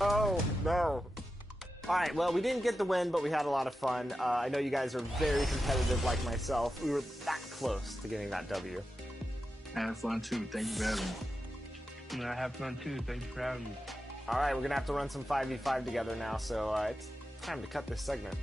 Oh, no. All right, well, we didn't get the win, but we had a lot of fun. I know you guys are very competitive like myself. We were that close to getting that W. I had fun, too. Thank you for having me. And I have fun, too. Thank you for having me. All right, we're going to have to run some 5v5 together now, so it's time to cut this segment.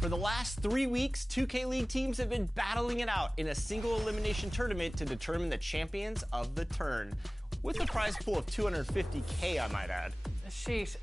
For the last 3 weeks, 2K League teams have been battling it out in a single elimination tournament to determine the champions of the turn, with a prize pool of $250K, I might add. Sheesh.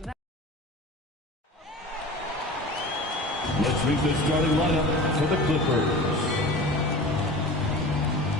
Let's read the starting lineup for the Clippers.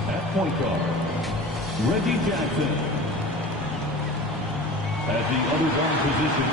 At point guard, Reggie Jackson. At the other guard position,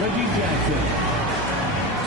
Reggie Jackson.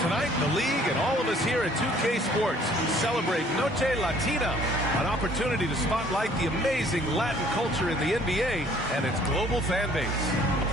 Tonight, the league and all of us here at 2K Sports celebrate Noche Latina, an opportunity to spotlight the amazing Latin culture in the NBA and its global fan base.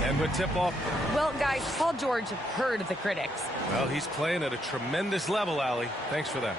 And with tip-off... Well, guys, Paul George heard the critics. Well, he's playing at a tremendous level, Allie. Thanks for that.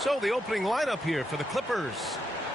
So, the opening lineup here for the Clippers.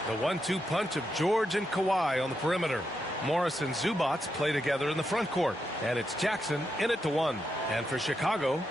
The 1-2 punch of George and Kawhi on the perimeter. Morris and Zubac play together in the front court. And it's Jackson in it to one. And for Chicago,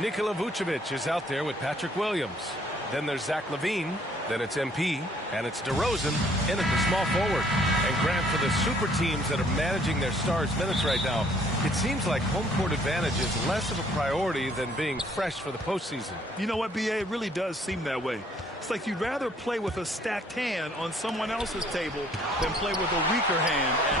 Nikola Vucevic is out there with Patrick Williams. Then there's Zach LaVine. Then it's MP. And it's DeRozan in at the small forward. And Grant, for the super teams that are managing their stars' minutes right now, it seems like home court advantage is less of a priority than being fresh for the postseason. You know what, B.A.? It really does seem that way. It's like you'd rather play with a stacked hand on someone else's table than play with a weaker hand at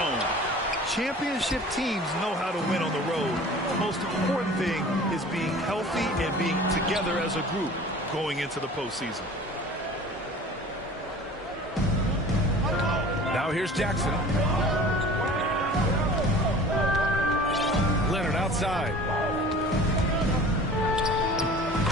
home. Championship teams know how to win on the road. The most important thing is being healthy and being together as a group going into the postseason. Now here's Jackson. Leonard outside.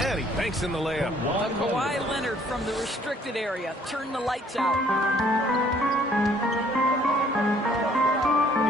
And he banks in the layup. Kawhi Leonard from the restricted area. Turn the lights out.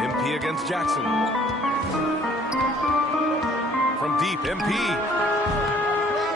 MP against Jackson. From deep, MP.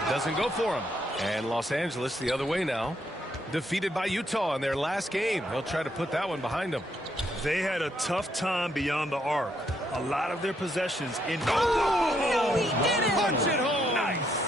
Doesn't go for him. And Los Angeles the other way now. Defeated by Utah in their last game. He'll try to put that one behind him. They had a tough time beyond the arc. A lot of their possessions in... No, he didn't! Punch it home! Nice!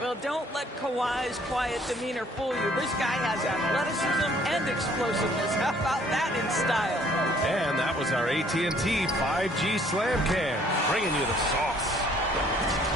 Well, don't let Kawhi's quiet demeanor fool you. This guy has athleticism and explosiveness. How about that in style? And that was our AT&T 5G Slam Cam, bringing you the sauce.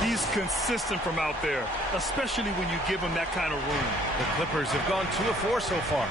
He's consistent from out there, especially when you give him that kind of room. The Clippers have gone 2 of 4 so far.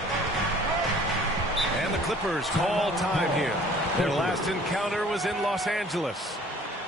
And the Clippers call time here. Their last encounter was in Los Angeles.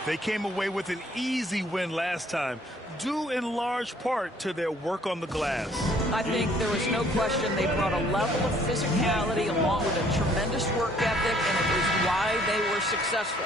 They came away with an easy win last time, due in large part to their work on the glass. I think there was no question they brought a level of physicality along with a tremendous work ethic, and it was why they were successful.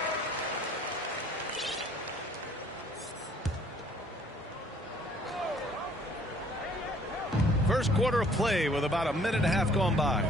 First quarter of play with about a minute and a half gone by.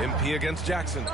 MP against Jackson.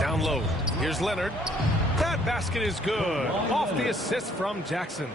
Down low. Here's Leonard. That basket is good. Off the assist from Jackson.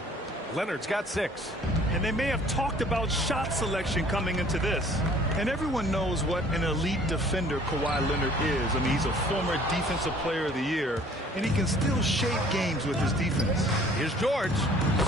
Leonard's got 6. And they may have talked about shot selection coming into this. And everyone knows what an elite defender Kawhi Leonard is. I mean, he's a former Defensive Player of the Year, and he can still shape games with his defense. Here's George.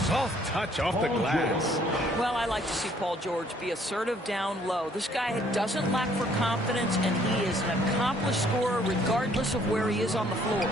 Soft touch off the glass. Well, I like to see Paul George be assertive down low. This guy doesn't lack for confidence, and he is an accomplished scorer regardless of where he is on the floor.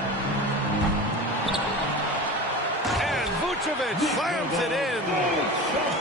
Vucevic slams it in.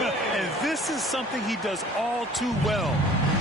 And this is something he does all too well.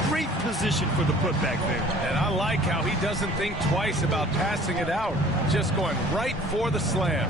Great position for the putback there. And I like how he doesn't think twice about passing it out. Just going right for the slam.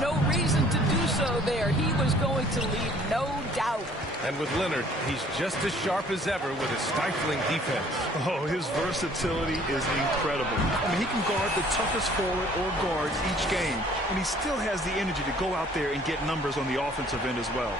No reason to do so there. He was going to leave, no doubt. And with Leonard, he's just as sharp as ever with his stifling defense. Oh, his versatility is incredible. I mean, he can guard the toughest forward or guards each game, and he still has the energy to go out there and get numbers on the offensive end as well.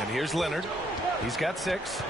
And here's Leonard. He's got 6.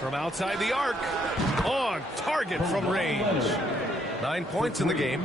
From outside the arc. On target from range. 9 points in the game.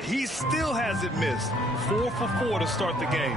He still hasn't missed. 4 for 4 to start the game.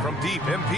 From deep, MP.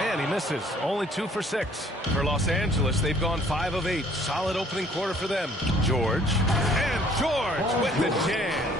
And he misses. Only 2 for 6. For Los Angeles, they've gone 5 of 8. Solid opening quarter for them. George. And George with the jam.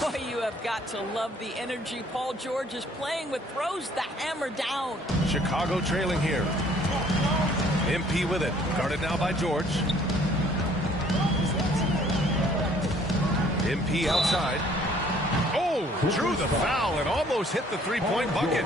Boy, you have got to love the energy Paul George is playing with. Throws the hammer down. Chicago trailing here. MP with it. Guarded now by George. MP outside. Oh, drew the foul and almost hit the three-point bucket.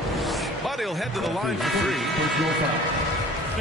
But he'll head to the line for 3.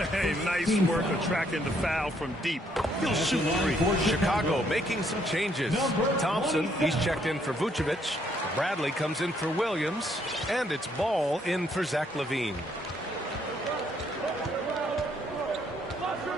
Hey, nice work attracting the foul from deep. He'll shoot 3. Chicago making some changes. Thompson, he's checked in for Vucevic. Bradley comes in for Williams. And it's Ball in for Zach LaVine.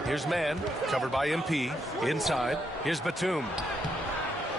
Here's Mann, covered by MP. Inside, here's Batum.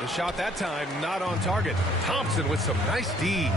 The shot that time not on target. Thompson with some nice D.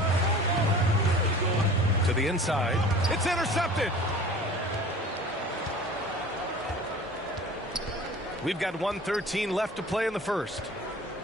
To the inside. It's intercepted. We've got 1:13 left to play in the first.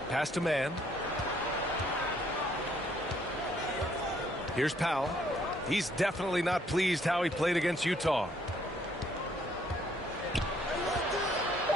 Pass to Mann. Here's Powell. He's definitely not pleased how he played against Utah.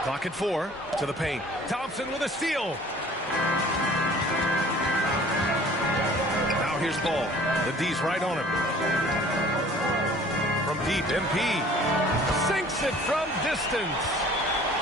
Clock at 4. To the paint. Thompson with a steal. Now here's Ball. The D's right on him. From deep, MP sinks it from distance.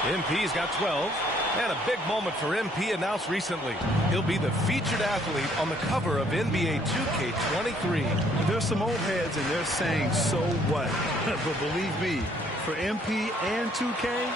MP's got 12. And a big moment for MP announced recently. He'll be the featured athlete on the cover of Nba2k23. There's some old heads and they're saying, so what? But believe me, for MP and 2K,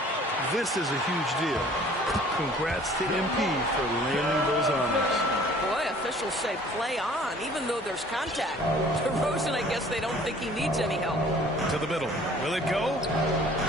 this is a huge deal. Congrats to MP for landing those honors. Boy, officials say play on, even though there's contact. DeRozan, I guess they don't think he needs any help. To the middle. Will it go?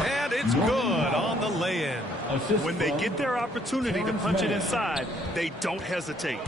And it's good on the lay-in. When they get their opportunity to punch it inside, they don't hesitate.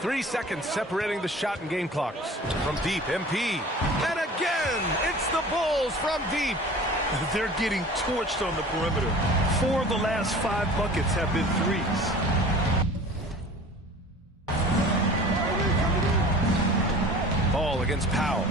3 seconds separating the shot and game clocks. From deep, MP. And again, it's the Bulls from deep. They're getting torched on the perimeter. 4 of the last 5 buckets have been threes. Ball against Powell.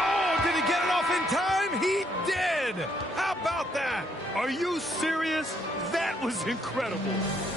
Oh, did he get it off in time? He did! How about that? Are you serious? That was incredible.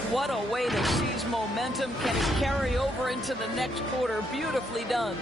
What a way to seize momentum. Can it carry over into the next quarter? Beautifully done.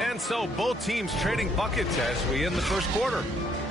And so both teams trading buckets as we end the first quarter.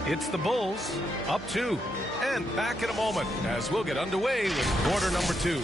It's the Bulls up 2. And back in a moment as we'll get underway with quarter number 2.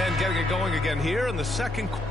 And getting it going again here in the second quarter.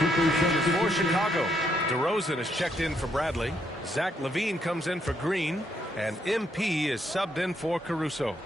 For Chicago, DeRozan is checked in for Bradley. Zach LaVine comes in for Green. And MP is subbed in for Caruso.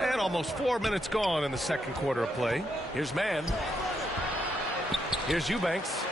And almost 4 minutes gone in the second quarter of play. Here's Mann. Here's Eubanks.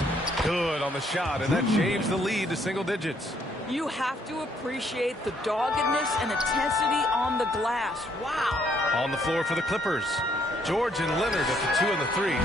Good on the shot, and that shaves the lead to single digits. You have to appreciate the doggedness and intensity on the glass. Wow. On the floor for the Clippers. George and Leonard at the 2 and the 3.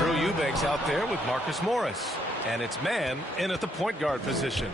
Drew Eubanks out there with Marcus Morris. And it's Mann in at the point guard position.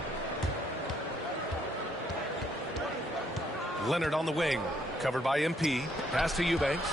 Leonard on the wing. Covered by MP. Pass to Eubanks.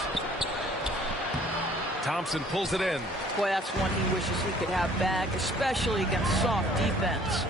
Thompson pulls it in. Boy, that's one he wishes he could have back, especially against soft defense.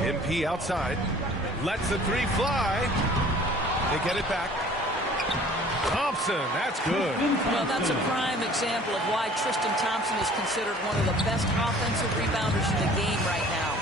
MP outside. Lets the 3 fly. They get it back. Thompson, that's good. Well, that's a prime example of why Tristan Thompson is considered one of the best offensive rebounders in the game right now.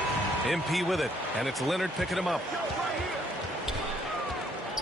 MP with it, and it's Leonard picking him up.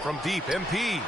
From deep, MP.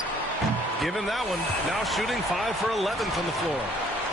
Give him that one. Now shooting 5 for 11 from the floor.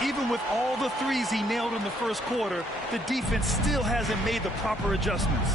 Even with all the threes he nailed in the first quarter, the defense still hasn't made the proper adjustments.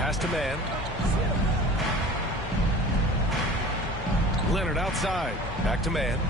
Pass to Mann. Leonard outside. Back to Mann.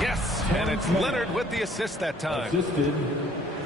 Yes, and it's Leonard with the assist that time. Assisted.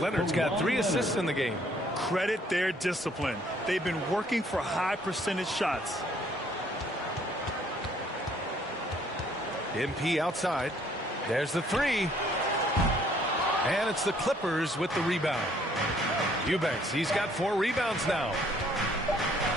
Leonard's got 3 assists in the game. Credit their discipline. They've been working for high percentage shots. MP outside. There's the 3. And it's the Clippers with the rebound. Eubanks, he's got 4 rebounds now.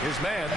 His man.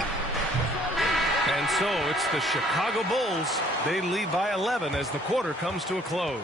And so it's the Chicago Bulls. They lead by 11 as the quarter comes to a close.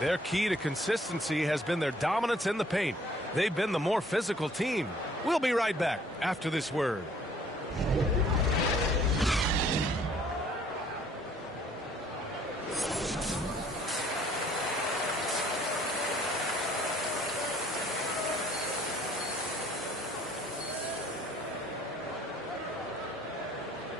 Their key to consistency has been their dominance in the paint. They've been the more physical team. We'll be right back after this word.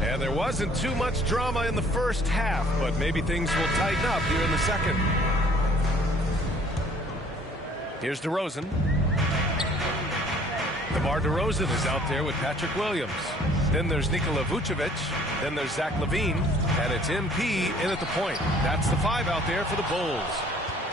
And there wasn't too much drama in the first half, but maybe things will tighten up here in the second. Here's DeRozan. DeMar DeRozan is out there with Patrick Williams. Then there's Nikola Vucevic. Then there's Zach LaVine. And it's MP in at the point. That's the 5 out there for the Bulls.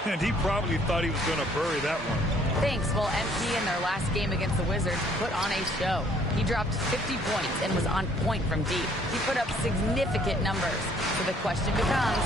And he probably thought he was going to bury that one. Thanks. Well, MP in their last game against the Wizards put on a show. He dropped 50 points and was on point from deep. He put up significant numbers. So the question becomes,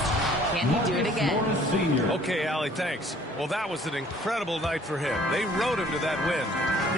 can he do it again? Okay, Allie, thanks. Well, that was an incredible night for him. They rode him to that win.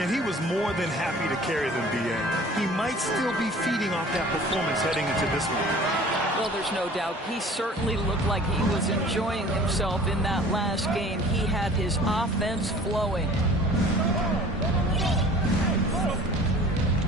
And he was more than happy to carry them, B.A. He might still be feeding off that performance heading into this one. Well, there's no doubt. He certainly looked like he was enjoying himself in that last game. He had his offense flowing.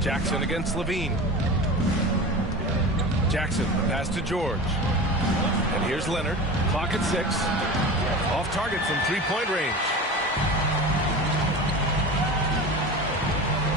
Jackson against LaVine. Jackson, the pass to George. And here's Leonard. Clock at 6. Off target from three-point range.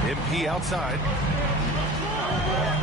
MP outside.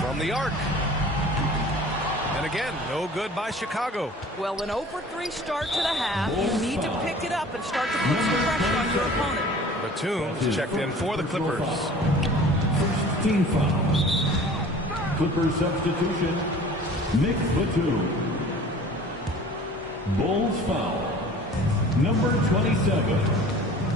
From the arc. And again, no good by Chicago. Well, an 0-for-3 start to the half. You need to pick it up and start to put some pressure on your opponent. Batum checked in for the Clippers. First team foul. Clippers substitution. Nick Batum. Bulls foul. Number 27.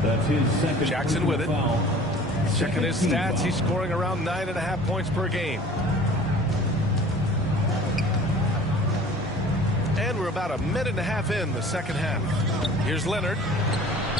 That's his second. Jackson with it. Foul. Checking his stats, he's scoring around 9.5 points per game. And we're about a minute and a half in the second half. Here's Leonard.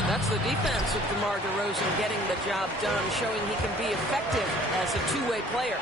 That's the defense of DeMar DeRozan getting the job done, showing he can be effective as a two-way player.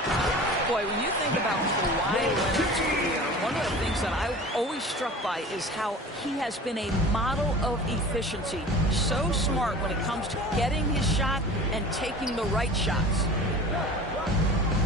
Boy, when you think about Kawhi Leonard's career, one of the things that I'm always struck by is how he has been a model of efficiency. So smart when it comes to getting his shot and taking the right shots.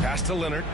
Pass to Leonard.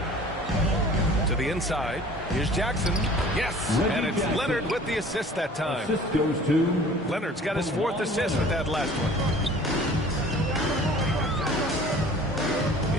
To the inside. Here's Jackson. Yes, and it's Leonard with the assist that time. Assist goes to Leonard's got his 4th assist with that last one.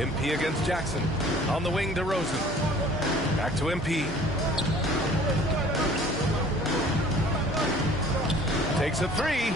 MP against Jackson. On the wing, DeRozan. Back to MP. Takes a 3.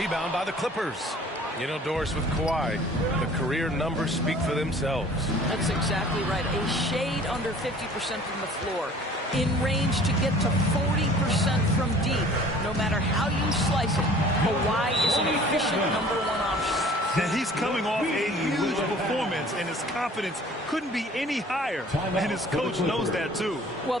Rebound by the Clippers. You know, Doris, with Kawhi, the career numbers speak for themselves. That's exactly right. A shade under 50% from the floor. In range to get to 40% from deep. No matter how you slice it, Kawhi is an efficient #1 option. And he's coming off a huge performance, and his confidence couldn't be any higher. And his coach knows that, too. Well,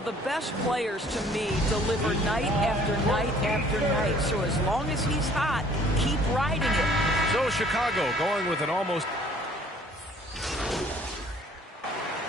the best players, to me, deliver night after night after night. So as long as he's hot, keep riding it. So Chicago going with an almost...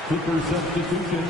Clippers substitution.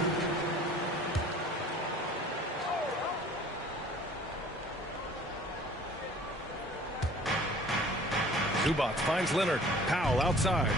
Zubac finds Leonard. Powell outside.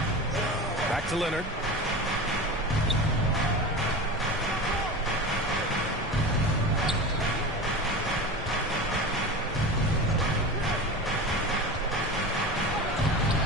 Back to Leonard.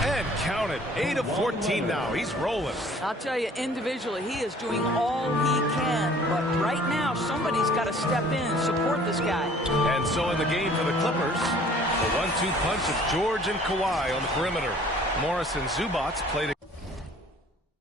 And count count it. 8 of 14 now. He's rolling. I'll tell you, individually, he is doing all he can. But right now, somebody's got to step in and support this guy. And so in the game for the Clippers, the 1-2 punch of George and Kawhi on the perimeter. Morris and Zubac play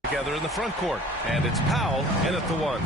together in the front court. And it's Powell in at the 1.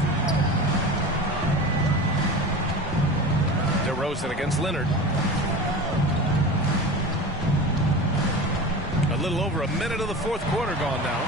DeRozan against Leonard. A little over a minute of the fourth quarter gone now.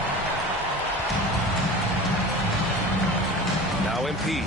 Now MP.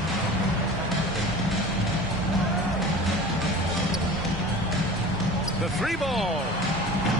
The 3-ball.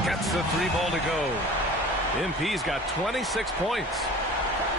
Gets the 3-ball to go. MP's got 26 points.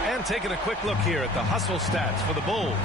And taking a quick look here at the hustle stats for the Bulls.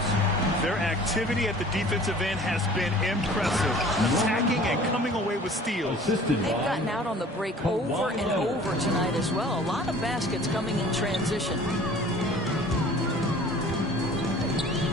Their activity at the defensive end has been impressive. Attacking and coming away with steals. They've gotten out on the break over and over tonight as well. A lot of baskets coming in transition.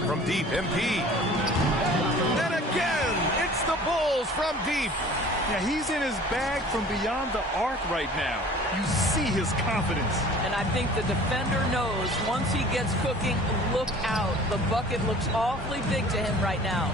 From deep, MP. And again, it's the Bulls from deep. Yeah, he's in his bag from beyond the arc right now. You see his confidence. And I think the defender knows once he gets cooking, look out. The bucket looks awfully big to him right now.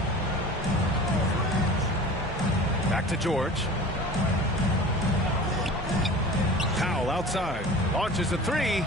Back to George. Powell outside. Launches a 3.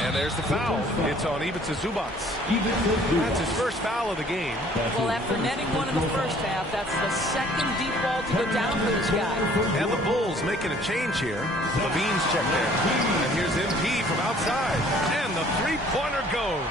And there's the foul. It's on Ivica Zubac. That's his first foul of the game. Well, after netting one in the first half, that's the second deep ball to go down for this guy. And the Bulls making a change here. Levine's checked in. And here's MP from outside. And the three-pointer goes.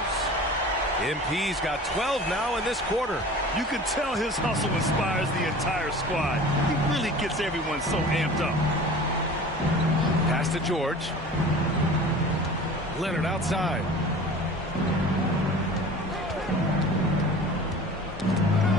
MP's got 12 now in this quarter. You can tell his hustle inspires the entire squad. He really gets everyone so amped up. Pass to George. Leonard outside.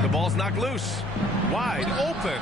The ball's knocked loose. Wide open.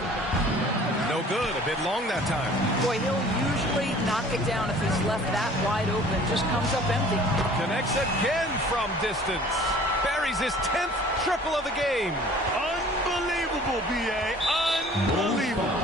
No good. A bit long that time. Boy, he'll usually knock it down if he's left that wide open. Just comes up empty. Connects again from distance. Buries his 10th triple of the game. Unbelievable, B.A. Unbelievable.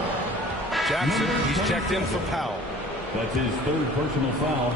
Jackson, he's checked in for Powell. That's his third personal foul.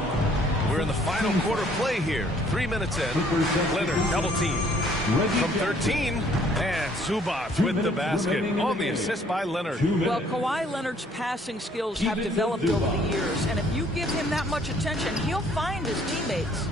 We're in the final quarter play here. 3 minutes in. Leonard double team. From 13. And Zubac with the basket on the assist by Leonard. Well, Kawhi Leonard's passing skills have developed over the years. And if you give him that much attention, he'll find his teammates.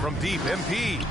From deep, MP.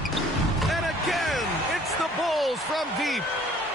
And again, it's the Bulls from deep.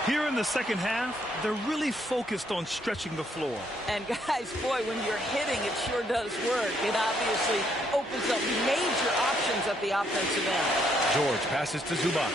Here in the second half, they're really focused on stretching the floor. And guys, boy, when you're hitting, it sure does work. It obviously opens up major options at the offensive end. George passes to Zubac.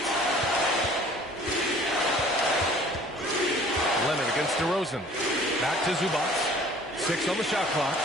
Leonard against DeRozan. Back to Zubac. 6 on the shot clock.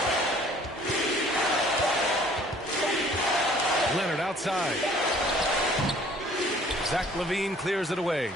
Leonard outside. Zach LaVine clears it away.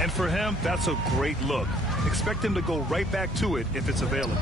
And for him, that's a great look. Expect him to go right back to it if it's available.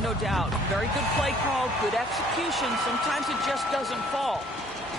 No doubt. Very good play call, good execution. Sometimes it just doesn't fall.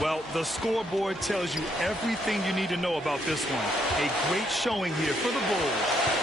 Well, the scoreboard tells you everything you need to know about this one. A great showing here for the Bulls.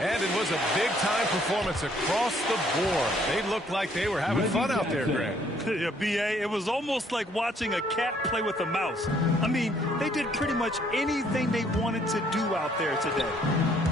And it was a big-time performance across the board. They looked like they were having fun out there, Greg. Yeah, B.A., it was almost like watching a cat play with a mouse. I mean, they did pretty much anything they wanted to do out there today.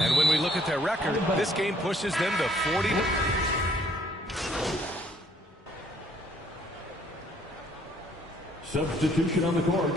And when we look at their record, this game pushes them to 40. Substitution on the court.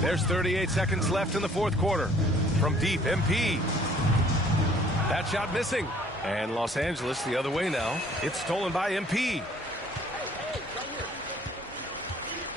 There's 38 seconds left in the fourth quarter. From deep, MP. That shot missing. And Los Angeles the other way now. It's stolen by MP.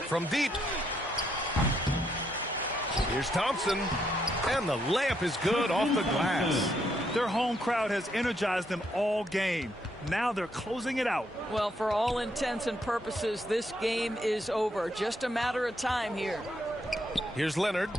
From deep. Here's Thompson. And the layup is good off the glass. Their home crowd has energized them all game. Now they're closing it out. Well, for all intents and purposes, this game is over. Just a matter of time here. Here's Leonard.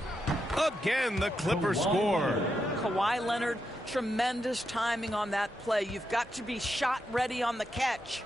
Again, the Clippers score. Kawhi Leonard, tremendous timing on that play. You've got to be shot ready on the catch.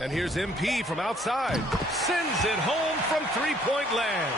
And here's MP from outside. Sends it home from three-point land.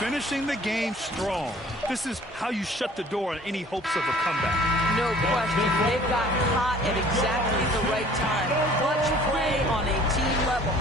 finishing the game strong. This is how you shut the door on any hopes of a comeback. No question. They've got hot at exactly the right time. Clutch play on a team level.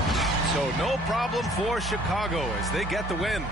So no problem for Chicago as they get the win,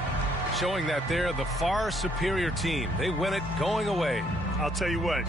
showing that they're the far superior team. They win it going away. I'll tell you what,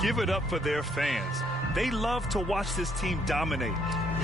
give it up for their fans. They love to watch this team dominate.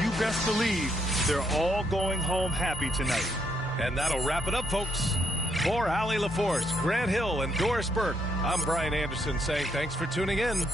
You best believe they're all going home happy tonight. And that'll wrap it up, folks. For Allie LaForce, Grant Hill, and Doris Burke, I'm Brian Anderson saying thanks for tuning in.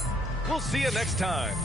We'll see you next time.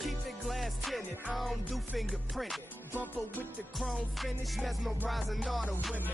Keep the glass tinted, I don't do fingerprinting. Bumper with the chrome finish, mesmerizing all the women.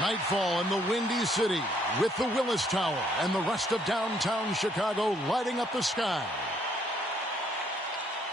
Nightfall in the Windy City with the Willis Tower and the rest of downtown Chicago lighting up the sky.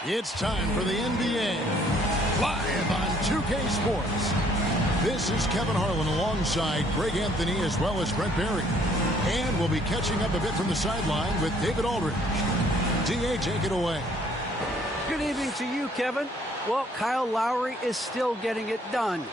It's time for the NBA live on 2K Sports. This is Kevin Harlan alongside Greg Anthony as well as Brent Barry. And we'll be catching up a bit from the sideline with David Aldridge. DA, take it away. Good evening to you, Kevin. Well, Kyle Lowry is still getting it done.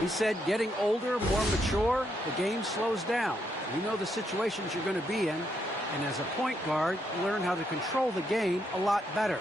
He said getting older, more mature, the game slows down. You know the situations you're going to be in, and as a point guard, learn how to control the game a lot better.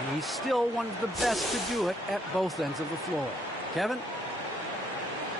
And he's still one of the best to do it at both ends of the floor. Kevin?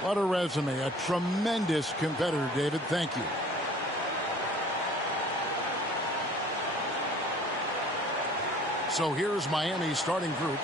What a resume. A tremendous competitor, David. Thank you. So here's Miami's starting group.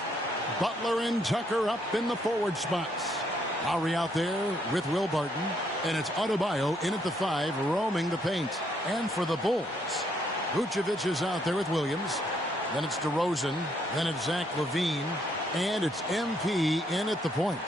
Butler and Tucker up in the forward spots. Lowry out there with Will Barton. And it's Adebayo in at the 5, roaming the paint. And for the Bulls, Vucevic is out there with Williams. Then it's DeRozan. Then it's Zach LaVine. And it's MP in at the point.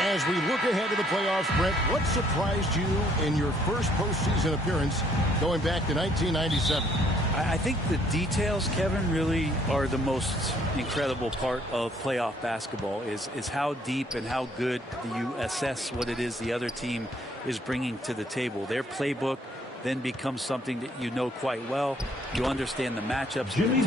As we look ahead to the playoffs, Brett, what surprised you in your first postseason appearance going back to 1997? I think the details, Kevin, really are the most incredible part of playoff basketball is how deep and how good you assess what it is the other team is bringing to the table. Their playbook then becomes something that you know quite well. You understand the matchups, the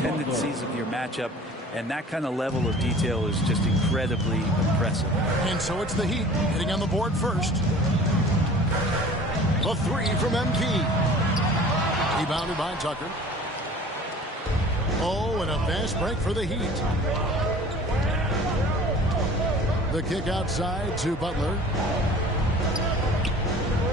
tendencies of your matchup, and that kind of level of detail is just incredibly impressive. And so it's the Heat hitting on the board first. The 3 from MP. Rebounded by Tucker. Oh, and a fast break for the Heat. The kick outside to Butler.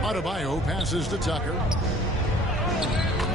Adebayo passes to Tucker.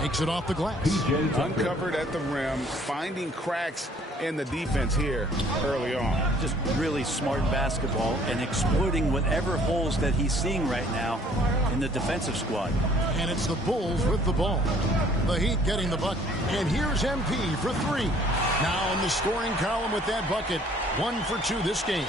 Makes it off the glass. Uncovered at the rim, finding cracks in the defense here early on. Just really smart basketball and exploiting whatever holes that he's seeing right now in the defensive squad. And it's the Bulls with the ball. The Heat getting the bucket. And here's MP for 3. Now in the scoring column with that bucket. 1 for 2 this game.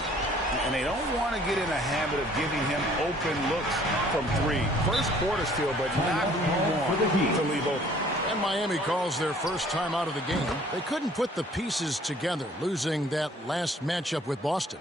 And they don't want to get in a habit of giving him open looks from 3. First quarter still, but not who you want to leave open. And Miami calls their first time out of the game. They couldn't put the pieces together, losing that last matchup with Boston.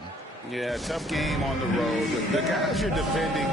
Yeah, tough game on the road. The guys you're defending,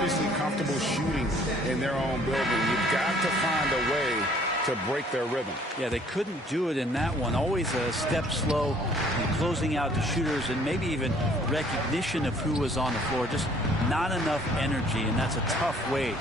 obviously comfortable shooting in their own building. You've got to find a way to break their rhythm. Yeah, they couldn't do it in that one. Always a step slow and closing out the shooters, and maybe even recognition of who was on the floor. Just not enough energy, and that's a tough way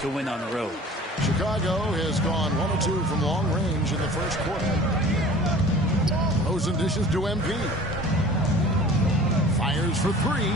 to win on the road. Chicago has gone 1 of 2 from long range in the first quarter. Rosen dishes to MP. Fires for 3.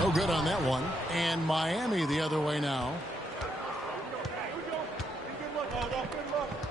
No good on that one. And Miami the other way now.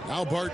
Now Bart.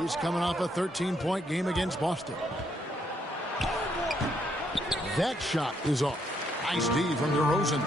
He's coming off a 13-point game against Boston. That shot is off. Nice D from DeRozan.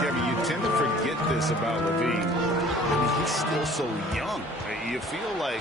Kevin, you tend to forget this about LaVine. I mean, he's still so young. You feel like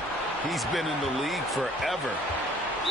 he's been in the league forever.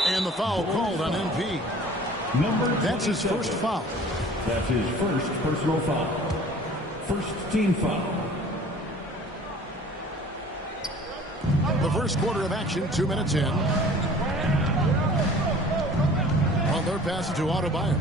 And the foul called on MP. That's his first foul. That's his first personal foul. First team foul. The first quarter of action, 2 minutes in. Butler passes to Adebayo.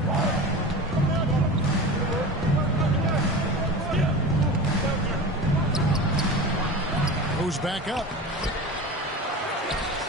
Moves back up.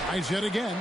Tries yet again.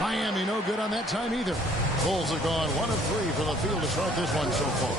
Miami no good on that time either. Bulls have gone 1 of 3 from the field to start this one so far.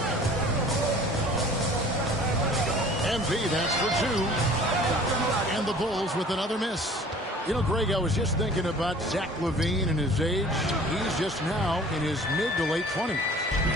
MP, that's for 2. And the Bulls with another miss. You know, Greg, I was just thinking about Zach LaVine and his age. He's just now in his mid to late 20s.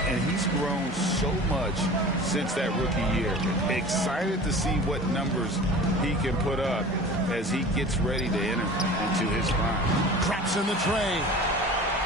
And he's grown so much since that rookie year. Excited to see what numbers he can put up as he gets ready to enter into his prime. Traps in the tray.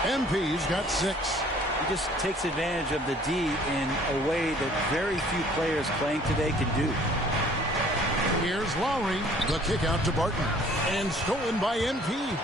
MP's got 6. He just takes advantage of the D in a way that very few players playing today can do. Here's Lowry. The kick out to Barton. And stolen by MP.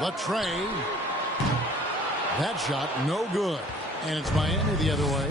The tray. That shot no good. And it's Miami the other way.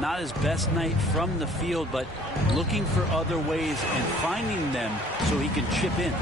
Not his best night from the field, but looking for other ways and finding them so he can chip in.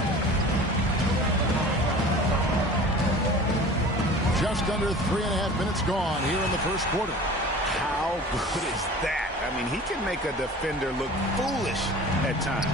Just under 3.5 minutes gone here in the first quarter. How good is that? I mean, he can make a defender look foolish at times.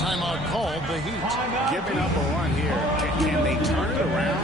Timeout called, the Heat. Giving up a run here. Can they turn it around?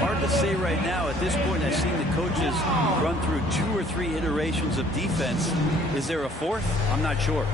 Hard to say right now. At this point, I've seen the coaches run through 2 or 3 iterations of defense. Is there a 4th? I'm not sure.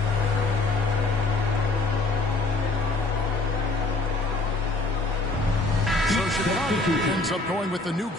So Chicago ends up going with the new.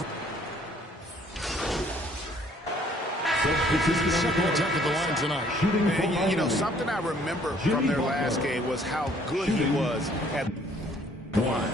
Second attempt at the line tonight. You know, something I remember from their last game was how good he was at one.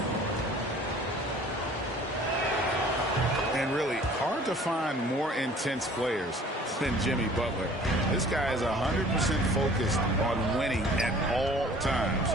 And really hard to find more intense players than Jimmy Butler. This guy is 100% focused on winning at all times.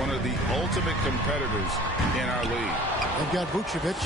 One of the ultimate competitors in our league. They've got Vucevic.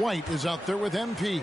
White is out there with MP.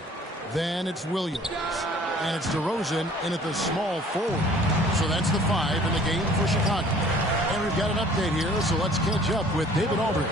Then it's Williams. And it's DeRozan in at the small forward. So that's the 5 in the game for Chicago. And we've got an update here, so let's catch up with David Aldridge.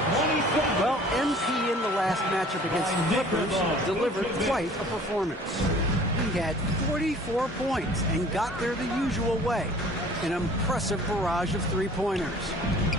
Well, MP in the last matchup against the Clippers delivered quite a performance. He had 44 points and got there the usual way. An impressive barrage of 3-pointers.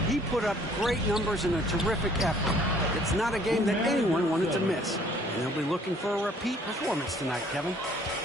He put up great numbers in a terrific effort. It's not a game that anyone wanted to miss. And they'll be looking for a repeat performance tonight, Kevin.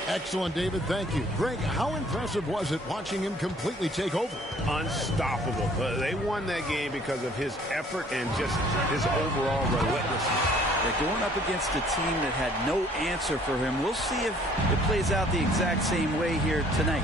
Excellent, David. Thank you. Greg, how impressive was it watching him completely take over? Unstoppable. They won that game because of his effort and just his overall relentlessness. They're going up against a team that had no answer for him. We'll see if it plays out the exact same way here tonight.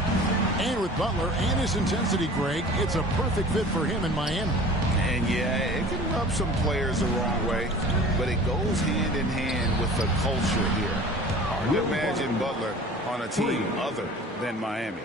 And with Butler and his intensity, Greg, it's a perfect fit for him in Miami. And yeah, it can rub some players the wrong way, but it goes hand in hand with the culture here. Hard to imagine Butler on a team other than Miami.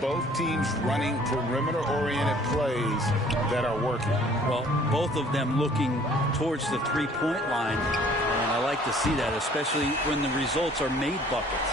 Both teams running perimeter-oriented plays that are working. Well, both of them looking towards the three-point line, and I like to see that, especially when the results are made buckets.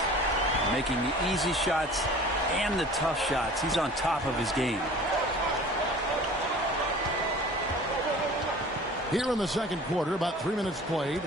Making the easy shots and the tough shots. He's on top of his game. Here in the second quarter, about 3 minutes played.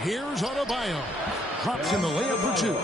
Here's Adebayo. Drops in the layup for two.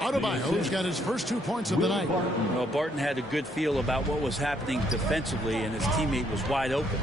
Adebayo's got his first 2 points of the night. Well, Barton had a good feel about what was happening defensively, and his teammate was wide open.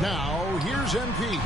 Now, here's MP.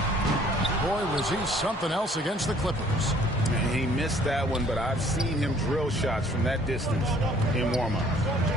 Boy, was he something else against the Clippers. He missed that one, but I've seen him drill shots from that distance in warm-up.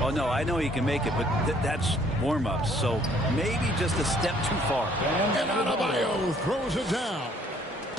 Oh, no, I know he can make it, but that's warm-ups, so maybe just a step too far. And Adebayo throws it down.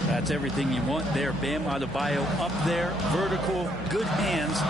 That's everything you want there. Bam Adebayo up there, vertical, good hands,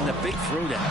and a big throwdown.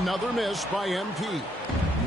Another miss by MP.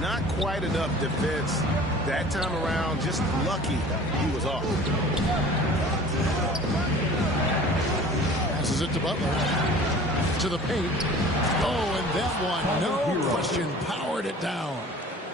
Not quite enough defense that time around. Just lucky he was off. Passes it to Butler. To the paint. Oh, and that one, no question, powered it down.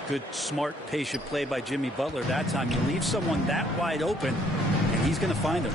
Good, smart, patient play by Jimmy Butler that time. You leave someone that wide open, and he's going to find him.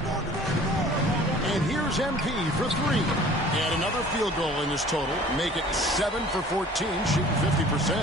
And here's MP for three. And another field goal in this total. Make it 7 for 14, shooting 50%.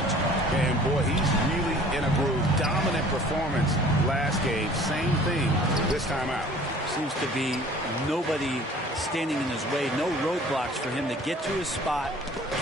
And boy, he's really in a groove. Dominant performance last game. Same thing this time out. Seems to be nobody standing in his way. No roadblocks for him to get to his spot,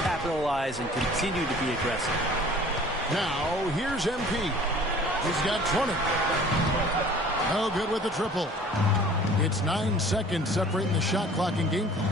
capitalize, and continue to be aggressive. Now, here's MP. He's got 20. No good with the triple. It's 9 seconds separating the shot clock and game clock.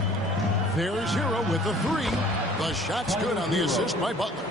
There's Hero with the three. The shot's good on the assist by Butler.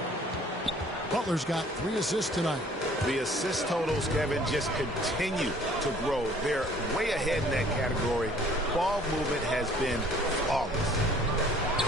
Butler's got 3 assists tonight. The assist totals, Kevin, just continue to grow. They're way ahead in that category. Ball movement has been flawless.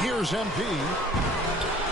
Here's MP.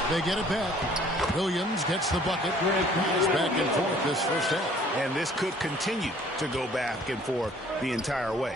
They get it back. Williams gets the bucket. He's back and forth this first half. And this could continue to go back and forth the entire way.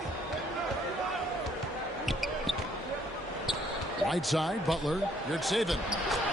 Right side, Butler. Good saving.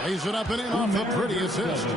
Lays it up and in off a pretty assist.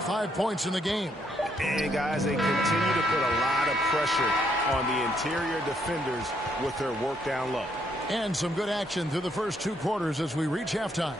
5 points in the game. And guys, they continue to put a lot of pressure on the interior defenders with their work down low. And some good action through the first 2 quarters as we reach halftime.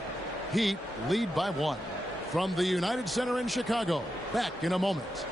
Heat lead by 1. From the United Center in Chicago. Back in a moment.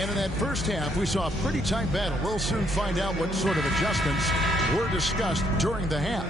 And in that first half, we saw a pretty tight battle. We'll soon find out what sort of adjustments were discussed during the half.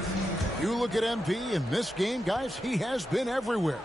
You look at MP in this game, guys, he has been everywhere.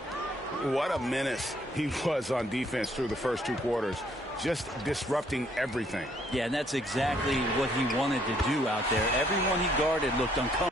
What a menace he was on defense through the first 2 quarters. Just disrupting everything. Yeah, and that's exactly what he wanted to do out there. Everyone he guarded looked uncomfortable.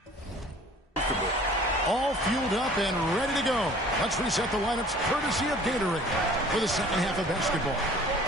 All fueled up and ready to go. Let's reset the lineups courtesy of Gatorade for the second half of basketball.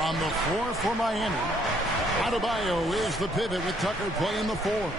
On the floor for Miami, Adebayo is the pivot with Tucker playing the 4.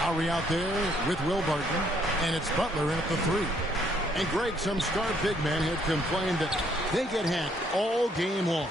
Lowry out there with Will Barton, and it's Butler in at the 3. And Greg, some star big men had complained that they get hacked all game long,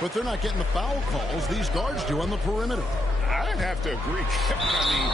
but they're not getting the foul calls these guards do on the perimeter. I'd have to agree. I mean,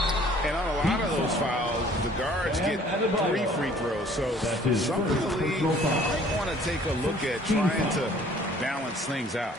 and on a lot of those fouls, the guards get 3 free throws. So something the league might want to take a look at trying to balance things out.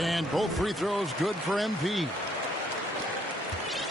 And both free throws good for MP.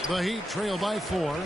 The Heat trail by 4.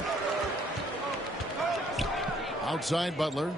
Outside Butler.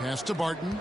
Pass to Barton.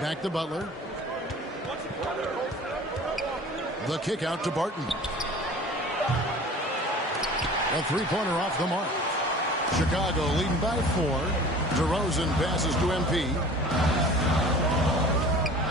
Back to Butler. The kick out to Barton. A three-pointer off the mark. Chicago leading by 4. DeRozan passes to MP.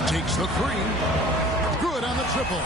Takes the 3. Good on the triple.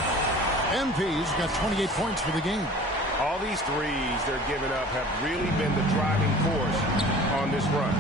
MP's got 28 points for the game. All these threes they're giving up have really been the driving force on this run.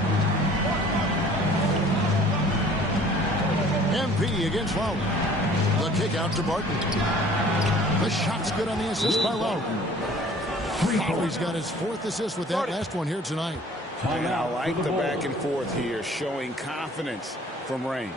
MP against Lowry. The kick out to Barton. The shot's good on the assist by Lowry. Lowry's got his 4th assist with that last one here tonight. And I like the back and forth here, showing confidence from range.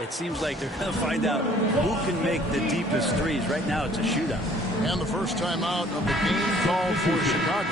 It seems like they're going to find out who can make the deepest threes. Right now, it's a shootout. And the first time out of the game called for Chicago.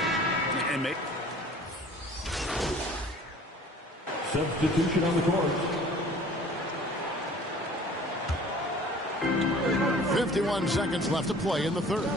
And make substitution on the court. 51 seconds left to play in the third.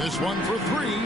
This one for three.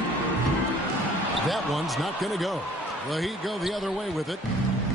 That one's not going to go. The Heat go the other way with it.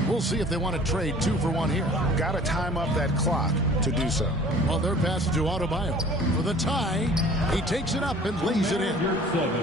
We'll see if they want to trade 2 for 1 here. Got to time up that clock to do so. Well, their pass to Adebayo for the tie. He takes it up and lays it in.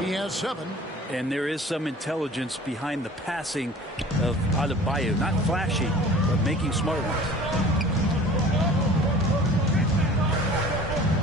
He has 7. And there is some intelligence behind the passing of Adebayo. Not flashy, but making smart ones.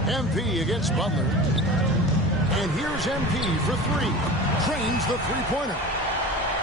MP against Butler. And here's MP for 3. Trains the three-pointer.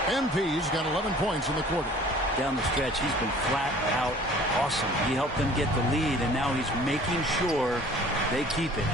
MP's got 11 points in the quarter. Down the stretch, he's been flat out awesome. He helped them get the lead, and now he's making sure they keep it.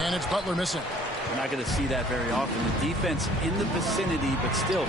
And it's Butler missing. We're not going to see that very often. The defense in the vicinity, but still,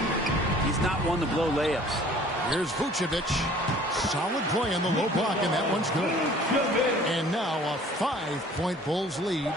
he's not one to blow layups. Here's Vucevic. Solid play on the low block, and that one's good. And now a 5-point Bulls lead.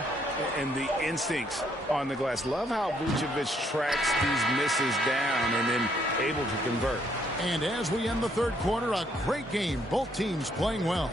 And the instincts on the glass. Love how Vucevic tracks these misses down and then able to convert. And as we end the third quarter, a great game. Both teams playing well.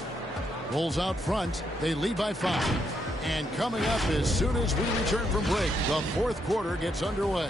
Bulls out front. They lead by 5. And coming up as soon as we return from break, the fourth quarter gets underway.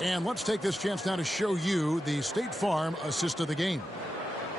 And let's take this chance now to show you the State Farm assist of the game.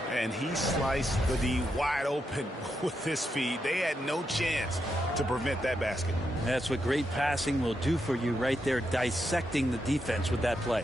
And he sliced the D wide open with this feed. They had no chance to prevent that basket. That's what great passing will do for you right there, dissecting the defense with that play.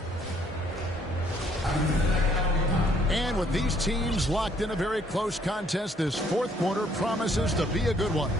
And with these teams locked in a very close contest, this fourth quarter promises to be a good one.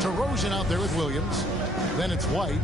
DeRozan out there with Williams. Then it's White.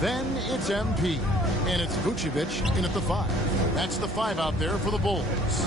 Then it's MP. And it's Vucevic in at the 5. That's the 5 out there for the Bulls.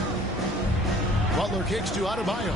Butler kicks to Adebayo.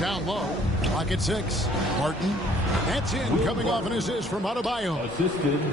Down low. Clock at 6. Martin. That's in. Coming off an assist from Adebayo.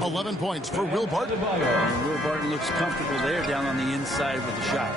11 points for Will Barton. And Will Barton looks comfortable there down on the inside with the shot.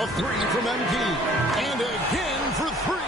A 3 from MP. And again for 3.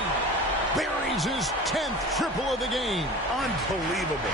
Buries his 10th triple of the game. Unbelievable.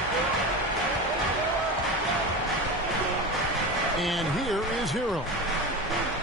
And here is Hero.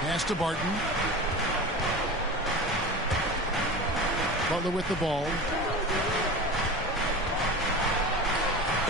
Pass to Barton. Butler with the ball.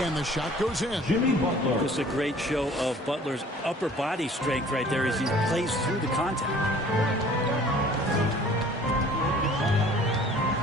And the shot goes in. Jimmy Butler. Just a great show of Butler's upper body strength right there as he plays through the contact.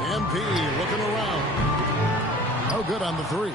MP looking around. No good on the 3.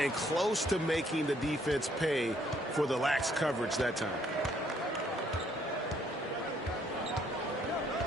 And close to making the defense pay for the lax coverage that time.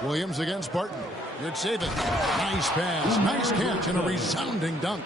Williams against Barton. Good saving. Nice pass. Nice catch and a resounding dunk.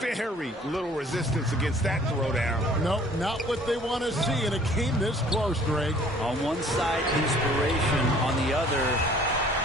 Very little resistance against that throwdown. No, not what they want to see in a game this close, Greg. On one side, inspiration. On the other,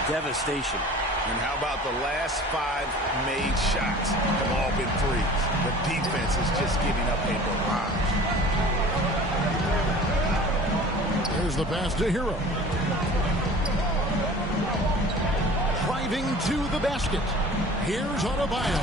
devastation. And how about the last 5 made shots have all been threes? The defense is just giving up a barrage. Here's the pass to Hero. Driving to the basket. Here's Adebayo.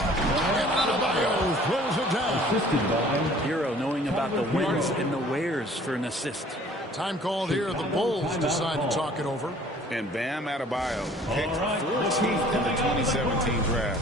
And Adebayo throws it down. Hero knowing about the wins and the wheres for an assist. Time called here. The Bulls decide to talk it over. And Bam Adebayo, picked 14th in the 2017 draft,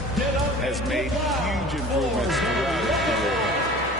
has made huge improvements throughout his career.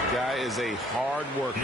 The guy is a hard worker.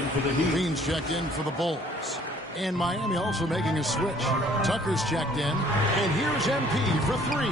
Green's checked in for the Bulls. And Miami also making a switch. Tucker's checked in. And here's MP for 3.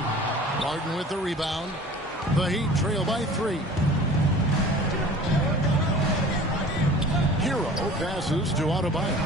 Martin with the rebound. The Heat trail by 3. Hero passes to Adebayo.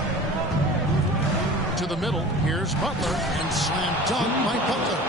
To the middle, here's Butler, and slam dunk by Butler.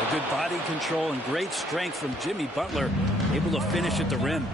A good body control and great strength from Jimmy Butler, able to finish at the rim.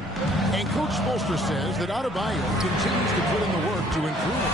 And Coach Spoelstra says that Adebayo continues to put in the work to improve.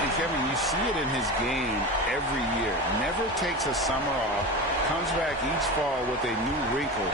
And Kevin, you see it in his game every year. Never takes a summer off, comes back each fall with a new wrinkle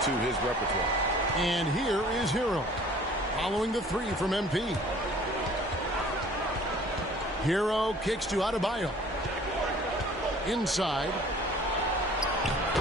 to his repertoire. And here is Hero, following the three from MP. Hero kicks to Adebayo. Inside.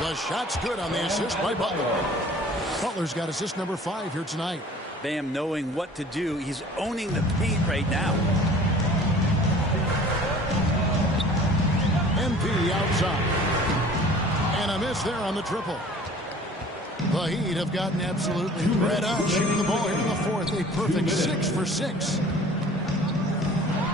The shot's good on the assist by Butler. Butler's got assist number 5 here tonight. Bam knowing what to do. He's owning the paint right now. MP outside. And a miss there on the triple. The Heat have gotten absolutely red hot shooting the ball here in the fourth. A perfect 6 for 6.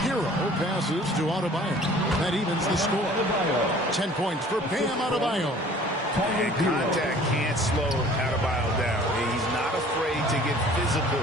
Hero passes to Adebayo. That evens the score. 10 points for Bam Adebayo. And contact can't slow Adebayo down. He's not afraid to get physical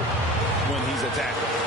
when he's attacking.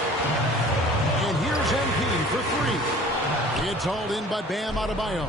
And here's MP for 3. It's hauled in by Bam Adebayo.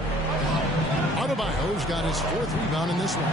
Adebayo's got his 4th rebound in this one.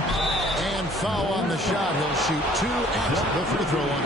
And foul on the shot. He'll shoot 2 at the free throw line.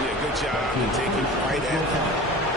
Yeah, good job to take it right at him.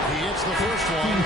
He hits the first one.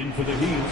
In for the Heat.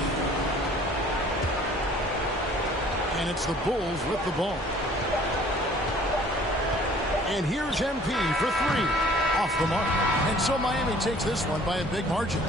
And it's the Bulls with the ball. And here's MP for 3. Off the mark. And so Miami takes this one by a big margin.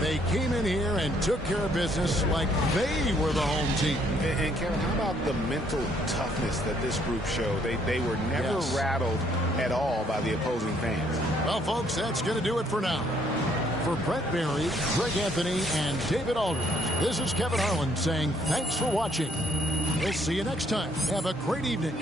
They came in here and took care of business like they were the home team. And Kevin, how about the mental toughness that this group showed? They were never rattled at all by the opposing fans. Well, folks, that's going to do it for now. For Brett Berry, Greg Anthony, and David Aldridge, this is Kevin Harlan saying thanks for watching. We'll see you next time. Have a great evening.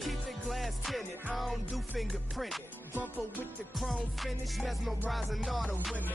Keep the glass tinted, I don't do fingerprinting. Bumper with the chrome finish, mesmerizing all the women.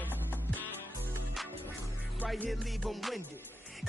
Right here, leave them winded.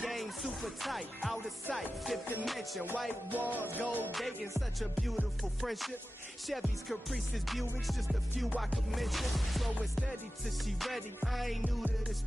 Game super tight, out of sight, fifth dimension. White walls, gold dating, such a beautiful friendship. Chevys, Caprices, Buicks, just a few I could mention. Slow and steady till she ready, I ain't new to this.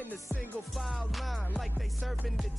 In the single file line, like they serving the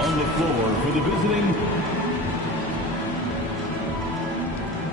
On the floor for the visiting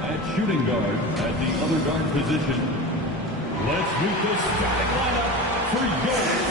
at shooting guard at the other guard position. Let's meet the starting lineup for yours.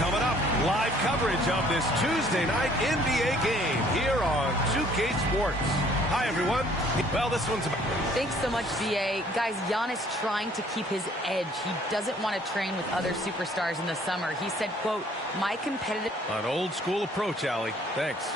Coming up, live coverage of this Tuesday night NBA game here on 2K Sports. Hi, everyone. Well, this one's about... Thanks so much, BA. Guys, Giannis trying to keep his edge. He doesn't want to train with other superstars in the summer. He said, quote, my competitive... An old school approach, Allie. Thanks.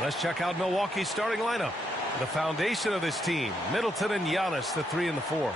Let's check out Milwaukee's starting lineup. The foundation of this team, Middleton and Giannis, the 3 and the 4.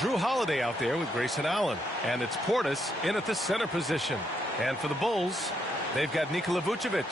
Drew Holiday out there with Grayson Allen. And it's Portis in at the center position. And for the Bulls, they've got Nikola Vucevic.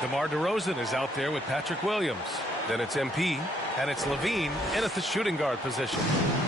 DeMar DeRozan is out there with Patrick Williams. Then it's MP, and it's Levine in at the shooting guard position.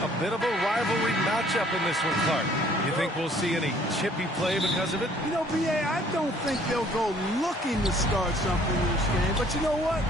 A bit of a rivalry matchup in this one, Clark. You think we'll see any chippy play because of it? You know, BA, I don't think they'll go looking to start something in this game. But you know what?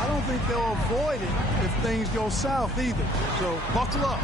I don't think they'll avoid it if things go south either. So buckle up.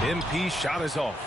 MP shot is off.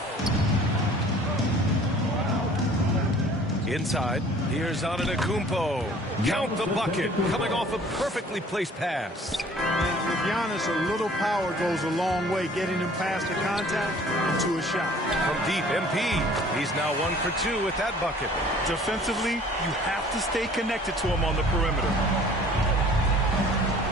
Inside, here's Antetokounmpo. Count the bucket, coming off a perfectly placed pass. With Giannis, a little power goes a long way, getting him past the contact and to a shot. From deep, MP. He's now 1 for 2 with that bucket. Defensively, you have to stay connected to him on the perimeter.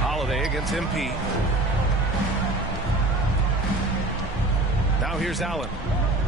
Holiday against MP. Now here's Allen,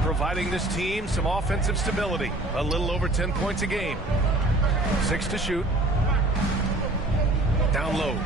providing this team some offensive stability. A little over 10 points a game. 6 to shoot. Down low.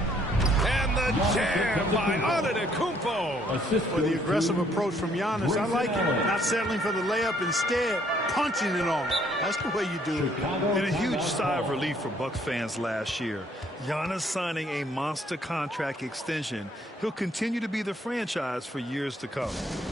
And the jam by Antetokounmpo. For the aggressive approach from Giannis, I like it. Not settling for the layup, instead punching it on him. That's the way you do it. And a huge sigh of relief for Bucks fans last year. Giannis signing a monster contract extension. He'll continue to be the franchise for years to come.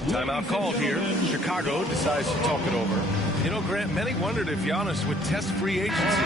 Timeout called here. Chicago decides to talk it over. You know, Grant, many wondered if Giannis would test free agency.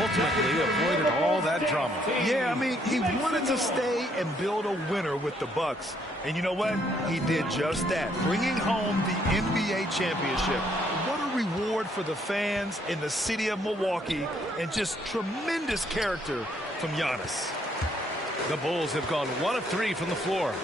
Ultimately avoided all that drama. Yeah, I mean, he wanted to stay and build a winner with the Bucks. And you know what? He did just that, bringing home the NBA championship. What a reward for the fans in the city of Milwaukee, and just tremendous character from Giannis. The Bulls have gone 1 of 3 from the floor.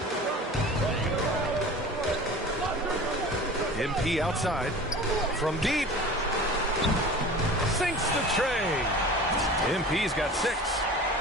MP outside. From deep. Sinks the tray. MP's got 6.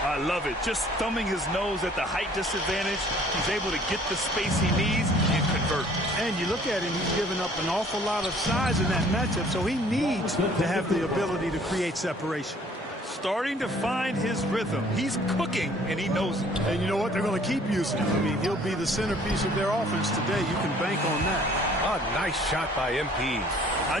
I love it. Just thumbing his nose at the height disadvantage. He's able to get the space he needs and convert. And you look at him, he's given up an awful lot of size in that matchup, so he needs to have the ability to create separation. Starting to find his rhythm. He's cooking, and he knows it. And you know what? They're going to keep using him. I mean, he'll be the centerpiece of their offense today. You can bank on that. A nice shot by MP. I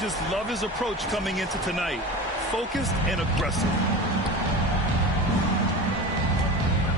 just love his approach coming into tonight. Focused and aggressive.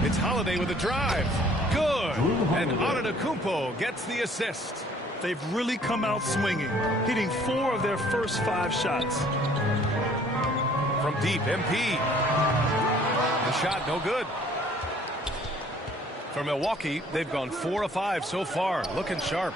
It's Holiday with a drive. Good. And Antetokounmpo gets the assist. They've really come out swinging, hitting 4 of their first 5 shots. From deep, MP. The shot no good. For Milwaukee, they've gone 4 of 5 so far. Looking sharp.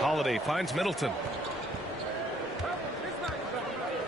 Holiday finds Middleton.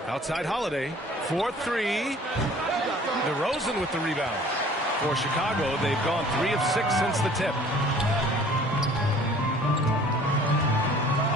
Outside Holiday. 4-3. DeRozan with the rebound. For Chicago, they've gone 3 of 6 since the tip.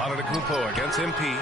Antetokounmpo against MP.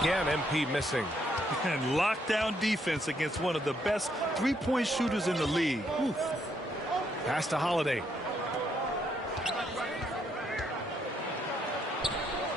Again, MP missing. And lockdown defense against one of the best three-point shooters in the league. Oof. Pass to Holiday.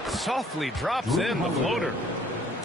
Softly drops in the floater.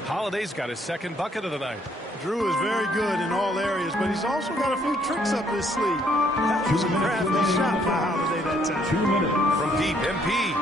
Holiday's got his 2nd bucket of the night. Drew is very good in all areas, but he's also got a few tricks up his sleeve. That was a crafty shot by Holiday that time. 2 minutes. From deep, MP.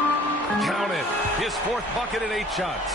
Count it. His 4th bucket in 8 shots.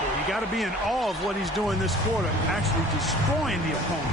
Well, you got to be in awe of what he's doing this quarter, actually destroying the opponent.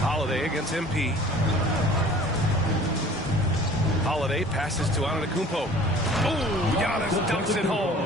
Holiday against MP. Holiday passes to Antetokounmpo. Oh, Giannis dumps it home.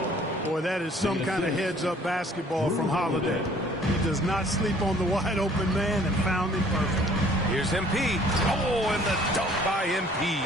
Boy, that is some kind of heads-up basketball from Holiday. He does not sleep on the wide-open man and found him perfect. Here's MP. Oh, and the dunk by MP.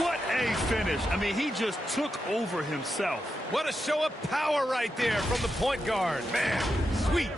What a finish. I mean, he just took over himself. What a show of power right there from the point guard. Man, sweet.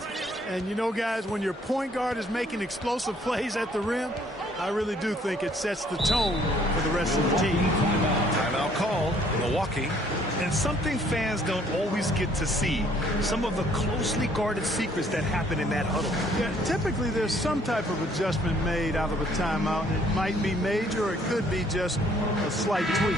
And you know, guys, when your point guard is making explosive plays at the rim, I really do think it sets the tone for the rest of the team. Timeout call, Milwaukee. And something fans don't always get to see, some of the closely guarded secrets that happen in that huddle. Yeah, typically there's some type of adjustment made out of a timeout. It might be major, or it could be just a slight tweak.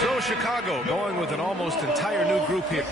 So Chicago going with an almost entire new group here.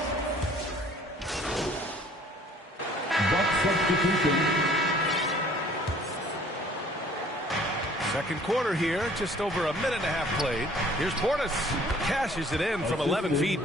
Bucks substitution. Second quarter here, just over a minute and a half played. Here's Portis. Cashes it in from 11 feet.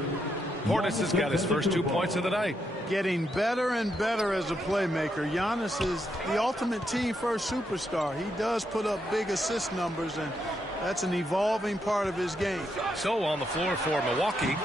Portis has got his first 2 points of the night. Getting better and better as a playmaker. Giannis is the ultimate team-first superstar. He does put up big assist numbers, and that's an evolving part of his game. So on the floor for Milwaukee,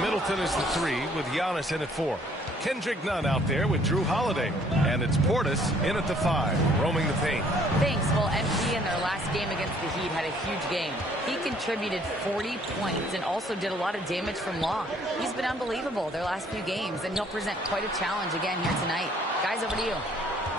Middleton is the 3 with Giannis in at 4. Kendrick Nunn out there with Drew Holiday. And it's Portis in at the 5, roaming the paint. Thanks. Well, MP in their last game against the Heat had a huge game. He contributed 40 points and also did a lot of damage from long. He's been unbelievable their last few games, and he'll present quite a challenge again here tonight. Guys, over to you.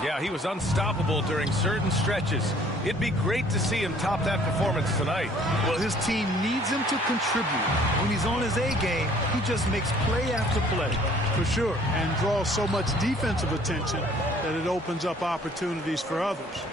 Yeah, he was unstoppable during certain stretches. It'd be great to see him top that performance tonight. Well, his team needs him to contribute. When he's on his A game, he just makes play after play. For sure, and draws so much defensive attention that it opens up opportunities for others.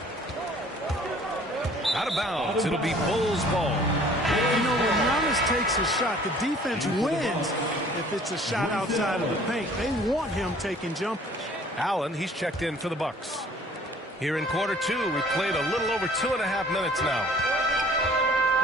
Out of bounds, it'll be Bulls ball. You know, when Giannis takes a shot, the defense wins if it's a shot outside of the paint. They want him taking jumpers. Allen, he's checked in for the Bucks. Here in quarter 2, we've played a little over 2.5 minutes now.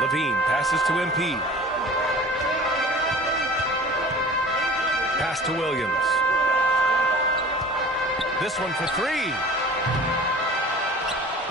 Levine passes to MP. Pass to Williams. This one for 3.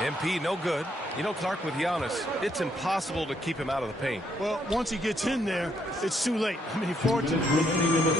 MP, no good. You know, Clark, with Giannis, it's impossible to keep him out of the paint. Well, once he gets in there, it's too late. I mean, fortunately,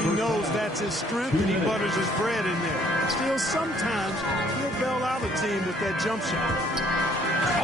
he knows that's his strength, and he butters his bread in there. Still, sometimes he'll bail out a team with that jump shot.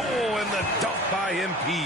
Oh, and the dunk by MP.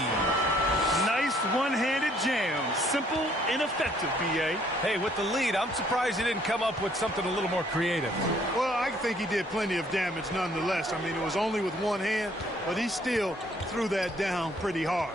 Nice one-handed jam. Simple and effective, B.A. Hey, with the lead, I'm surprised he didn't come up with something a little more creative. Well, I think he did plenty of damage nonetheless. I mean, it was only with one hand, but he still threw that down pretty hard.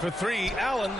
For 3, Allen.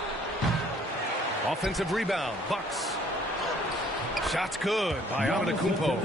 Offensive rebound, Bucks. Shot's good by Antetokounmpo.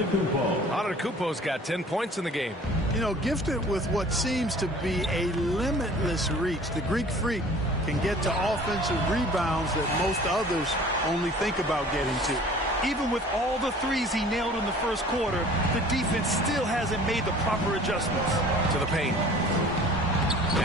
Antetokounmpo's got 10 points in the game. You know, gifted with what seems to be a limitless reach, the Greek Freak can get to offensive rebounds that most others only think about getting to. Even with all the threes he nailed in the first quarter, the defense still hasn't made the proper adjustments. To the paint.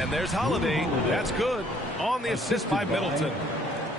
And there's Holiday. That's good. On the assist by Middleton.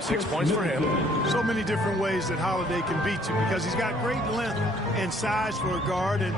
6 points for him. So many different ways that Holiday can beat you because he's got great length and size for a guard, and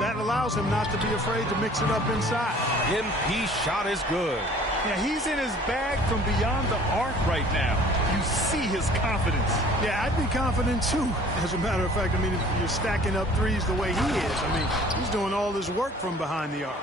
that allows him not to be afraid to mix it up inside. MP shot is good. Yeah, he's in his bag from beyond the arc right now. You see his confidence. Yeah, I'd be confident too. As a matter of fact, I mean, if you're stacking up threes the way he is, I mean, he's doing all his work from behind the arc.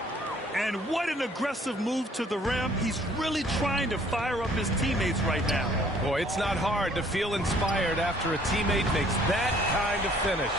And what an aggressive move to the rim. He's really trying to fire up his teammates right now. Boy, it's not hard to feel inspired after a teammate makes that kind of finish.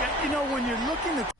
Yeah, you know, when you're looking at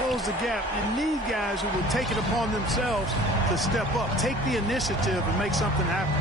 close the gap, you need guys who will take it upon themselves to step up, take the initiative, and make something happen.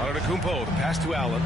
Antetokounmpo, the pass to Allen.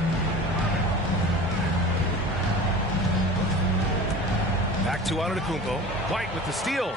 Back to Antetokounmpo. White with the steal.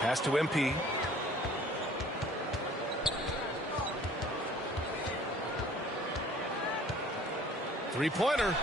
Pass to MP. Three-pointer.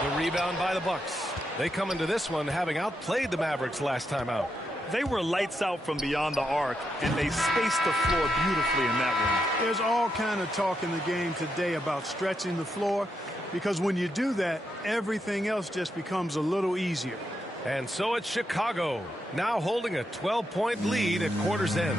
The rebound by the Bucks. They come into this one having outplayed the Mavericks last time out. They were lights out from beyond the arc, and they spaced the floor beautifully in that one. There's all kind of talk in the game today about stretching the floor, because when you do that, everything else just becomes a little easier. And so it's Chicago, now holding a 12-point lead at quarter's end.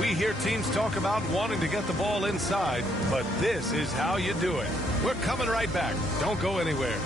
We hear teams talk about wanting to get the ball inside, but this is how you do it. We're coming right back. Don't go anywhere.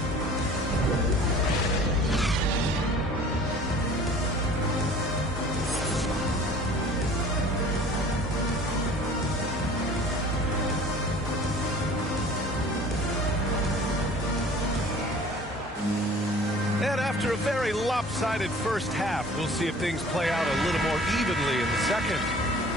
And after a very lopsided first half, we'll see if things play out a little more evenly in the second.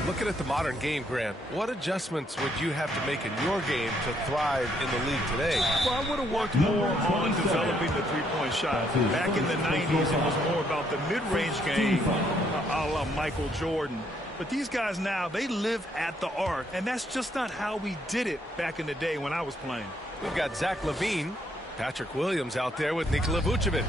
Looking at the modern game, Grant, what adjustments would you have to make in your game to thrive in the league today? Well, I would have worked more on developing the three-point shot. Back in the 90s, it was more about the mid-range game, a la Michael Jordan. But these guys now, they live at the arc, and that's just not how we did it back in the day when I was playing. We've got Zach LaVine, Patrick Williams out there with Nikola Vucevic.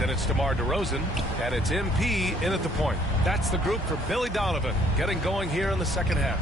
Then it's DeMar DeRozan, and it's MP in at the point. That's the group for Billy Donovan, getting going here in the second half.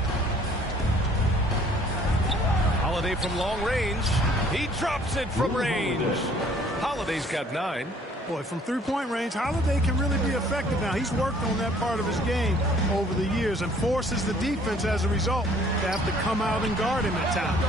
Holiday from long range. He drops it from range. Holiday's got 9. Boy, from three-point range, Holiday can really be effective now. He's worked on that part of his game over the years and forces the defense as a result to have to come out and guard him at times.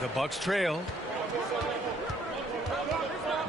The Bucks trail.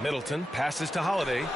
Middleton passes to Holiday.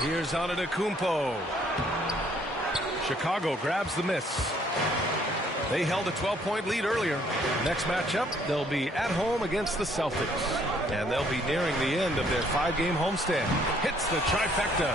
Here's Antetokounmpo. Chicago grabs the miss. They held a 12-point lead earlier. Next matchup, they'll be at home against the Celtics. And they'll be nearing the end of their 5-game homestand. Hits the trifecta.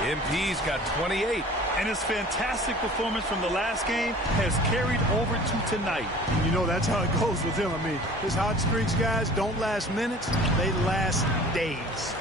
MP's got 28. And his fantastic performance from the last game has carried over to tonight. You know, that's how it goes with him. I mean, his hot streaks, guys, don't last minutes. They last days.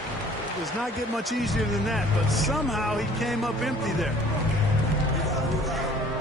It does not get much easier than that, but somehow he came up empty there.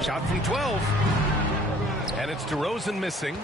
Shot from 12. And it's DeRozan missing.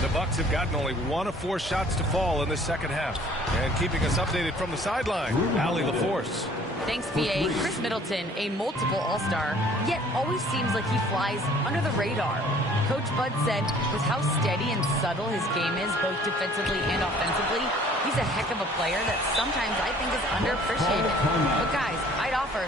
The Bucks have gotten only 1 of 4 shots to fall in the second half. And keeping us updated from the sideline, Allie LaForce. Thanks, BA. Chris Middleton, a multiple All-Star, yet always seems like he flies under the radar. Coach Bud said with how steady and subtle his game is, both defensively and offensively, he's a heck of a player that sometimes I think is underappreciated. But guys, I'd offer,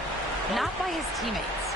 not by his teammates.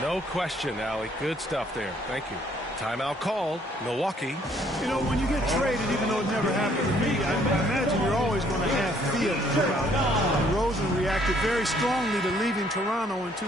No question, Allie. Good stuff there. Thank you. Timeout called. Milwaukee. You know, when you get traded, even though it never happened to me, I imagine you're always going to have feelings about it. Rosen reacted very strongly to leaving Toronto in 2.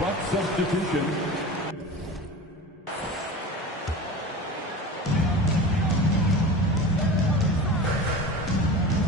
Buck substitution.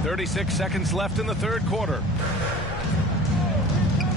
.36 seconds left in the third quarter.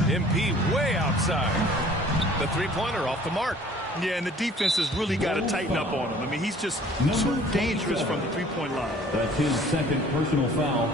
MP way outside. The three-pointer off the mark. Yeah, and the defense has really got to tighten up on him. I mean, he's just too dangerous from the three-point line. That's his second personal foul.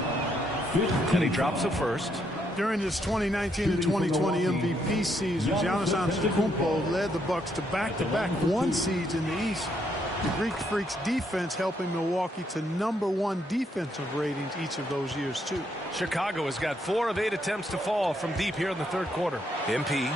And he drops the first. During this 2019 and 2020 MVP seasons, Giannis Antetokounmpo led the Bucks to back-to-back 1 seeds in the East. The Greek Freaks defense helping Milwaukee to #1 defensive ratings each of those years, too. Chicago has got 4 of 8 attempts to fall from deep here in the third quarter. MP.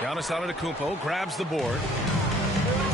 Giannis Antetokounmpo grabs the board.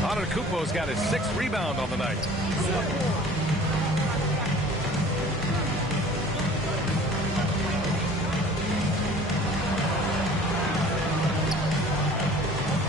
Antetokounmpo's got his 6th rebound on the night.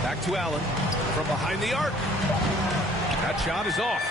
Back to Allen from behind the arc. That shot is off.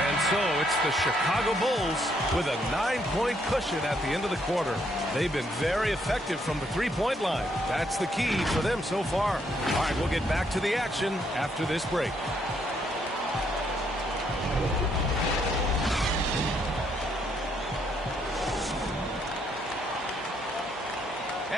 And so it's the Chicago Bulls with a 9-point cushion at the end of the quarter. They've been very effective from the three-point line. That's the key for them so far. All right, we'll get back to the action after this break.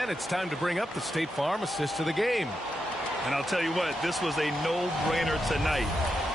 And it's time to bring up the State Farm assist of the game. And I'll tell you what, this was a no-brainer tonight.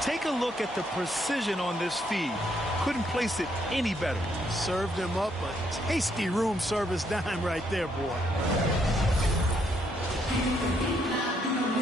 Take a look at the precision on this feed. Couldn't place it any better. Served him up a tasty room service dime right there, boy.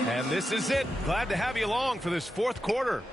And this is it. Glad to have you along for this fourth quarter.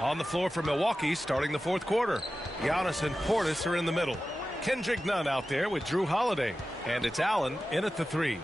On the floor for Milwaukee starting the fourth quarter. Giannis and Portis are in the middle. Kendrick Nunn out there with Drew Holiday. And it's Allen in at the 3.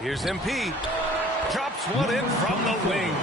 Here's MP. Drops one in from the wing.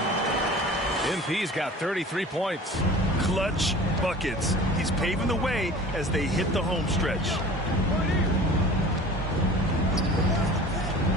MP's got 33 points. Clutch buckets. He's paving the way as they hit the home stretch.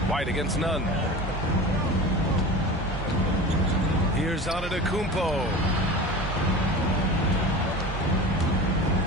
White against Nunn. Here's Antetokounmpo.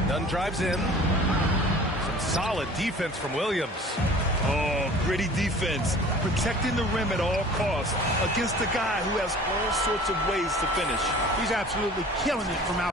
Nunn drives in. Some solid defense from Williams. Oh, gritty defense. Protecting the rim at all costs against a guy who has all sorts of ways to finish. He's absolutely killing it from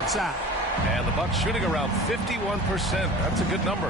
outside. And the Bucks shooting around 51%. That's a good number.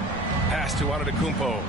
Pass to Antetokounmpo.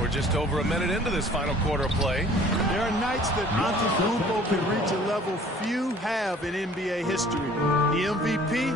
We're just over a minute into this final quarter of play. There are nights that Antetokounmpo can reach a level few have in NBA history. The MVP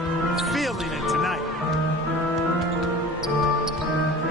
feeling it tonight.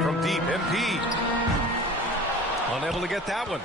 From deep, MP. Unable to get that one.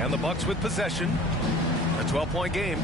And the Bucks with possession. A 12-point game.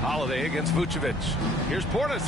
Holiday against Vucevic. Here's Portis.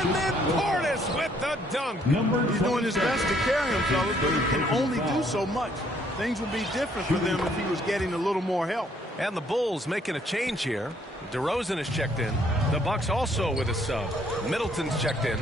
And then Portis with the dunk. He's doing his best to carry him, fellas, but he can only do so much. Things would be different for them if he was getting a little more help. And the Bulls making a change here. DeRozan is checked in. The Bucks also with a sub. Middleton's checked in.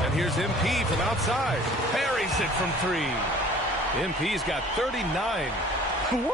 And here's MP from outside. Buries it from 3. MP's got 39. Woo!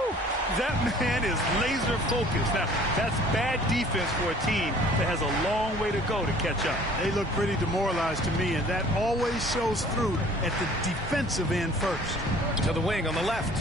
That man is laser focused. Now, that's bad defense for a team that has a long way to go to catch up. They look pretty demoralized to me, and that always shows through at the defensive end first. To the wing on the left.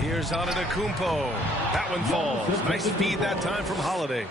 Here's Antetokounmpo. That one falls. Nice feed that time from Holiday.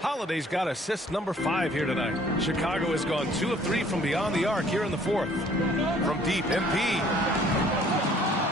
Holiday's got assist number 5 here tonight. Chicago has gone 2 of 3 from beyond the arc here in the fourth. From deep, MP.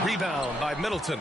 Rebound by Middleton.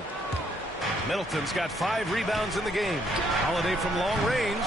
Middleton's got 5 rebounds in the game. Holiday from long range.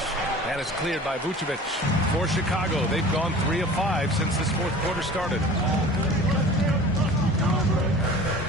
And it's cleared by Vucevic. For Chicago, they've gone 3 of 5 since this fourth quarter started.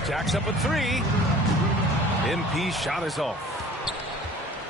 Jacks up at 3. MP's shot is off.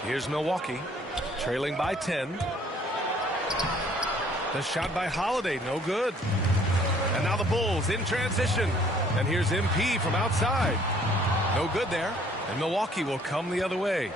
Here's Milwaukee. Trailing by 10. The shot by Holiday, no good. And now the Bulls in transition. And here's MP from outside. No good there. And Milwaukee will come the other way.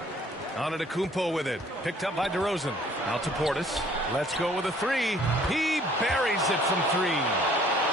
Antetokounmpo with it. Picked up by DeRozan. Out to Portis. Let's go with a 3. He buries it from 3.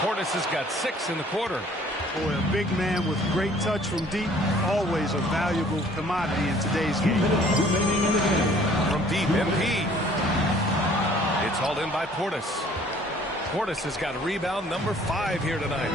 Portis has got 6 in the quarter. Boy, a big man with great touch from deep. Always a valuable commodity in today's game. From deep, MP. It's hauled in by Portis. Portis has got rebound number 5 here tonight.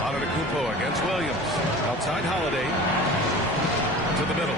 Antetokounmpo against Williams. Outside Holiday. To the middle.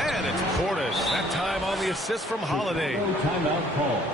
And it's Portis. That time on the assist from Holiday.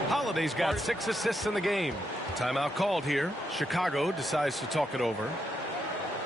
Holiday's got 6 assists in the game. Timeout called here. Chicago decides to talk it over.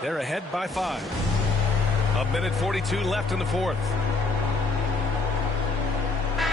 They're ahead by 5. A minute 42 left in the fourth.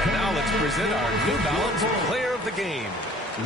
Now let's present our New Balance Player of the Game.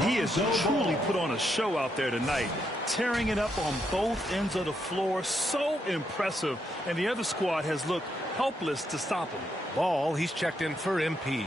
He has truly put on a show out there tonight, tearing it up on both ends of the floor. So impressive. And the other squad has looked helpless to stop him. Ball, he's checked in for MP.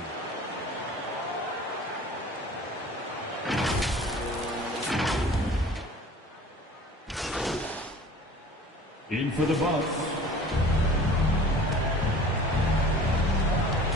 In for the Bucks.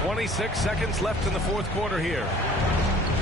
26 seconds left in the fourth quarter here.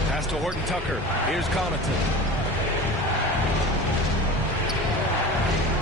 Pass to Horton Tucker. Here's Connaughton.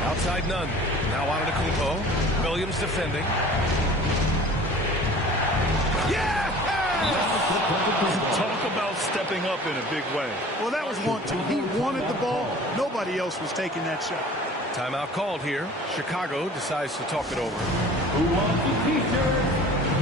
Outside Nunn. Now Antetokounmpo. Williams defending. Yeah! Talk about stepping up in a big way. Well, that was want to. He wanted the ball. Nobody else was taking that shot. Timeout called here. Chicago decides to talk it over. Who wants the t-shirt?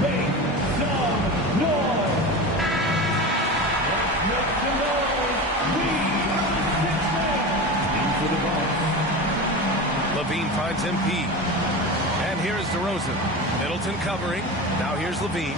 Make some noise. Let's make some noise. We in for the Bucks. Levine finds MP. And here's DeRozan. Middleton covering. Now here's Levine.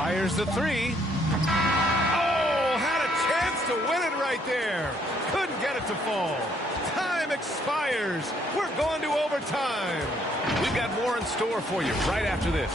Fires the three. Oh, had a chance to win it right there. Couldn't get it to fall. Time expires. We're going to overtime. We've got more in store for you right after this.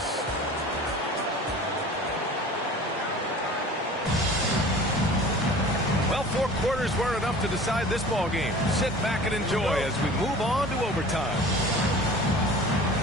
Well, 4 quarters weren't enough to decide this ball game. Sit back and enjoy as we move on to overtime.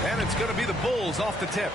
And it's going to be the Bulls off the tip.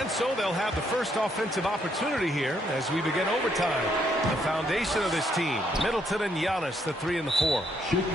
And so they'll have the first offensive opportunity here as we begin overtime. The foundation of this team, Middleton and Giannis, the 3 and the 4.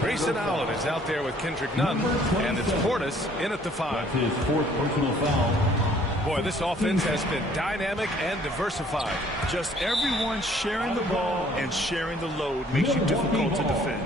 Grayson Allen is out there with Kendrick Nunn, and it's Portis in at the 5. His 4th personal foul. Boy, this offense has been dynamic and diversified. Just everyone sharing the ball and sharing the load makes you difficult to defend.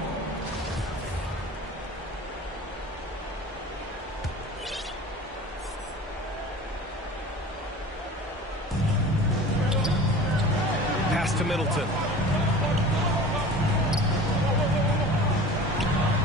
Pass to Middleton.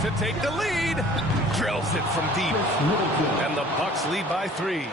To take the lead. Drills it from deep. And the Bucks lead by 3.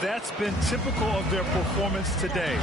That's been typical of their performance today.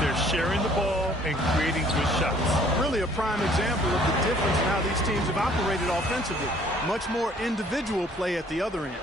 They're sharing the ball and creating good shots. Really a prime example of the difference in how these teams have operated offensively. Much more individual play at the other end.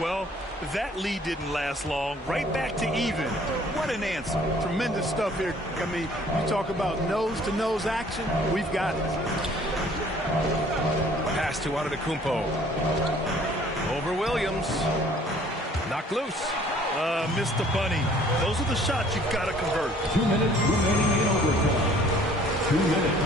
Well, that lead didn't last long. Right back to even. What an answer. Tremendous stuff here. I mean, you talk about nose-to-nose action. We've got it. Pass to Antetokounmpo. Over Williams. Knocked loose. Mr. Bunny. Those are the shots you've got to convert. 2 minutes remaining in overtime. 2 minutes.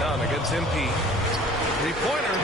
None against MP. 3-pointer.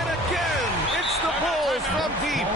And again, it's the Bulls from deep.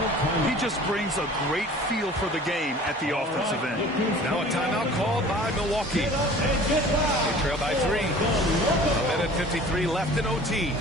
He just brings a great feel for the game at the offensive end. Now a timeout called by Milwaukee. They trail by 3. 1:53 left in OT.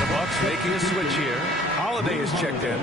The Bucks making a switch here. Holiday is checked in.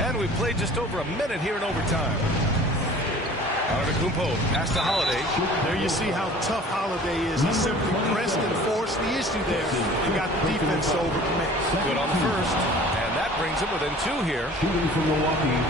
And we've played just over a minute here in overtime. Antetokounmpo, pass to Holiday. There you see how tough Holiday is. He simply pressed and forced the issue there and got the defense to overcommit. Good on the first. And that brings him within 2 here. Shooting from Milwaukee.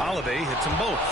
Holiday hits them both.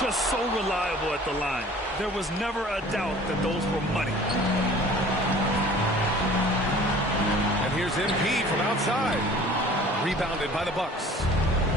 Just so reliable at the line. There was never a doubt that those were money. And here's MP from outside. Rebounded by the Bucks.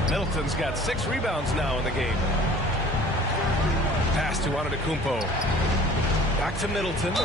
Middleton's got 6 rebounds now in the game. Pass to Antetokounmpo. Back to Middleton.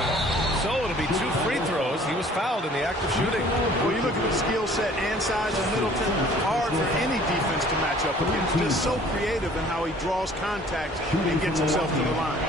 So it'll be 2 free throws. He was fouled in the act of shooting. Well, you look at the skill set and size of Middleton. Hard for any defense to match up against. Just so creative in how he draws contact and gets himself to the line.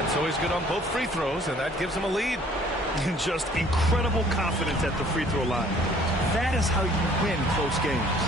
And so he's good on both free throws, and that gives him a lead. And just incredible confidence at the free throw line. That is how you win close games.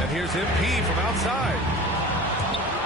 And here's MP from outside.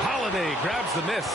Holiday grabs the miss.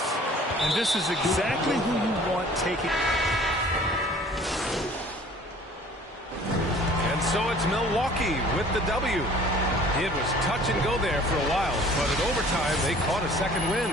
And this is exactly who you want taking. And so it's Milwaukee with the W. It was touch and go there for a while, but in overtime, they caught a second win.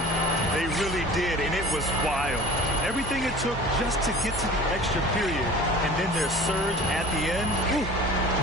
They really did, and it was wild. Everything it took just to get to the extra period, and then their surge at the end.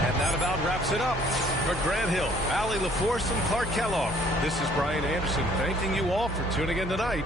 And that about wraps it up. For Grant Hill, Allie LaForce, and Clark Kellogg, this is Brian Anderson thanking you all for tuning in tonight.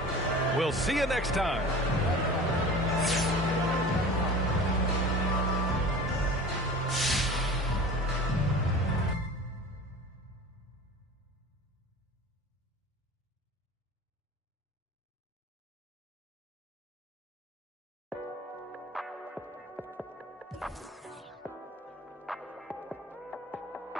We'll see you next time.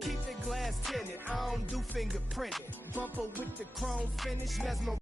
Keep the glass tinted, I don't do fingerprinting. Bumper with the chrome finish, mesmer.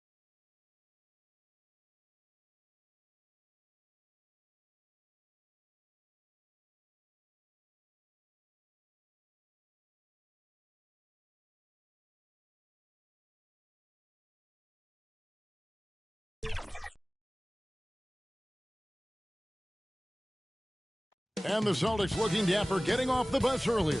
And the Celtics looking dapper, getting off the bus earlier.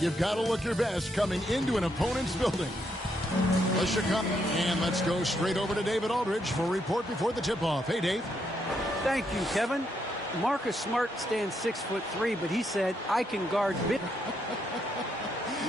You've got to look your best coming into an opponent's building. And let's go straight over to David Aldridge for a report before the tip-off. Hey, Dave. Thank you, Kevin. Marcus Smart stands 6'3", but he said, I can guard big.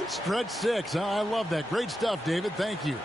Stretch 6. I love that. Great stuff, David. Thank you.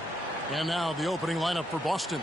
And now the opening lineup for Boston.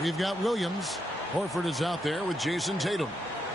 We've got Williams. Horford is out there with Jason Tatum.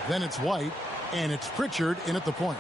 Then it's White, and it's Pritchard in at the point.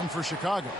And for Chicago,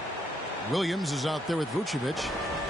Williams is out there with Vucevic.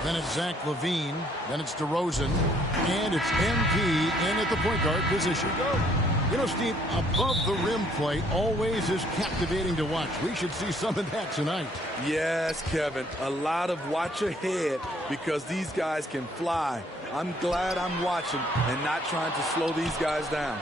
Then it's Zach LaVine. Then it's DeRozan. And it's MP in at the point guard position. You know, Steve, above the rim play always is captivating to watch. We should see some of that tonight. Yes, Kevin. A lot of watch ahead because these guys can fly. I'm glad I'm watching and not trying to slow these guys down.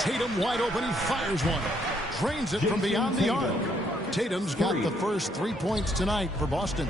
Tatum wide open. He fires one. Drains it from beyond the arc. Tatum's got the first 3 points tonight for Boston.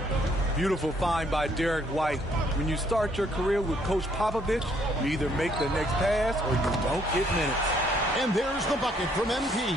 Beautiful find by Derek White. When you start your career with Coach Popovich, you either make the next pass or you don't get minutes. And there's the bucket from MP.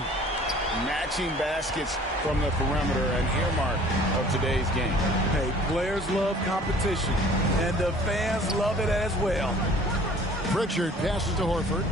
Matching baskets from the perimeter, an earmark of today's game. Hey, players love competition, and the fans love it as well. Pritchard passes to Horford.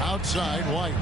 Outside, White.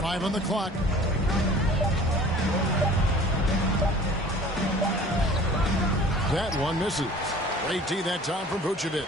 5 on the clock. That one misses. Great D that time from Vucevic.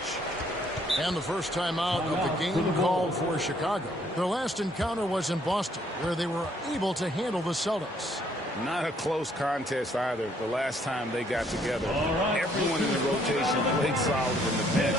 And the first time out of the game called for Chicago. Their last encounter was in Boston, where they were able to handle the Celtics. Not a close contest either. The last time they got together, everyone in the rotation played solid, and the bench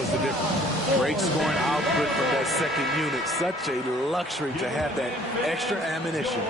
was the difference. Great scoring output from that second unit. Such a luxury to have that extra ammunition.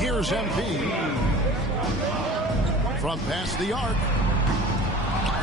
Here's MP. From past the arc.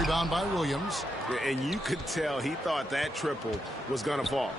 Rebound by Williams. And you could tell he thought that triple was going to fall.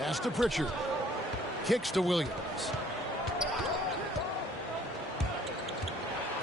Pass to Pritchard. Kicks to Williams.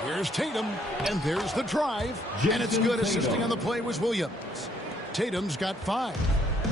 Here's Tatum, and there's the drive. And it's good. Assisting on the play was Williams. Tatum's got 5.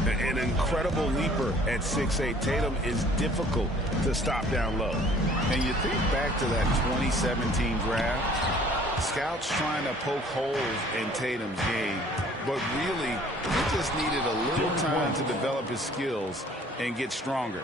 An incredible leaper at 6'8". Tatum is difficult to stop down low. And you think back to that 2017 draft, scouts trying to poke holes in Tatum's game, but really, he just needed a little time to develop his skills and get stronger.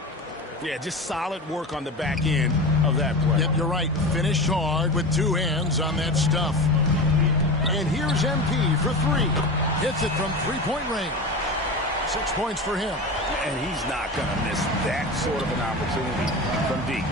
Yeah, just solid work on the back end of that play. Yep, you're right. Finished hard with 2 hands on that stuff. And here's MP for 3. Hits it from 3-point range. 6 points for him. And he's not going to miss that sort of an opportunity from deep.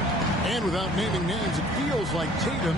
And without naming names, it feels like Tatum,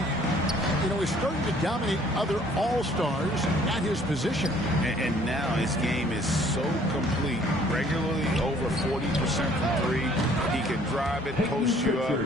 you know, is starting to dominate other all-stars at his position. And now his game is so complete. Regularly over 40% from 3. He can drive it, post you up.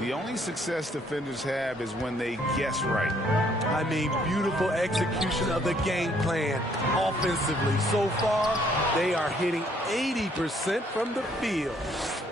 The only success defenders have is when they guess right. I mean, beautiful execution of the game plan offensively. So far, they are hitting 80% from the field.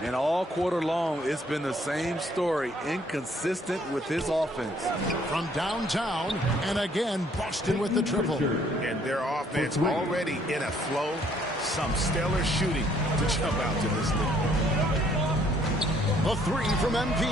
And all quarter long, it's been the same story, inconsistent with his offense. From downtown, and again, Boston with the triple. And their offense already in a flow. Some stellar shooting to jump out to this league. A 3 from MP.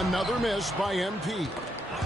Another miss by MP.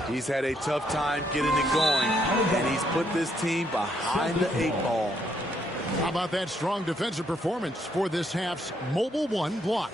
He's had a tough time getting it going, and he's put this team behind the 8 ball. How about that strong defensive performance for this half's Mobile 1 block?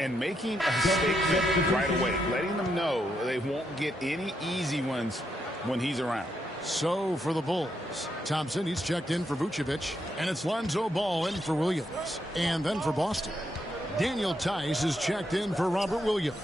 And making a statement right away, letting them know they won't get any easy ones when he's around. So for the Bulls, Thompson, he's checked in for Vucevic, and it's Lonzo Ball in for Williams. And then for Boston, Daniel Tice is checked in for Robert Williams.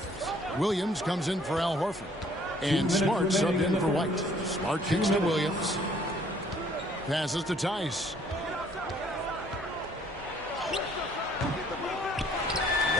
Williams comes in for Al Horford. And Smart subbed in for White. Smart kicks to Williams. Passes to Tice.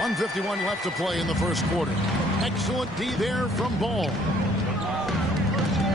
1:51 left to play in the first quarter. Excellent D there from Ball.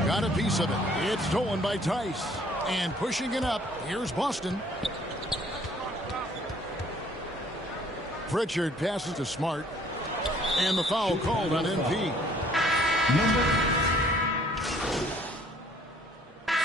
Got a piece of it. It's stolen by Tice. And pushing it up, here's Boston. Pritchard passes to Smart. And the foul called on MP.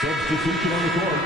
Substitution on the court.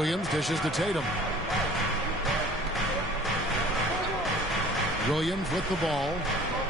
Williams dishes to Tatum. Williams with the ball.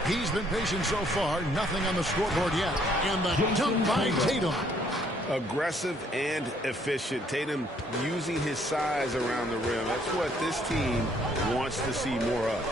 He's been patient so far. Nothing on the scoreboard yet. And the dunk by Tatum. Aggressive and efficient. Tatum using his size around the rim. That's what this team wants to see more of.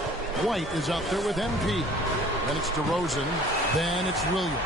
White is out there with MP. Then it's DeRozan. Then it's Williams.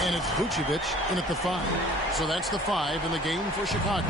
And it's Vucevic in at the 5. So that's the 5 in the game for Chicago.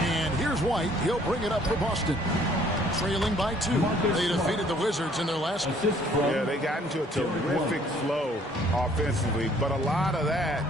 And here's White. He'll bring it up for Boston. Trailing by 2. They defeated the Wizards in their last game. Yeah, they got into a terrific flow offensively, but a lot of that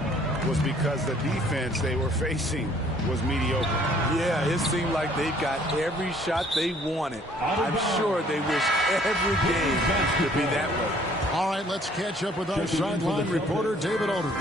was because the defense they were facing was mediocre. Yeah, it seemed like they got every shot they wanted. I'm sure they wish every game could be that way. All right, let's catch up with our sideline reporter, David Alder.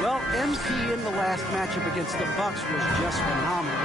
Well, MP in the last matchup against the Bucks was just phenomenal.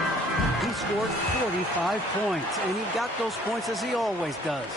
He scored 45 points, and he got those points as he always does,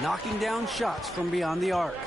knocking down shots from beyond the arc.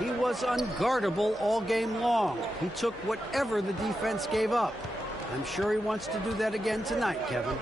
He was unguardable all game long. He took whatever the defense gave up. I'm sure he wants to do that again tonight, Kevin.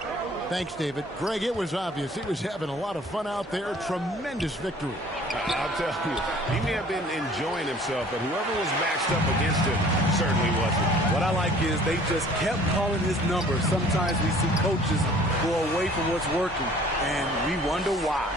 Thanks, David. Greg, it was obvious. He was having a lot of fun out there. Tremendous victory. I'll tell you, he may have been enjoying himself, but whoever was matched up against him certainly wasn't. What I like is they just kept calling his number. Sometimes we see coaches go away from what's working, and we wonder why.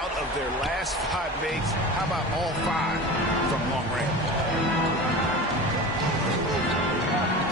Out of their last 5 makes, how about all 5 from long range?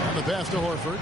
On the pass to Horford.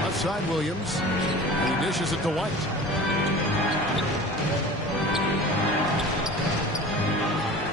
Left side, Williams. He dishes it to White.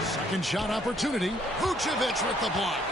Second shot opportunity. Vucevic with the block.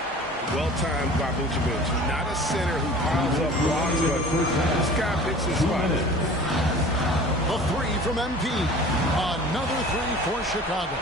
Well-timed by Vucevic. Not a center who piles up blocks, but this guy picks his spot. A 3 from MP. Another 3 for Chicago.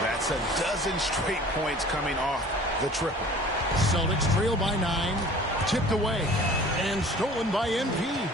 That's a dozen straight points coming off the triple. Celtics trail by 9. Tipped away. And stolen by MP.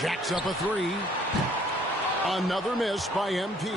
Jacks up a 3. Another miss by MP.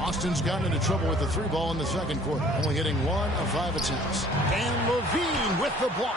Austin's gotten into trouble with the 3 ball in the second quarter, only hitting 1 of 5 attempts. And Levine with the block.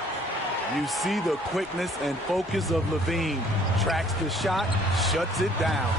You see the quickness and focus of Levine. Tracks the shot, shuts it down.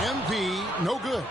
MP, no good.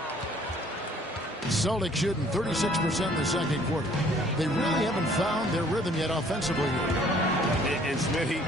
Celtics shooting 36% in the second quarter. They really haven't found their rhythm yet offensively. And Smitty,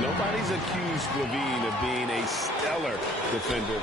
nobody's accused Levine of being a stellar defender,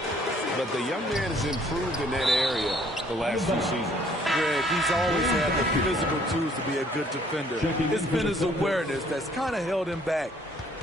but the young man has improved in that area the last 2 seasons. Greg, he's always had the physical tools to be a good defender. It's been his awareness that's kind of held him back.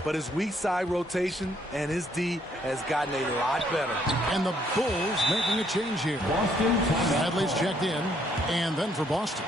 But his weak side rotation and his D has gotten a lot better. And the Bulls making a change here. Bradley's checked in, and then for Boston.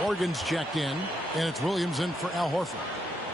Morgan's checked in, and it's Williams in for Al Horford.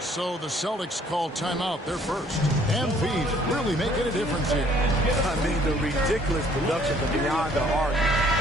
So the Celtics call timeout. They're first. MP's really making a difference here. I mean, the ridiculous production from beyond the arc.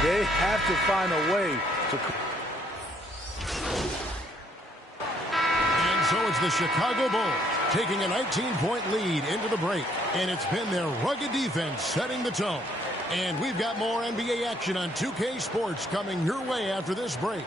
They have to find a way to... And so it's the Chicago Bulls taking a 19-point lead into the break. And it's been their rugged defense setting the tone. And we've got more NBA action on 2K Sports coming your way after this break.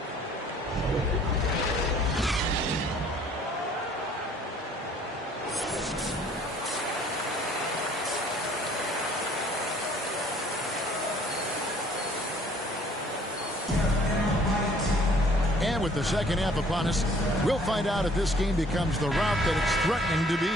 And with the second half upon us, we'll find out if this game becomes the route that it's threatening to be.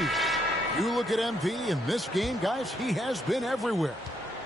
You look at MP in this game, guys, he has been everywhere.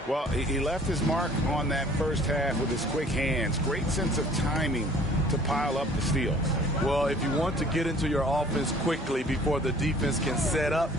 Well, he left his mark on that first half with his quick hands. Great sense of timing to pile up the steals. Well, if you want to get into your offense quickly before the defense can set up,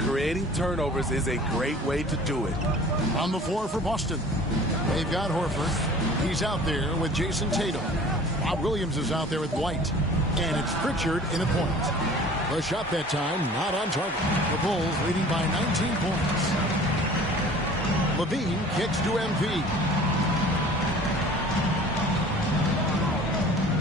creating turnovers is a great way to do it. On the floor for Boston, they've got Horford. He's out there with Jason Tatum. Bob Williams is out there with White. And it's Pritchard in a point. The shot that time not on target. The Bulls leading by 19 points. Levine kicks to MP.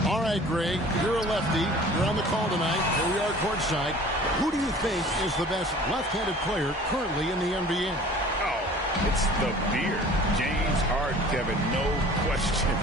All right, Greg, you're a lefty. You're on the call tonight. Here we are courtside. Who do you think is the best left-handed player currently in the NBA? Oh, it's the beard. James Harden, Kevin, no question.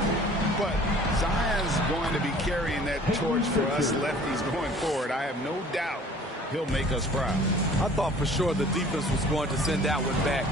But Zion's going to be carrying that torch for us lefties going forward. I have no doubt he'll make us proud. I thought for sure the defense was going to send that one back,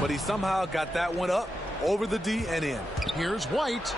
but he somehow got that one up over the D and in. Here's White.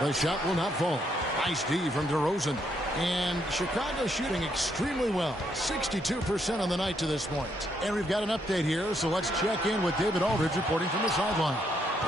The shot will not fall. Nice D from DeRozan. And Chicago shooting extremely well. 62% on the night to this point. And we've got an update here, so let's check in with David Aldridge reporting from the sideline.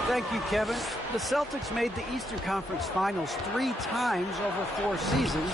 Thank you, Kevin. The Celtics made the Eastern Conference Finals 3 times over 4 seasons,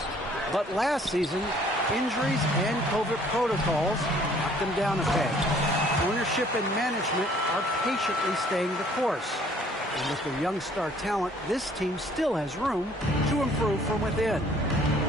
but last season, injuries and COVID protocols knocked them down a peg. Ownership and management are patiently staying the course. And with the young star talent, this team still has room to improve from within.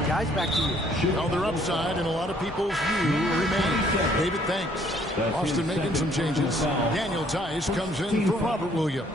Guys, back to you. Well, their upside and a lot of people's view remain. David, thanks. Boston making some changes. Daniel Tice comes in for Robert Williams.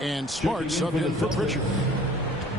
And Smart subbed in for Pritchard.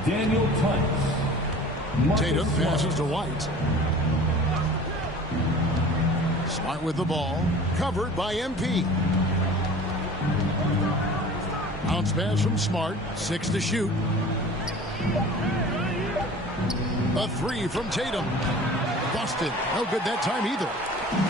Daniel Tice. Tatum passes to White. Smart with the ball. Covered by MP. Bounce pass from Smart. 6 to shoot. A 3 from Tatum. Busted. No good that time either.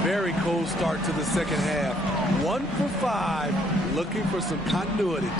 Very cold start to the second half. 1 for 5. Looking for some continuity.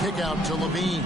Kick out to Levine.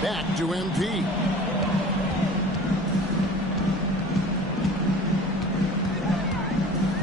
Back to MP.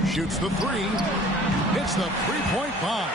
Shoots the 3. Hits the three-point bomb.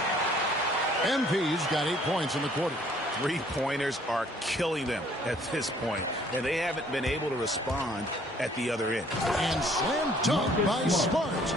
MP's got 8 points in the quarter. Three-pointers are killing them at this point, and they haven't been able to respond at the other end. And slam dunk by Smart.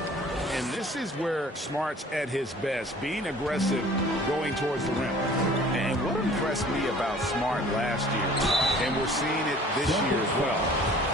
And this is where Smart's at his best, being aggressive, going towards the rim. And what impressed me about Smart last year, and we're seeing it this year as well,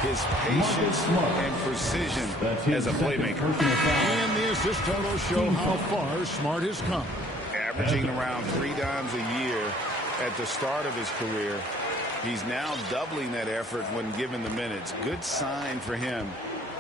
his patience and precision as a playmaker. And the assist totals show how far Smart has come. Averaging around 3 dimes a year at the start of his career. He's now doubling that effort when given the minutes. Good sign for him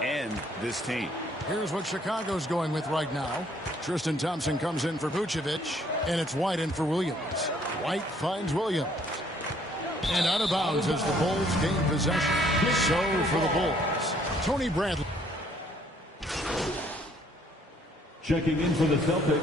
and this team. Here's what Chicago's going with right now. Tristan Thompson comes in for Vucevic, and it's White in for Williams. White finds Williams. And out of bounds as the Bulls gain possession. So for the Bulls, Tony Bradley. Checking in for the Celtics.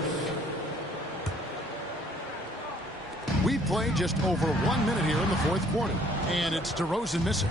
We've played just over 1 minute here in the fourth quarter, and it's DeRozan missing.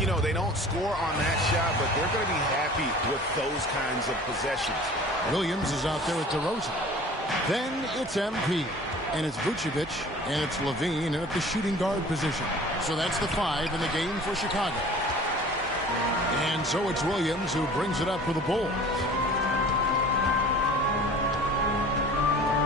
You know, they don't score on that shot, but they're going to be happy with those kinds of possessions. Williams is out there with DeRozan. Then it's MP, and it's Vucevic, and it's Levine at the shooting guard position. So that's the 5 in the game for Chicago. And so it's Williams who brings it up for the Bulls.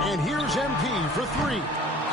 And here's MP for 3.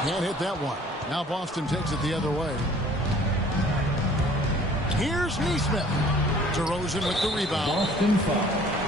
Can't hit that one. Now Boston takes it the other way. Here's Nesmith. DeRozan with the rebound.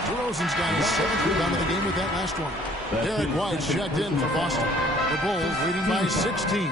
DeRozan's got his 7th rebound of the game with that last one. Derek White's checked in for Boston. The Bulls leading by 16.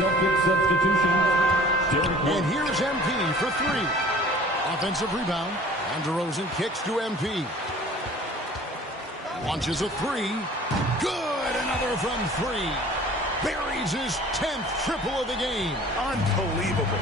Celtics substitution. And here's MP for 3. Offensive rebound. And DeRozan kicks to MP. Launches a 3. Good. Another from 3. Buries his 10th triple of the game. Unbelievable.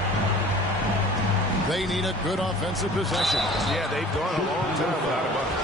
They need a good offensive possession. Yeah, they've gone a long time without a bucket.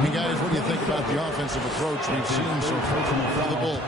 Hey, guys, what do you think about the offensive approach we've seen so far from the Bulls?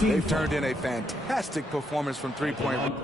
They've turned in a fantastic performance from three-point range.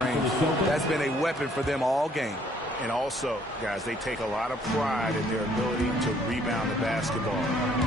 That's been a weapon for them all game. And also, guys, they take a lot of pride in their ability to rebound the basketball,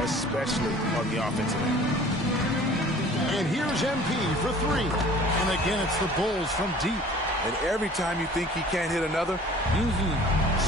especially on the offensive end. And here's MP for 3. And again, it's the Bulls from deep. And every time you think he can't hit another,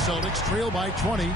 Celtics trail by 20.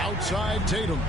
Outside Tatum.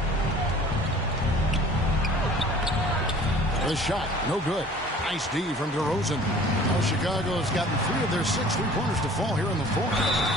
The shot, no good. Nice D from DeRozan. Now Chicago has gotten 3 of their 6 3-pointers to fall here in the fourth.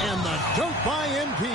And the dunk by MP.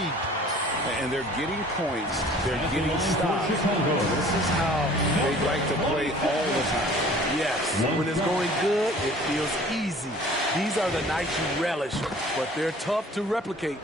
And they're getting points. They're getting stops. This is how they like to play all the time. Yes, when it's going good, it feels easy. These are the nights you relish, but they're tough to replicate.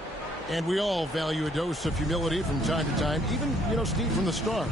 And we all value a dose of humility from time to time, even, Steve, from the stars.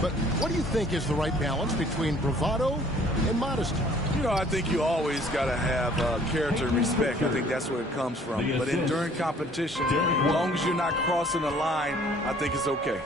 But what do you think is the right balance between bravado and modesty? You know, I think you always got to have character and respect. I think that's where it comes from. But during competition, as long as you're not crossing the line, I think it's okay.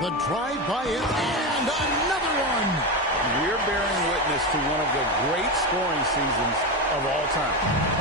The drive by it, and another one. We're bearing witness to one of the great scoring seasons of all time.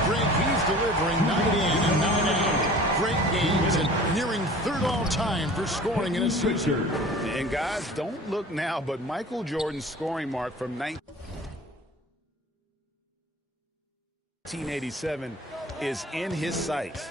Greg, he's delivering 9 in and 9 out. Great games and nearing third all-time for scoring in a season. And guys, don't look now, but Michael Jordan's scoring mark from 1987 is in his sights.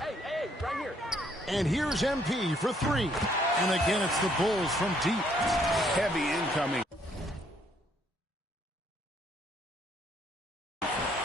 Hey, right here. And here's MP for 3. And again, it's the Bulls from deep. Heavy incoming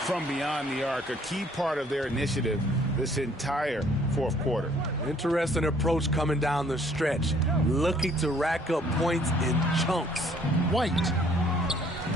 from beyond the arc, a key part of their initiative this entire fourth quarter. Interesting approach coming down the stretch, looking to rack up points in chunks. White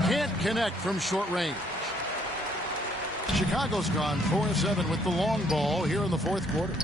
can't connect from short range. Chicago's gone 4-7 with the long ball here in the fourth quarter.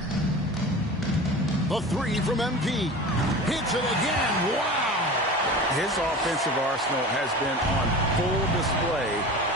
The 3 from MP. Hits it again. Wow! His offensive arsenal has been on full display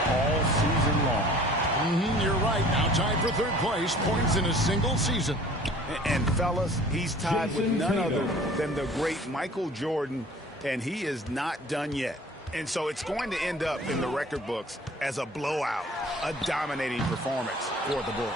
all season long. You're right. Now tied for third place. Points in a single season. And fellas, he's tied with none other than the great Michael Jordan, and he is not done yet. And so it's going to end up in the record books as a blowout, a dominating performance for the Bulls.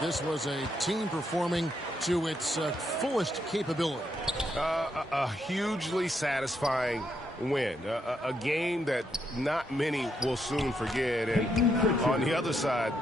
This was a team performing to its fullest capability. A hugely satisfying win, a game that not many will soon forget, and on the other side,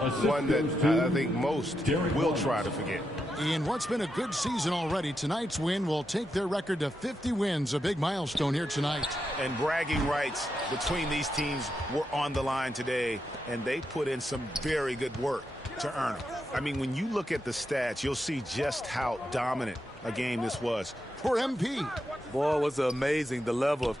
one that I think most will try to forget. In what's been a good season already, tonight's win will take their record to 50 wins, a big milestone here tonight. And bragging rights between these teams were on the line today, and they put in some very good work to earn them. I mean, when you look at the stats, you'll see just how dominant a game this was. For MP. Boy, it was amazing the level of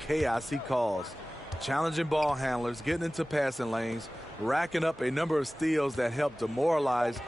chaos he caused. Challenging ball handlers, getting into passing lanes, racking up a number of steals that helped demoralize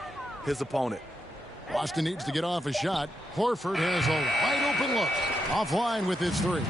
his opponent. Boston needs to get off a shot. Horford has a wide open look. Offline with his 3.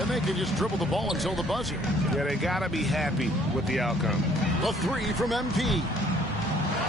And they can just dribble the ball until the buzzer. Yeah, they got to be happy with the outcome. The 3 from MP.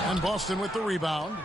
And Boston with the rebound.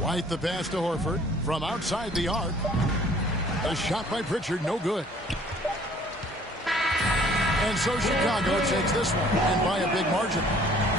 White the pass to Horford from outside the arc. A shot by Pritchard, no good. And so Chicago takes this one, and by a big margin.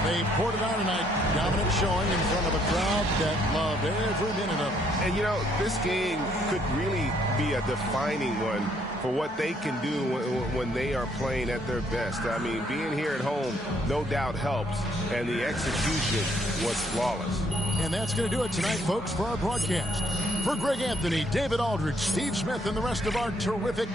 They poured it on tonight. Dominant showing in front of a crowd that loved every minute of it. And, you know, this game could really be a defining one for what they can do when they are playing at their best. I mean, being here at home, no doubt helps, and the execution was flawless. And that's going to do it tonight, folks, for our broadcast. For Greg Anthony, David Aldridge, Steve Smith, and the rest of our terrific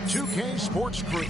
2K Sports crew,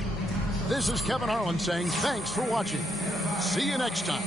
this is Kevin Harlan saying thanks for watching. See you next time.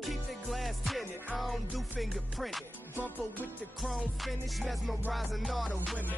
Keep the glass tinted, I don't do fingerprinting. Bumper with the chrome finish, mesmerizing all the women.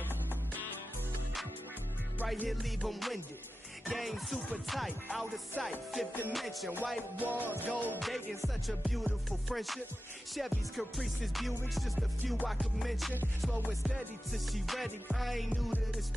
Right here, leave them winded. Game super tight, out of sight, fifth dimension. White walls, gold dating, such a beautiful friendship. Chevys, Caprices, Buicks, just a few I could mention. Slow and steady till she ready, I ain't new to this.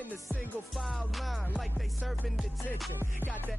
In the single file line, like they serving detention. Got that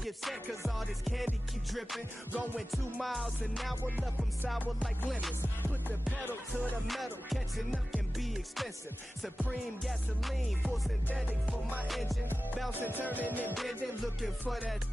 get set cause all this candy keep dripping. Going 2 miles an hour, left them sour like lemons. Put the pedal to the metal, catching up can be expensive. Supreme gasoline, full synthetic for my engine. Bouncing, turning and bending, looking for that.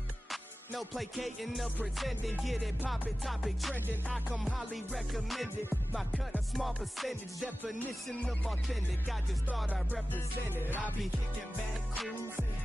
No placating, no pretending. Get it poppin', topic trending. I come highly recommended. My cut a small percentage. Definition of authentic. I just thought I represented. I be kicking back, cruising.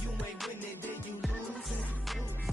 You ain't winning, then you losing.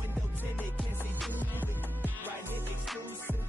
Window tinted, can't see through it. Right here, exclusive.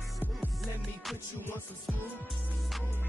Let me put you on some smooth.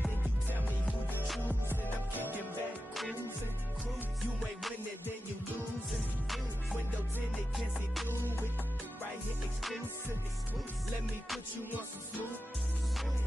Then you tell me who you choosing. I'm kicking back, cruising. You ain't winning, then you losing. Window tinted, can't see through it. Right here, exclusive. Let me put you on some smooth.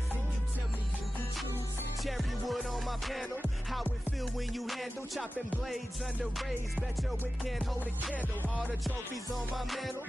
Then you tell me who you choose. Cherry wood on my panel. How it feel when you handle chopping blades under rays. Bet your whip can't hold a candle. All the trophies on my mantle.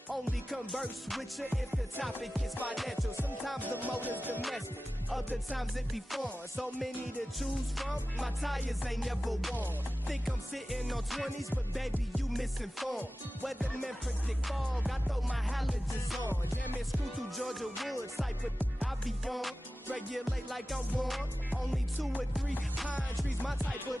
Only converse with you if the topic is financial. Sometimes the motive's domestic, other times it be foreign. So many to choose from, my tires ain't never worn. Think I'm sitting on 20s, but baby, you misinformed. Weathermen predict fog, I throw my halogens on. Jamming screw through Georgia woods, type of I be on. Regulate like I'm warm. Only 2 or 3 pine trees, my type of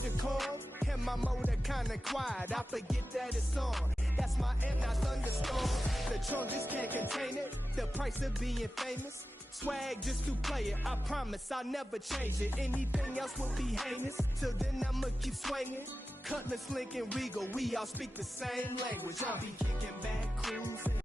decorum. And my motor kinda quiet, I forget that it's on. That's my amp, not thunderstorm. The trunk just can't contain it. The price of being famous. Swag just to play it. I promise I'll never change it. Anything else would be heinous. Till then I'ma keep swinging. Cutlass, Lincoln, Regal. We all speak the same language. I'll be kicking back, cruising.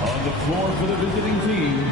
On the floor for the visiting team,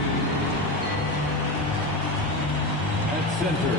at center,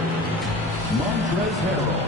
Montrezl Harrell.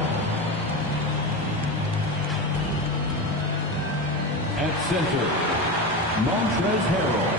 At center, Montrezl Harrell.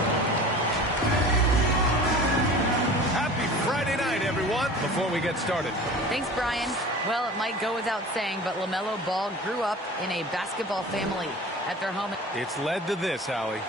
Happy Friday night, everyone. Before we get started. Thanks, Brian. Well, it might go without saying, but LaMelo Ball grew up in a basketball family at their home. It's led to this, Allie.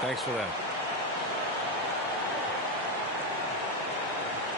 Thanks for that.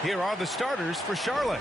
Here are the starters for Charlotte.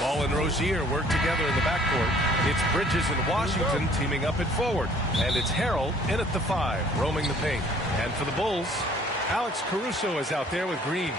Ball and Rozier work together in the backcourt. It's Bridges and Washington teaming up at forward. And it's Harrell in at the 5, roaming the paint. And for the Bulls, Alex Caruso is out there with Green.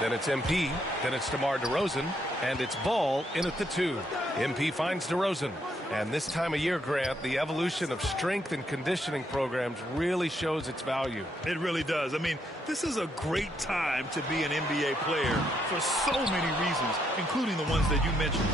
Then it's MP, then it's DeMar DeRozan, and it's Ball in at the 2. MP finds DeRozan. And this time of year, Grant, the evolution of strength and conditioning programs really shows its value. It really does. I mean, this is a great time to be an NBA player for so many reasons, including the ones that you mentioned.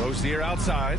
Rozier outside.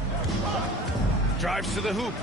Drives to the hoop.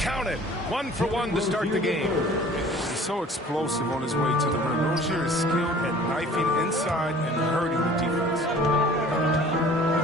Count it. 1 for 1 to start the game. He's so explosive on his way to the rim. Rozier is skilled at knifing inside and hurting the defense.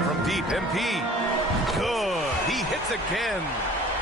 From deep, MP. Good. He hits again.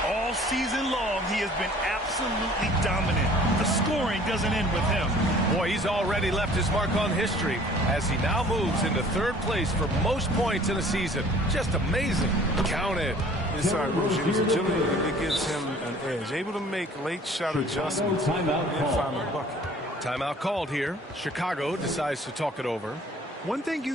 All season long, he has been absolutely dominant. The scoring doesn't end with him. Boy, he's already left his mark on history as he now moves into 3rd place for most points in a season. Just amazing. Count it. Inside Rozier's agility, it gives him an edge. Able to make late shot adjustments and find a bucket. Timeout called here. Chicago decides to talk it over. One thing you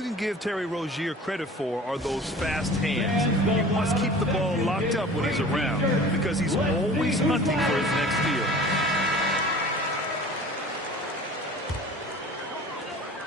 can give Terry Rozier credit for are those fast hands. He must keep the ball locked up when he's around because he's always hunting for his next steal.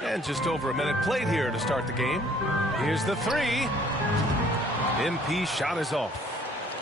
And just over a minute played here to start the game. Here's the 3. MP shot is off.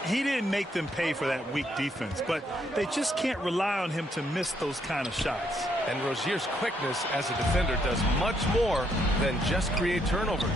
He didn't make them pay for that weak defense, but they just can't rely on him to miss those kind of shots. And Rozier's quickness as a defender does much more than just create turnovers.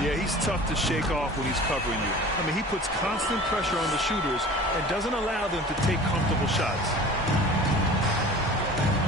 Yeah, he's tough to shake off when he's covering you. I mean, he puts constant pressure on the shooters and doesn't allow them to take comfortable shots.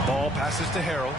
Ball passes to Harrell.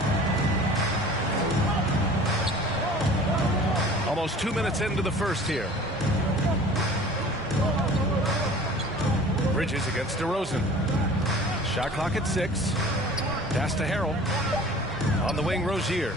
Almost 2 minutes into the first here. Bridges against DeRozan. Shot clock at 6. Pass to Harrell. On the wing, Rozier.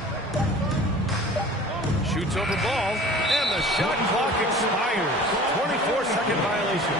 Shoots over ball, and the shot clock expires. 24-second violation.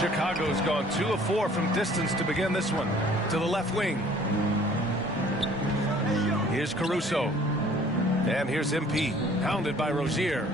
Chicago's gone 2 of 4 from distance to begin this one. To the left wing. Here's Caruso. And here's MP, hounded by Rozier.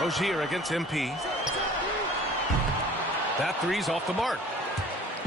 Rozier against MP. That three's off the mark.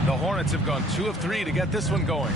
The Hornets have gone 2 of 3 to get this one going.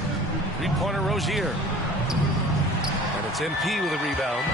Three-pointer Rozier. And it's MP with a rebound.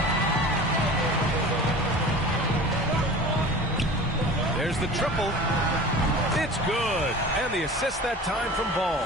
There's the triple. It's good. And the assist that time from Ball.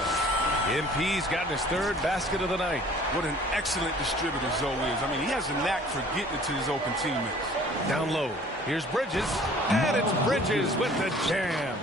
MP's gotten his 3rd basket of the night. What an excellent distributor Zoe is. I mean, he has a knack for getting it to his open teammates. Down low. Here's Bridges. And it's Bridges with the jam.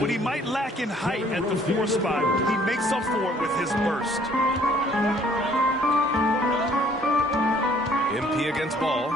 When he might lack in height at the 4 spot, he makes up for it with his burst. MP against Ball.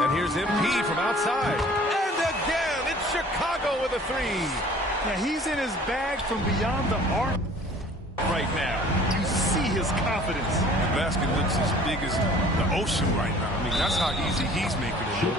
And here's MP from outside. And again, it's Chicago with a 3. Yeah, he's in his bag from beyond the arc right now. You see his confidence. The basket looks as big as the ocean right now. I mean, that's how easy he's making it look.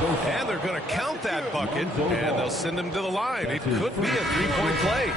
And they're going to count that bucket, and they'll send him to the line. It could be a 3-point play.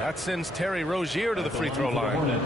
That sends Terry Rozier to the free throw line.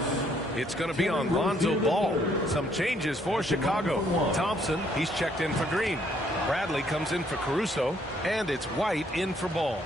It's going to be on Lonzo Ball. Some changes for Chicago. Thompson, he's checked in for Green. Bradley comes in for Caruso, and it's White in for Ball.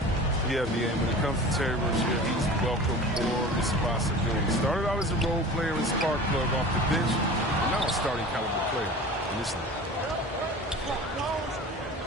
Yeah, when it comes to Terry Rozier, he's welcome more responsibility. Started out as a role player and spark plug off the bench, and now a starting caliber player in this league.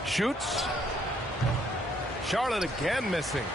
Shoots. Charlotte again missing.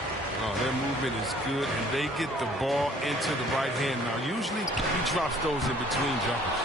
Oh, their movement is good, and they get the ball into the right hand. Now, usually he drops those in between jumpers.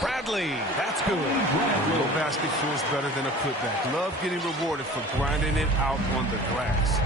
Bradley, that's good. No basket feels better than a putback. Love getting rewarded for grinding it out on the glass.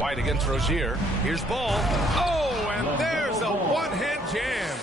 White against Rozier. Here's Ball. Oh, and there's a one-hand jam.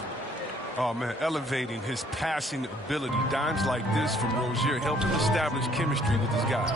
Oh, man, elevating his passing ability. Dimes like this from Rozier help him establish chemistry with his guys.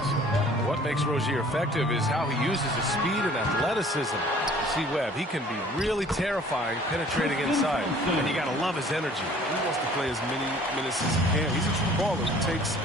What makes Rozier effective is how he uses his speed and athleticism. You see Webb, he can be really terrifying penetrating inside, and you got to love his energy. He wants to play as many minutes as he can. He's a true baller who takes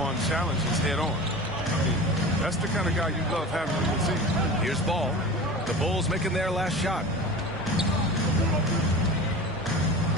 on challenges head on. I mean, that's the kind of guy you love having in the team. Here's Ball. The Bulls making their last shot.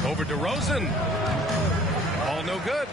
Over to Rosen. All no good.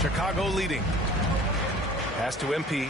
Chicago leading. Pass to MP.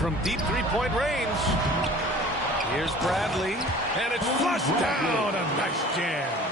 From deep three-point range. Here's Bradley. And it's flushed down. A nice jam.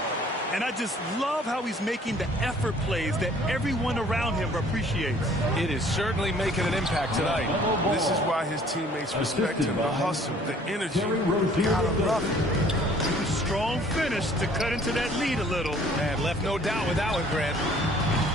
And I just love how he's making the effort plays that everyone around him appreciates. It is certainly making an impact tonight. This is why his teammates respect him. The hustle, the energy. Gotta love it. Strong finish to cut into that lead a little. And left no doubt with that one, Grant.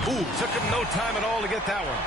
Ooh, took him no time at all to get that one.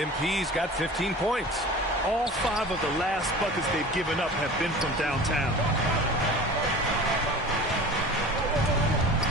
MP's got 15 points. All 5 of the last buckets they've given up have been from downtown.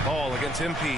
Ball against MP.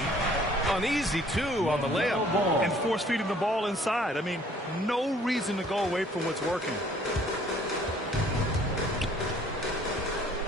Uneasy, too, on the layup. And force-feeding the ball inside. I mean, no reason to go away from what's working.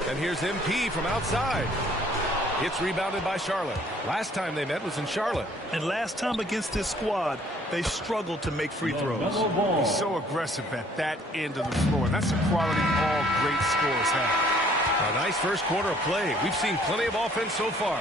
And here's MP from outside. It's rebounded by Charlotte. Last time they met was in Charlotte. And last time against this squad, they struggled to make free throws. He's so aggressive at that end of the floor. And that's a quality all great scorers have. A nice first quarter of play. We've seen plenty of offense so far.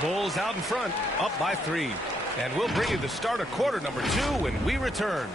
Bulls out in front, up by 3. And we'll bring you the start of quarter number 2 when we return.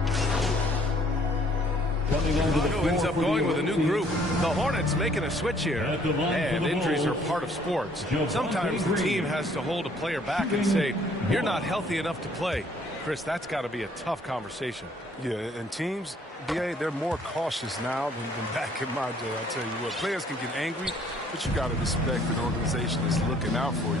Chicago ends up going with a new group. The Hornets making a switch here, and injuries are part of sports. Sometimes the team has to hold a player back and say, you're not healthy enough to play. Chris, that's got to be a tough conversation. Yeah, and teams, they're more cautious now than back in my day. I tell you what, players can get angry, but you got to respect an organization that's looking out for you.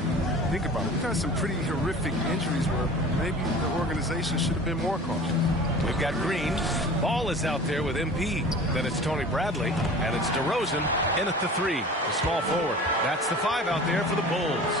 Think about it. We've had some pretty horrific injuries where maybe the organization should have been more cautious. We've got Green. Ball is out there with MP. Then it's Tony Bradley, and it's DeRozan in at the 3, the small forward. That's the 5 out there for the Bulls.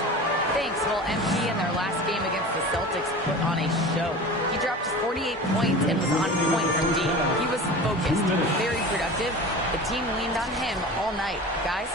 Thanks. Well, MP in their last game against the Celtics put on a show. He dropped 48 points and was on point from deep. He was focused, very productive. The team leaned on him all night. Guys?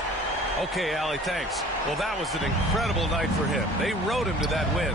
Okay, Allie, thanks. Well, that was an incredible night for him. They rode him to that win.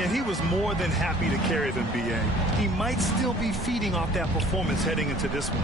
Yeah, he was more than happy to carry them, B.A. He might still be feeding off that performance heading into this one.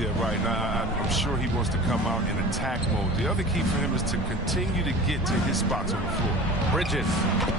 Yeah, right. Now, I'm sure he wants to come out in attack mode. The other key for him is to continue to get to his spots on the floor. Bridges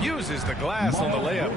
uses the glass on the layup.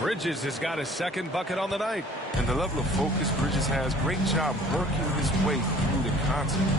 Bridges has got his second bucket on the night. And the level of focus Bridges has, great job working his way through the content.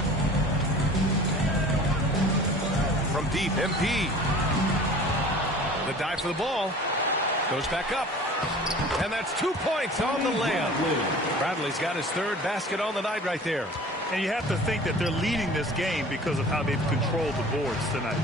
From deep, MP. The dive for the ball. Goes back up. And that's 2 points on the layup. Bradley's got his third basket on the night right there. And you have to think that they're leading this game because of how they've controlled the boards tonight.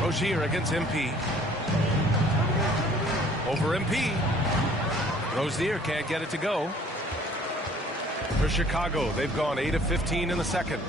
Rozier against MP. Over MP. Rozier can't get it to go. For Chicago, they've gone 8 of 15 in the second.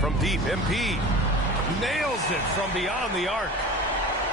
From deep, MP nails it from beyond the arc.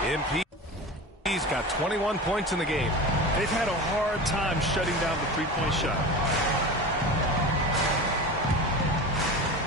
MP's got 21 points in the game. They've had a hard time shutting down the three-point shot.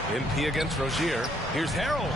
MP against Rozier. Here's Harrell.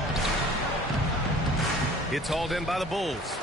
It's hauled in by the Bulls.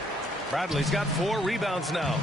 Bradley's got 4 rebounds now.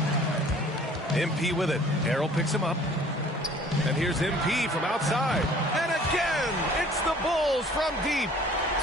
MP with it. Harrell picks him up. And here's MP from outside. And again, it's the Bulls from deep.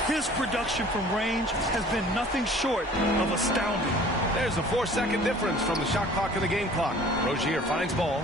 His production from range has been nothing short of astounding. There's a 4-second difference from the shot clock and the game clock. Rozier finds ball.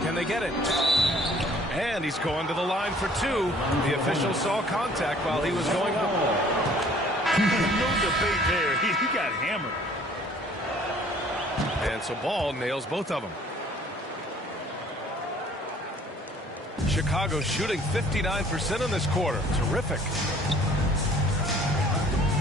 Can they get it? And he's going to the line for 2. The official saw contact while he was going up. No debate there. He got hammered. And so Ball nails both of them. Chicago shooting 59% in this quarter. Terrific.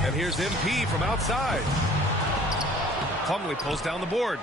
And here's MP from outside. Plumlee pulls down the board.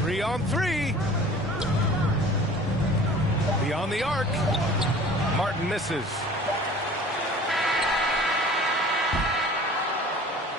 3 on 3. Beyond the arc. Martin misses.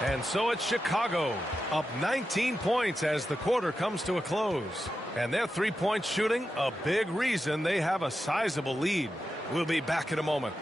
And so it's Chicago up 19 points as the quarter comes to a close. And their three-point shooting, a big reason they have a sizable lead. We'll be back in a moment.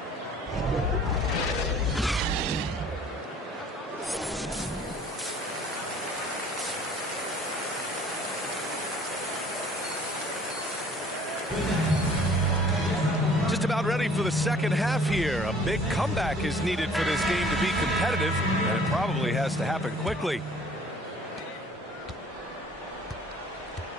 Just about ready for the second half here. A big comeback is needed for this game to be competitive, and it probably has to happen quickly.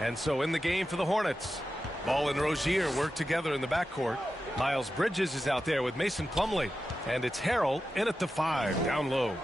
And so in the game for the Hornets, Ball and Rozier work together in the backcourt. Miles Bridges is out there with Mason Plumlee, and it's Harrell in at the 5, down low.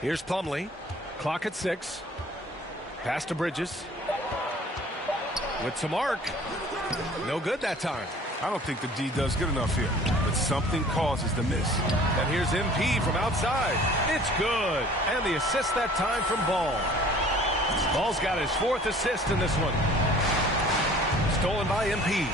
Here's Plumlee, clock at 6. Pass to Bridges. With some arc. No good that time. I don't think the D does good enough here, but something causes the miss. And here's MP from outside. It's good. And the assist that time from Ball. Ball's got his 4th assist in this one. Stolen by MP.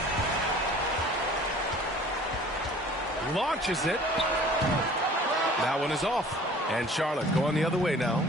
Launches it. That one is off. And Charlotte going the other way now.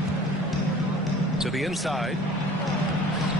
To the inside.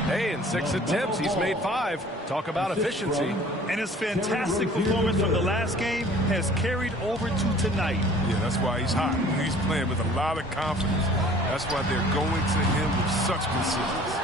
Hey, in 6 attempts, he's made 5. Talk about efficiency. And his fantastic performance from the last game has carried over to tonight. Yeah, that's why he's hot. He's playing with a lot of confidence. That's why they're going to him with such consistency.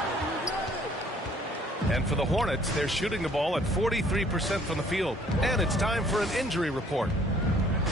And for the Hornets, they're shooting the ball at 43% from the field. And it's time for an injury report.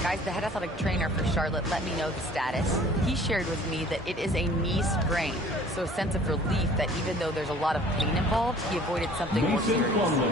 Guys, the head athletic trainer for Charlotte let me know the status. He shared with me that it is a knee sprain. So a sense of relief that even though there's a lot of pain involved, he avoided something more serious.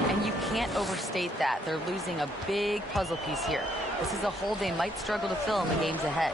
And you can't overstate that. They're losing a big puzzle piece here. This is a hole they might struggle to fill in the games ahead.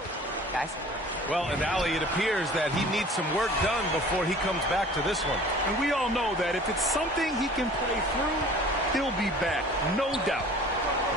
Guys? Well, and Ali, it appears that he needs some work done before he comes back to this one. And we all know that if it's something he can play through, he'll be back, no doubt.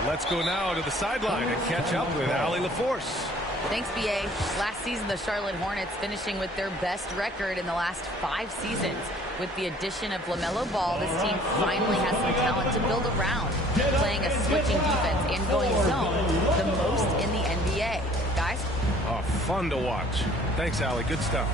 Let's go now to the sideline and catch up with Ali LaForce. Thanks, B.A. Last season, the Charlotte Hornets finishing with their best record in the last 5 seasons. With the addition of LaMelo Ball, this team finally has some talent to build around, playing a switching defense and going zone, the most in the NBA. Guys? Oh, fun to watch. Thanks, Ali. Good stuff.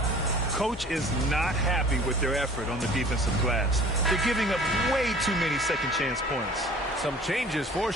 Coach is not happy with their effort on the defensive glass. They're giving up way too many second chance points. Some changes for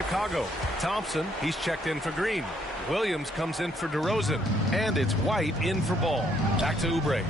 Chicago. Thompson, he's checked in for Green. Williams comes in for DeRozan. And it's White in for Ball. Back to Oubre.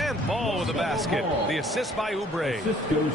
And Ball with the basket. The assist by Oubre.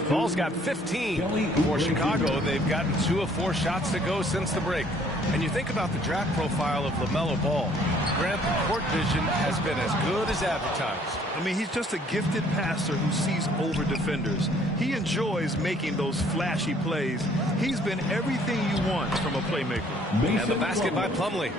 Ball's got 15. For Chicago, they've gotten 2 of 4 shots to go since the break. And you think about the draft profile of LaMelo Ball. Grant, the court vision has been as good as advertised. I mean, he's just a gifted passer who sees over defenders. He enjoys making those flashy plays. He's been everything you want from a playmaker. And the basket by Plumlee.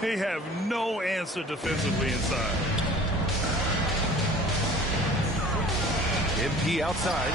They have no answer defensively inside. MP outside.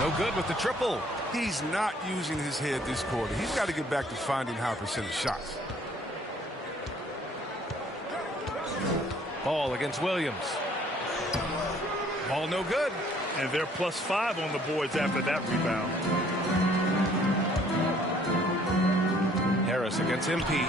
No good with the triple. He's not using his head this quarter. He's got to get back to finding high percentage shots. Ball against Williams. Ball no good. And they're +5 on the boards after that rebound. Harris against MP.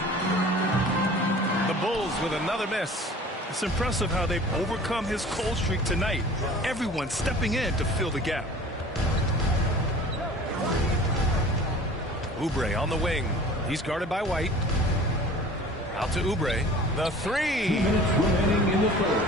The Bulls with another miss. It's impressive how they've overcome his cold streak tonight. Everyone stepping in to fill the gap. Oubre on the wing. He's guarded by White. Out to Oubre. The 3. 2 minutes remaining in the third.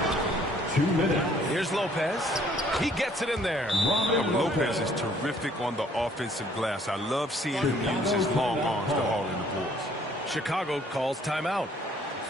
2 minutes. Here's Lopez. He gets it in there. Lopez is terrific on the offensive glass. I love seeing him use his long arms to haul in the boards. Chicago calls timeout.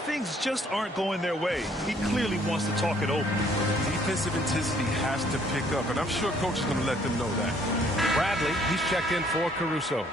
Things just aren't going their way. He clearly wants to talk it over. Defensive intensity has to pick up, and I'm sure coach is going to let them know that. Bradley, he's checked in for Caruso.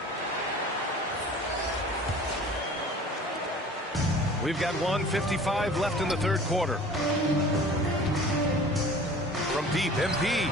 We've got 1:55 left in the third quarter. From deep, MP.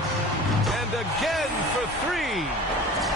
And again for 3.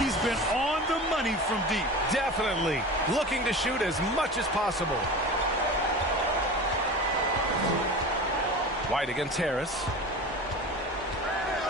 He's been on the money from deep. Definitely. Looking to shoot as much as possible. White against Harris.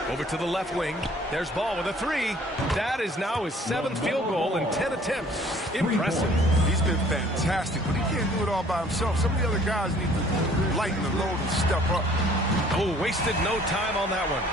Over to the left wing. There's Ball with a 3. That is now his 7th field goal in 10 attempts. Impressive. He's been fantastic, but he can't do it all by himself. Some of the other guys need to lighten the load and step up. Oh, wasted no time on that one.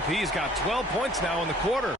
MP's got 12 points now in the quarter.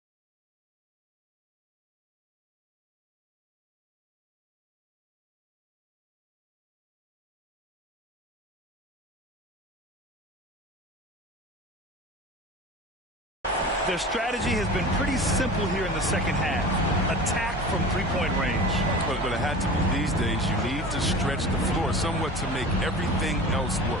Their strategy has been pretty simple here in the second half. Attack from three-point range. But it had to be these days. You need to stretch the floor somewhat to make everything else work.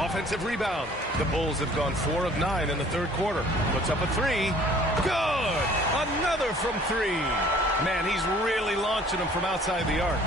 Offensive rebound. The Bulls have gone 4 of 9 in the third quarter. Puts up a 3. Good! Another from 3. Man, he's really launching them from outside the arc.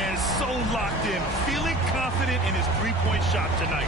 And so locked in, feeling confident in his three-point shot tonight.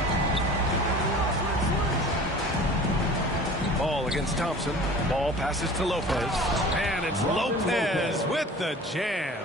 Ball against Thompson. Ball passes to Lopez. And it's Lopez with the jam.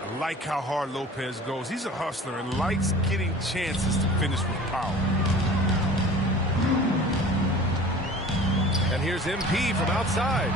I like how hard Lopez goes. He's a hustler and likes getting chances to finish with power. And here's MP from outside.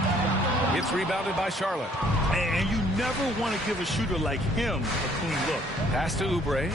It's rebounded by Charlotte. And you never want to give a shooter like him a clean look. Pass to Oubre.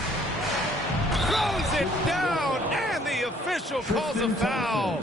Throws it down, and the official calls a foul.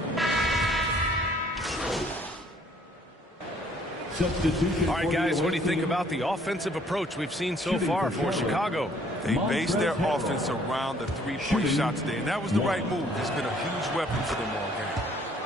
All right, guys, what do you think about the offensive approach we've seen so far for Chicago? They based their offense around the three-point shot today, and that was the right move. It's been a huge weapon for them all game.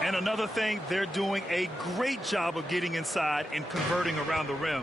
And another thing, they're doing a great job of getting inside and converting around the rim.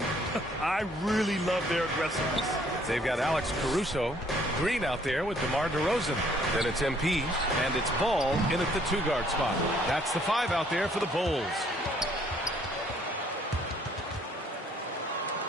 I really love their aggressiveness. They've got Alex Caruso, Green out there with DeMar DeRozan. Then it's MP, and it's Ball in at the 2-guard spot. That's the 5 out there for the Bulls.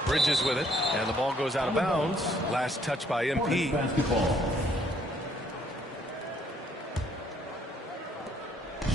Bridges with it, and the ball goes out of bounds. Last touch by MP.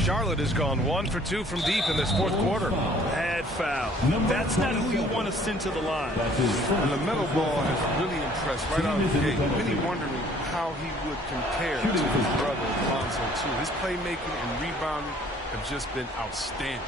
Charlotte has gone 1 for 2 from deep in this fourth quarter. Bad foul. That's not who you want to send to the line. And LaMelo Ball has really impressed right out of the gate. Really wondering how he would compare to his brother Lonzo too. His playmaking and rebounding have just been outstanding.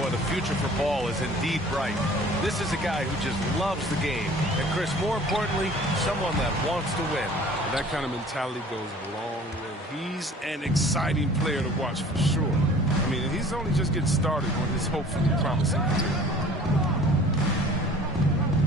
Boy, the future for Ball is indeed bright. This is a guy who just loves the game. And Chris, more importantly, someone that wants to win. And that kind of mentality goes a long way. He's an exciting player to watch for sure. I mean, he's only just getting started on his hopefully promising career.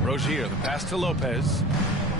Rozier, the pass to Lopez.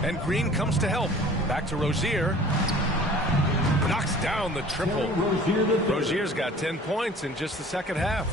And Green comes to help. Back to Rozier. Knocks down the triple. Rozier's got 10 points in just the second half.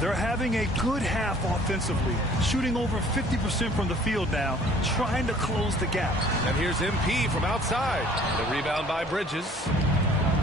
They're having a good half offensively, shooting over 50% from the field now, trying to close the gap. And here's MP from outside. The rebound by Bridges.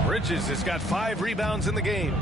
Bridges has got 5 rebounds in the game.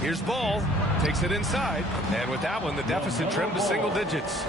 Here's Ball. Takes it inside. And with that one, the deficit trimmed to single digits.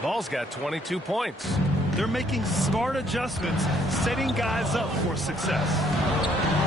Ball's got 22 points. They're making smart adjustments, setting guys up for success.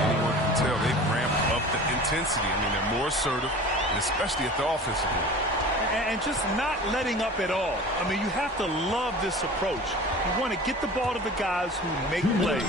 Anyone can tell they've ramped up the intensity. I mean, they're more assertive, and especially at the offensive end. And just not letting up at all. I mean, you have to love this approach. You want to get the ball to the guys who make plays. You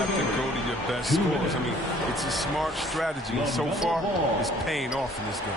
have to go to your best scorers. I mean, it's a smart strategy, and so far, it's paying off in this game.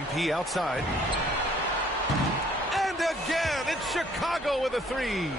MP outside. And again, it's Chicago with a 3.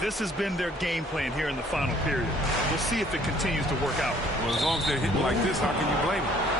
This has been their game plan here in the final period. We'll see if it continues to work out. Well, as long as they're hitting like this, how can you blame them?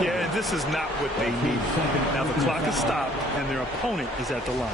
Yeah, and this is not what they need. Now the clock is stopped, and their opponent is at the line.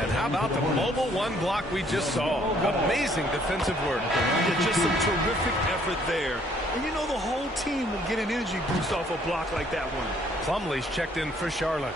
And how about the mobile 1 block we just saw? Amazing defensive work. Yeah, just some terrific effort there. And you know the whole team will get an energy boost off a block like that one. Plumlee's checked in for Charlotte.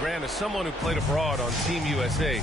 Grant, as someone who played abroad on Team USA,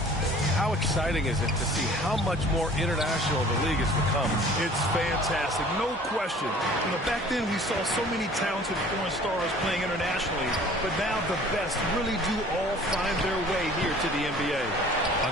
how exciting is it to see how much more international the league has become? It's fantastic, no question. You know, back then we saw so many talented foreign stars playing internationally, but now the best really do all find their way here to the NBA.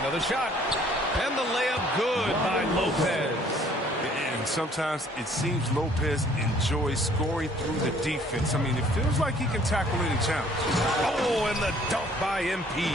Another shot, and the layup good by Lopez. And sometimes it seems Lopez enjoys scoring through the defense. I mean, it feels like he can tackle any challenge. Oh, and the dunk by MP.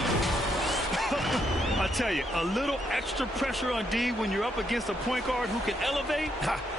I tell you, a little extra pressure on D when you're up against a point guard who can elevate.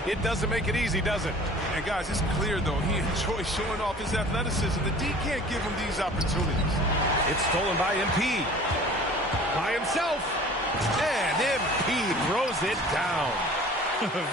It doesn't make it easy, does it? And guys, it's clear, though, he enjoys showing off his athleticism. The D can't give him these opportunities. It's stolen by MP. By himself. And MP throws it down.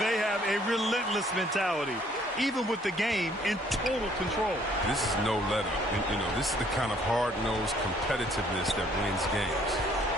They have a relentless mentality, even with the game in total control. This is no let-up. You know, this is the kind of hard-nosed competitiveness that wins games.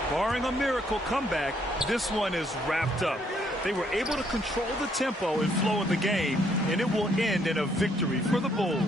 Barring a miracle comeback, this one is wrapped up. They were able to control the tempo and flow of the game, and it will end in a victory for the Bulls.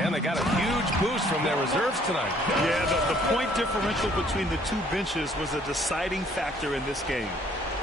And they got a huge boost from their reserves tonight. Yeah, the point differential between the two benches was a deciding factor in this game.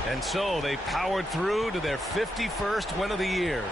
And so they powered through to their 51st win of the year.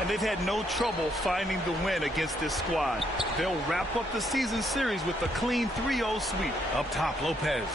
And they've had no trouble finding the win against this squad. They'll wrap up the season series with a clean 3-0 sweep. Up top, Lopez.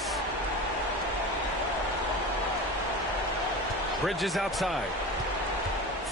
Bridges outside.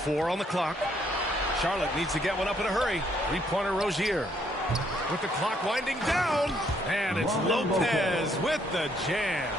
4 on the clock. Charlotte needs to get one up in a hurry. 3-pointer Rozier. With the clock winding down. And it's Lopez with the jam.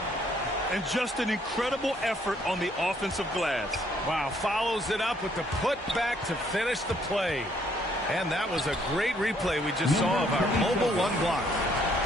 And just an incredible effort on the offensive glass. Wow, follows it up with the putback to finish the play. And that was a great replay we just saw of our mobile 1 block.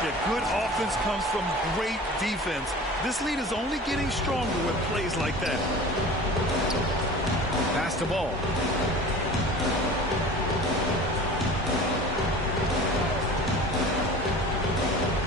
Yeah, good offense comes from great defense. This lead is only getting stronger with plays like that. Pass the ball.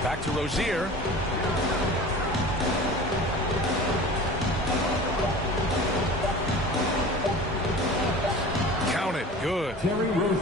Back to Rozier.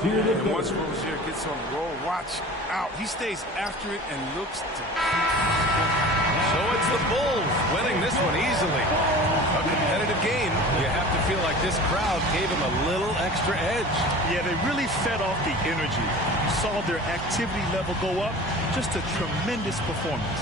Rozier the And once third. Rozier gets on the roll, watch out. He stays after it and looks to... So it's the Bulls winning this one easily. A competitive game. You have to feel like this crowd gave them a little extra edge. Yeah, they really fed off the energy. You saw their activity level go up. Just a tremendous performance.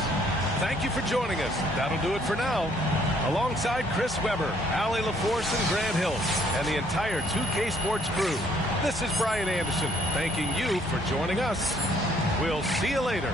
Thank you for joining us. That'll do it for now. Alongside Chris Webber, Allie LaForce, and Grant Hill, and the entire 2K Sports crew, this is Brian Anderson, thanking you for joining us. We'll see you later.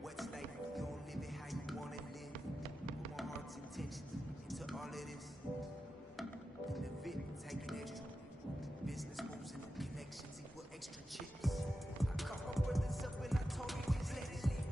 What's life? You don't live it how you wanna live. Put my heart's intentions into all of this. In the VIP, taking extra. Business moves and new connections equal extra chips. I caught my brothers up and I told them just let it live.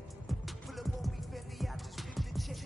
Pull up what we family, I just flip the check.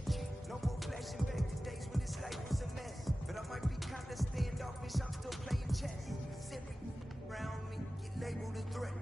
No more flashing back to days when this life was a mess. But I might be kinda standoffish, I'm still playing chess. Every around me get labeled a threat.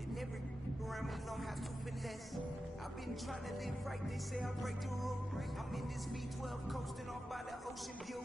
And every around me know how to finesse. I've been trying to live right, they say I break the rule. I'm in this V12 coasting off by the ocean view.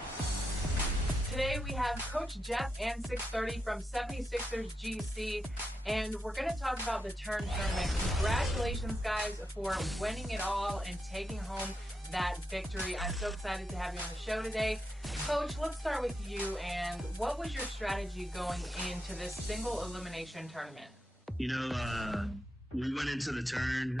Today we have Coach Jeff and 630 from 76ers GC, and we're going to talk about the Turn Tournament. Congratulations, guys, for winning it all and taking home that victory. I'm so excited to have you on the show today. Coach, let's start with you, and what was your strategy going into this single elimination tournament? You know, we went into the turn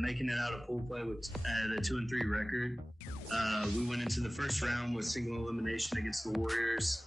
making it out of pool play with the 2-3 record. We went into the first round with single elimination against the Warriors.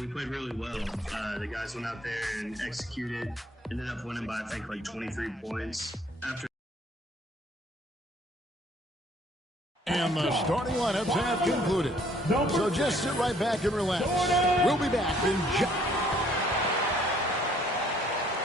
We played really well. The guys went out there and executed. Ended up winning by, I think, like 23 points. And the starting lineups have concluded. So just sit right back and relax. We'll be back in just...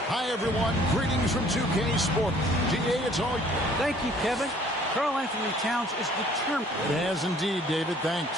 Hi, everyone. Greetings from 2K Sports. GA, it's all... Thank you, Kevin. Karl Anthony Towns is determined. It has indeed, David. Thanks.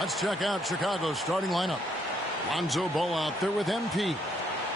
Let's check out Chicago's starting lineup. Lonzo Ball out there with MP.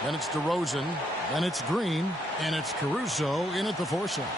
Then it's DeRozan. Then it's Green. And it's Caruso in at the 4 slot.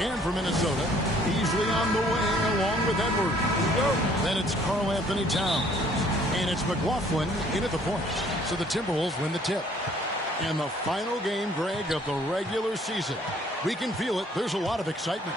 And for Minnesota, easily on the wing along with Edwards. Then it's Karl Anthony Towns. And it's McLaughlin in at the point. So the Timberwolves win the tip. And the final game, Greg, of the regular season. We can feel it. There's a lot of excitement.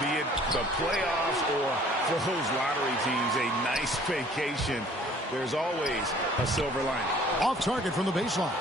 Be it the playoffs or for those lottery teams, a nice vacation. There's always a silver lining. Off target from the baseline.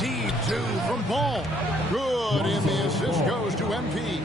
Deep two from Ball. Good, and the assist goes to MP.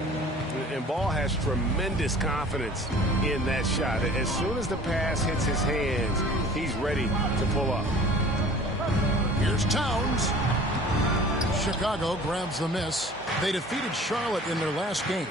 And Ball has tremendous confidence in that shot. As soon as the pass hits his hands, he's ready to pull up. Here's Towns. Chicago grabs the miss. They defeated Charlotte in their last game.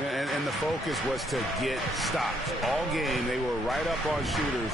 And the focus was to get stops. All game, they were right up on shooters,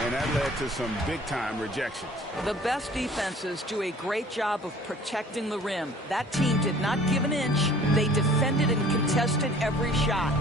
and that led to some big-time rejections. The best defenses do a great job of protecting the rim. That team did not give an inch. They defended and contested every shot.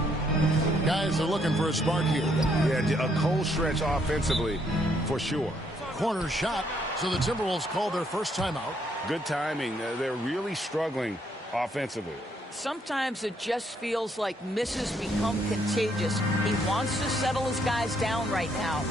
Guys are looking for a spark here. Yeah, a cold stretch offensively, for sure. Corner shot, so the Timberwolves called their first timeout. Good timing. They're really struggling offensively. Sometimes it just feels like misses become contagious. He wants to settle his guys down right now.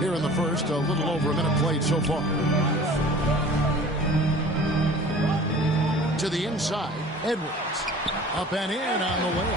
Here in the first, a little over a minute played so far. To the inside, Edwards. Up and in on the way.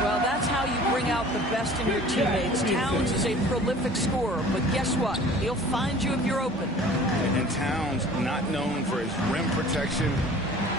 Well, that's how you bring out the best in your teammates. Towns is a prolific scorer, but guess what? He'll find you if you're open. And Towns, not known for his rim protection,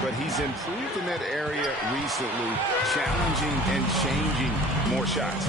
but he's improved in that area recently, challenging and changing more shots.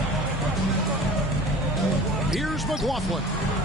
Here's McLaughlin.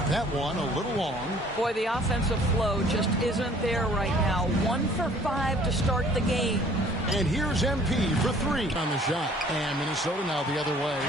That one a little long. Boy, the offensive flow just isn't there right now. 1 for 5 to start the game. And here's MP for 3 on the shot. And Minnesota now the other way.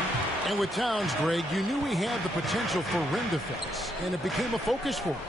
And with Towns, Greg, you knew he had the potential for rim defense, and it became a focus for him.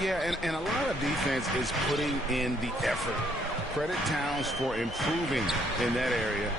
Yeah, and a lot of defense is putting in the effort. Credit Towns for improving in that area.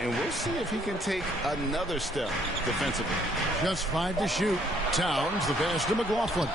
And we'll see if he can take another step defensively. Just 5 to shoot. Towns, the pass to McLaughlin.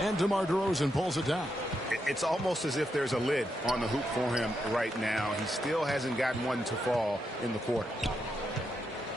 And DeMar DeRozan pulls it down. It's almost as if there's a lid on the hoop for him right now. He still hasn't gotten one to fall in the quarter.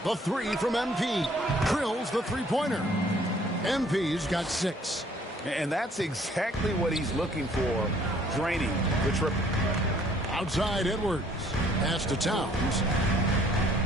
The 3 from MP. Drills the three-pointer. MP's got 6. And that's exactly what he's looking for, draining the triple. Outside Edwards. Pass to Towns.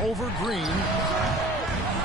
Over Green.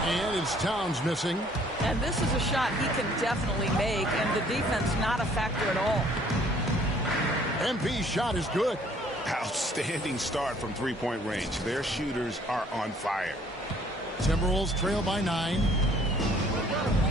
And it's Towns missing. And this is a shot he can definitely make, and the defense not a factor at all. MP's shot is good. Outstanding start from three-point range. Their shooters are on fire. Timberwolves trail by 9.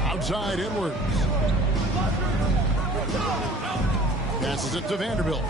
Outside Edwards. Passes it to Vanderbilt.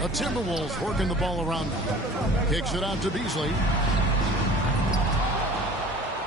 The Timberwolves working the ball around them. Kicks it out to Beasley.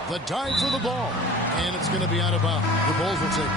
The dive for the ball. And it's going to be out of bounds. The Bulls will take it.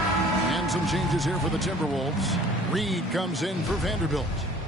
And some changes here for the Timberwolves. Reed comes in for Vanderbilt.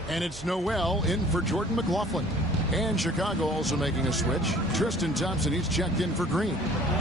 And it's Noel in for Jordan McLaughlin. And Chicago also making a switch. Tristan Thompson, he's checked in for Green.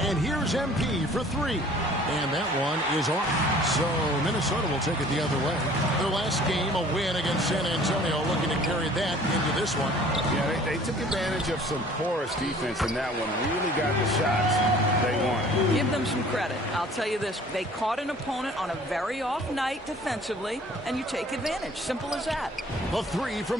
And here's MP for 3. And that one is off. So Minnesota will take it the other way. Their last game, a win against San Antonio, looking to carry that into this one. Yeah, they took advantage of some porous defense in that one. Really got the shots they wanted. Give them some credit. I'll tell you this. They caught an opponent on a very off night defensively, and you take advantage. Simple as that. The 3 from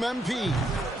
MP.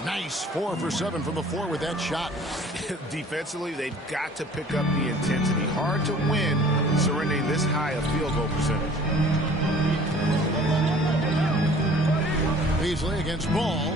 Nice 4 for 7 from the floor with that shot. Defensively, they've got to pick up the intensity. Hard to win surrendering this high a field goal percentage. Beasley against Ball.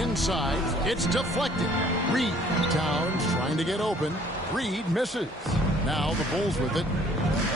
Inside, it's deflected. Reed. Towns trying to get open. Reed misses. Now the Bulls with it.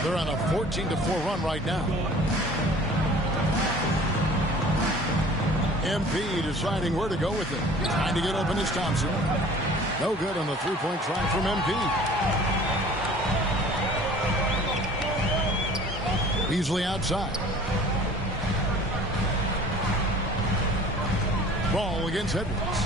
They're on a 14-4 run right now. MP deciding where to go with it. Trying to get open is Thompson. No good on the three-point try from MP. Beasley outside. Ball against Edwards.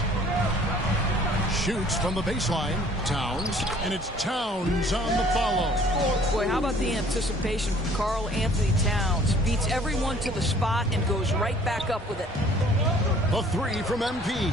Shoots from the baseline. Towns. And it's Towns on the follow. Boy, how about the anticipation from Karl Anthony Towns? Beats everyone to the spot and goes right back up with it. The three from MP.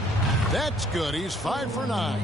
That's good. He's 5 for 9.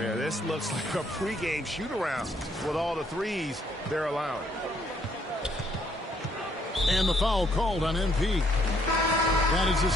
Yeah, this looks like a pregame shoot-around with all the threes they're allowing. And the foul called on MP. That is his...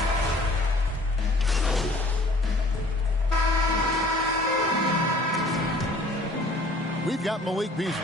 We've got Malik Beasley.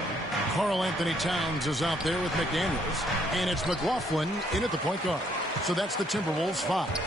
Karl Anthony Towns is out there with McDaniels. And it's McLaughlin in at the point guard. So that's the Timberwolves 5.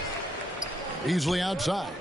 Beasley outside.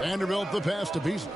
Vanderbilt the pass to Beasley.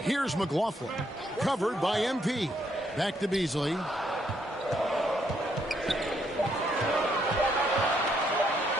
Here's McLaughlin. Covered by MP. Back to Beasley.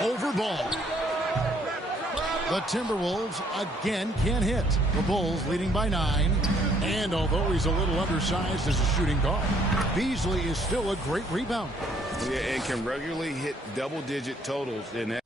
Over ball. The Timberwolves again can't hit. The Bulls leading by 9. And although he's a little undersized as a shooting guard, Beasley is still a great rebounder. Yeah, and can regularly hit double-digit totals in that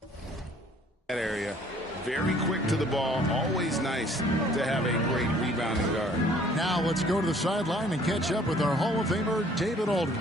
area. Very quick to the ball. Always nice to have a great rebounding guard. Now let's go to the sideline and catch up with our Hall of Famer, David Aldridge.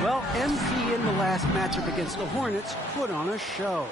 Well, MP in the last matchup against the Hornets put on a show.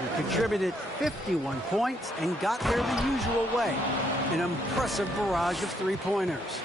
He contributed 51 points and got there the usual way. An impressive barrage of three-pointers.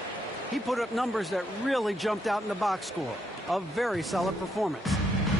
He put up numbers that really jumped out in the box score. A very solid performance.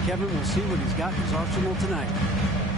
Kevin will see what he's got in his arsenal tonight.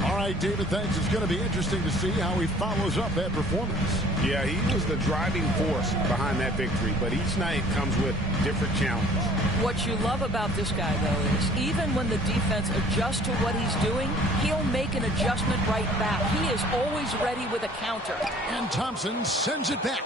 All right, David, thanks. It's going to be interesting to see how he follows up that performance. Yeah, he was the driving force behind that victory, but each night comes with different challenges. What you love about this guy, though, is even when the defense adjusts to what he's doing, he'll make an adjustment right back. He is always ready with a counter. And Thompson sends it back.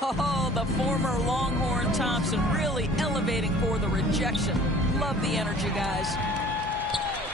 Oh, the former Longhorn Thompson really elevating for the rejection. Love the energy, guys.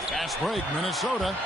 Fast break, Minnesota.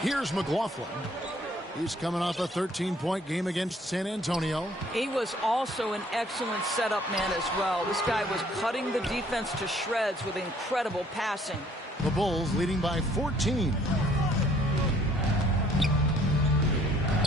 Here's McLaughlin. He's coming off a 13-point game against San Antonio. He was also an excellent setup man as well. This guy was cutting the defense to shreds with incredible passing. The Bulls leading by 14.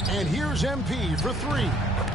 And here's MP for 3.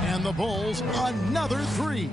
And the Bulls another 3.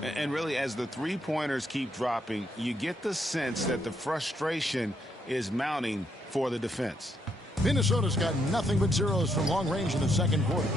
And really, as the three-pointers keep dropping, you get the sense that the frustration is mounting for the defense. Minnesota's got nothing but zeros from long range in the second quarter.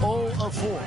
0 of 4.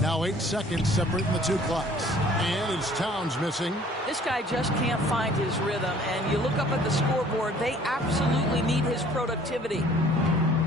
Now 8 seconds separating the two clocks. And it's Towns missing. This guy just can't find his rhythm. And you look up at the scoreboard, they absolutely need his productivity.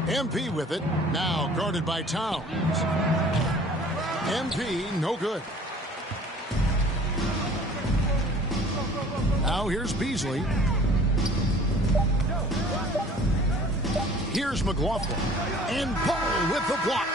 MP with it. Now guarded by Towns. MP no good. Now here's Beasley. Here's McLaughlin. And Ball with the block.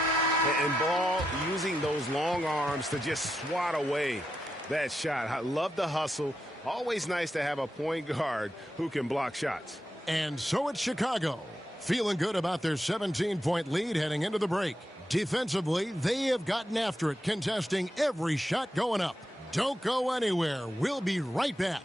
And Ball using those long arms to just swat away that shot. I love the hustle. Always nice to have a point guard who can block shots. And so it's Chicago. Feeling good about their 17-point lead heading into the break. Defensively, they have gotten after it, contesting every shot going up. Don't go anywhere. We'll be right back.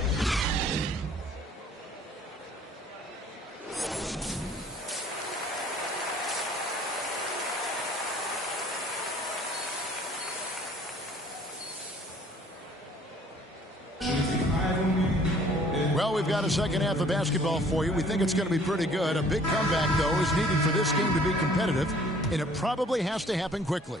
Well, we've got a second half of basketball for you. We think it's going to be pretty good. A big comeback, though, is needed for this game to be competitive, and it probably has to happen quickly.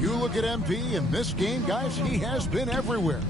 You look at MP in this game, guys, he has been everywhere.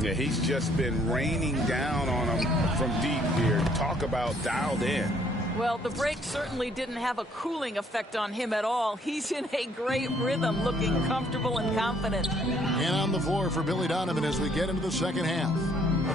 Yeah, he's just been raining down on him from deep here. Talk about dialed in. Well, the break certainly didn't have a cooling effect on him at all. He's in a great rhythm, looking comfortable and confident. And on the floor for Billy Donovan as we get into the second half.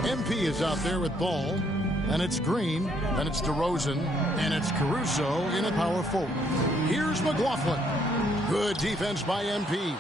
MP is out there with Ball, and it's Green, and it's DeRozan, and it's Caruso in at power forward. Here's McLaughlin. Good defense by MP.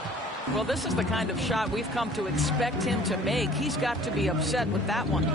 Well, this is the kind of shot we've come to expect him to make. He's got to be upset with that one.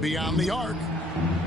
Beyond the arc.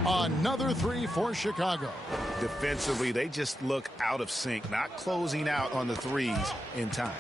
Another 3 for Chicago. Defensively, they just look out of sync, not closing out on the threes in time.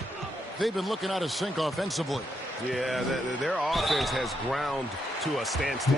they've been looking out of sync offensively. Yeah, their offense has ground to a standstill.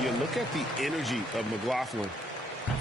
You look at the energy of McLaughlin.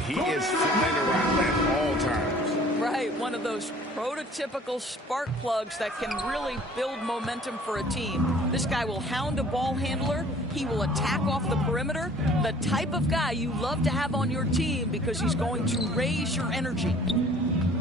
He is flying around at all times. Right, one of those prototypical spark plugs that can really build momentum for a team. This guy will hound a ball handler. He will attack off the perimeter. The type of guy you love to have on your team because he's going to raise your energy.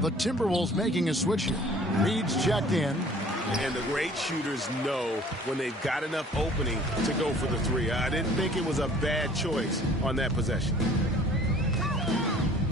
The Timberwolves making a switch here. Reed's checked in. And the great shooters know when they've got enough opening to go for the three. I didn't think it was a bad choice on that possession.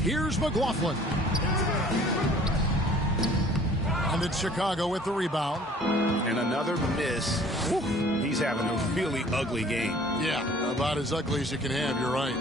Here's McLaughlin. And it's Chicago with the rebound. And another miss. Whew, he's having a really ugly game. Yeah, about as ugly as you can have, you're right.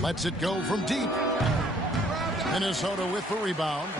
Lets it go from deep. Minnesota with the rebound.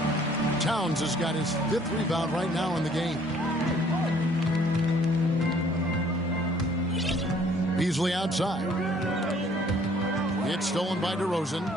Towns has got his 5th rebound right now in the game. Beasley outside. It's stolen by DeRozan.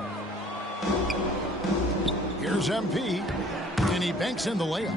Here's MP, and he banks in the layup.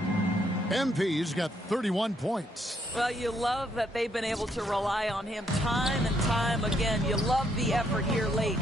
MP's got 31 points. Well, you love that they've been able to rely on him time and time again. You love the effort here late.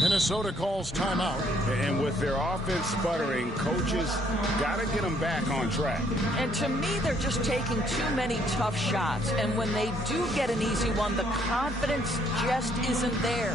Minnesota calls timeout. And with their offense sputtering, coaches got to get them back on track. And to me, they're just taking too many tough shots. And when they do get an easy one, the confidence just isn't there.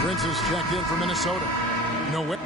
Prince is checked in for Minnesota. No way.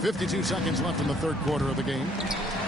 .52 seconds left in the 3rd quarter of the game.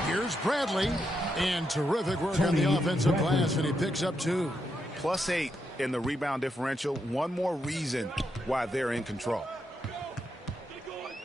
Here's Bradley. And terrific work on the offensive glass, and he picks up 2. +8 in the rebound differential. One more reason why they're in control.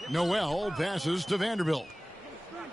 Noel passes to Vanderbilt.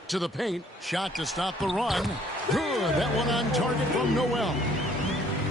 To the paint. Shot to stop the run. Good. That one on target from Noel.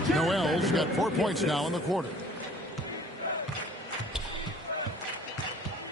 Noel's got 4 points now in the quarter.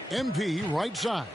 MP right side.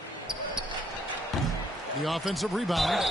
The offensive rebound.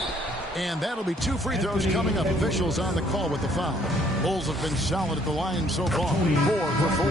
And that'll be 2 free throws coming up. Officials on the call with the foul. Bulls have been solid at the line so far. 4 for 4.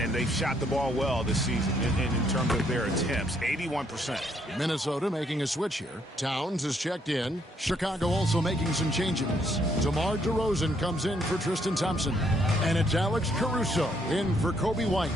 And they've shot the ball well this season in terms of their attempts. 81%. Minnesota making a switch here. Towns is checked in. Chicago also making some changes. DeMar DeRozan comes in for Tristan Thompson. And it's Alex Caruso in for Kobe White.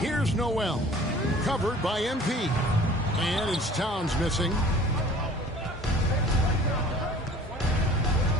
Here's Noel. Covered by MP. And it's Towns missing.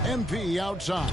MP outside.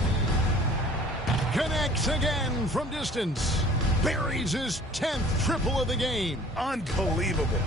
Connects again from distance. Buries his 10th triple of the game. Unbelievable.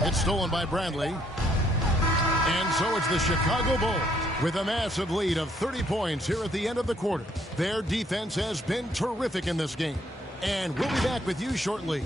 It's stolen by Bradley. And so it's the Chicago Bulls with a massive lead of 30 points here at the end of the quarter. Their defense has been terrific in this game. And we'll be back with you shortly.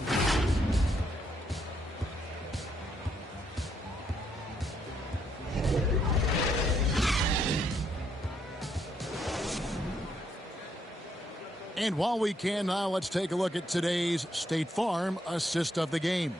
And while we can now, let's take a look at today's State Farm assist of the game.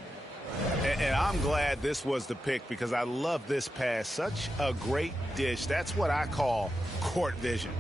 And I'm glad this was the pick because I love this pass. Such a great dish. That's what I call court vision.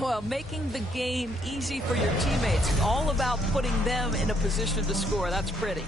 Well, making the game easy for your teammates. All about putting them in a position to score. That's pretty.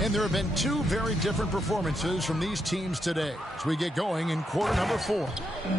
And there have been 2 very different performances from these teams today as we get going in quarter number 4.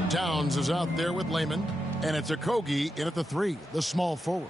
Towns is out there with Lehman. And it's Okogie in at the 3, the small forward.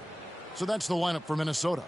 So that's the lineup for Minnesota.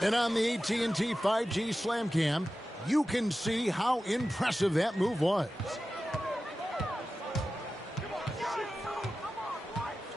And on the AT&T 5G Slam Cam, you can see how impressive that move was.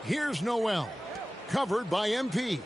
Here's Noel, covered by MP.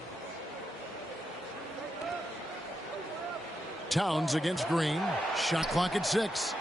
Towns against Green. Shot clock at 6.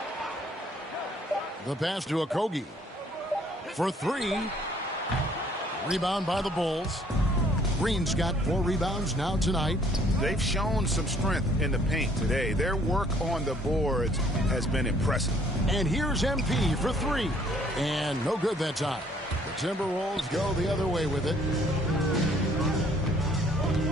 The pass to Okogie for 3. Rebound by the Bulls. Green's got 4 rebounds now tonight. They've shown some strength in the paint today. Their work on the boards has been impressive. And here's MP for 3. And no good that time. The Timberwolves go the other way with it.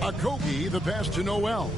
Okogie, the pass to Noel.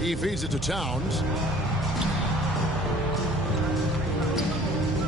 He feeds it to Towns.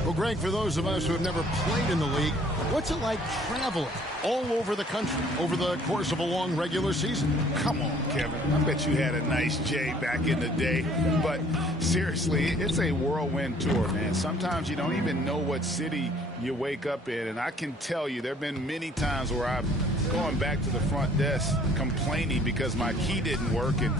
Well, Greg, for those of us who have never played in the league, what's it like traveling all over the country over the course of a long regular season? Come on, Kevin. I bet you had a nice J back in the day. But seriously, it's a whirlwind tour, man. Sometimes you don't even know what city you wake up in. And I can tell you there have been many times where I've gone back to the front desk complaining because my key didn't work, and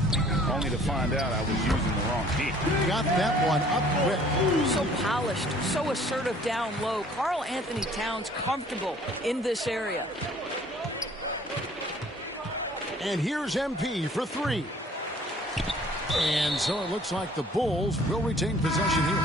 only to find out I was using the wrong key. Got that one up quick. So polished, so assertive down low. Karl Anthony Towns comfortable in this area. And here's MP for three. And so it looks like the Bulls will retain possession here.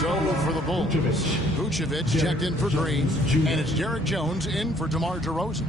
So for the Bulls, Vucevic checked in for Green, and it's Derek Jones in for DeMar DeRozan.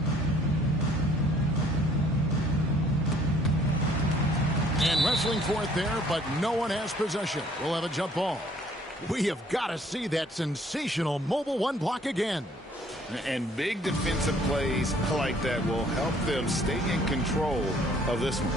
And wrestling for it there, but no one has possession. We'll have a jump ball. We have got to see that sensational mobile one block again. And big defensive plays like that will help them stay in control of this one.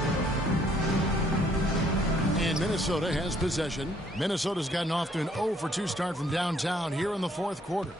And Minnesota has possession. Minnesota's gotten off to an 0-for-2 start from downtown here in the fourth quarter.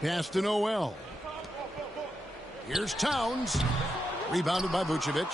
Pass to Noel. Here's Towns. Rebounded by Vucevic.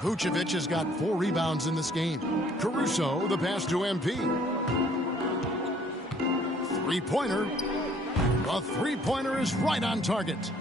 Vucevic has got 4 rebounds in this game. Caruso, the pass to MP. Three-pointer. The three-pointer is right on target.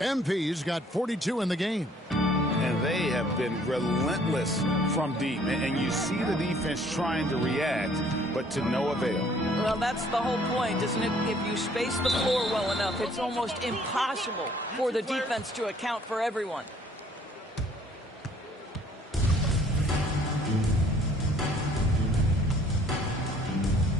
MP's got 42 in the game. And they have been relentless from deep. And you see the defense trying to react, but to no avail. Well, that's the whole point, isn't it? If you space the floor well enough, it's almost impossible for the defense to account for everyone.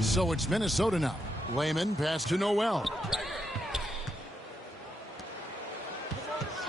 So it's Minnesota now. Layman pass to Noel.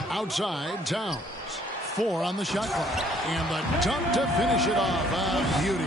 Outside, Towns. 4 on the shot clock. And the dunk to finish it off. A beauty.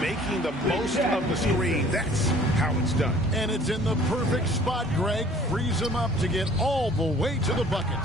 Making the most of the screen. That's how it's done. And it's in the perfect spot, Greg. Frees him up to get all the way to the bucket.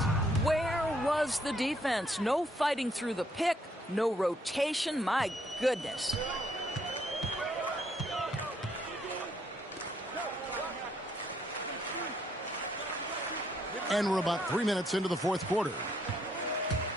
Where was the defense? No fighting through the pick. No rotation. My goodness. And we're about 3 minutes into the fourth quarter.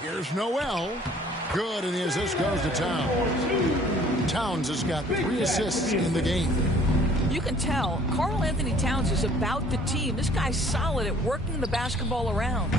Here's Noel. Good, and the assist goes to Towns. Towns has got 3 assists in the game. You can tell Karl Anthony Towns is about the team. This guy's solid at working the basketball around.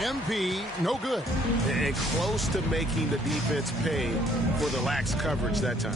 MP, no good. And close to making the defense pay for the lax coverage that time.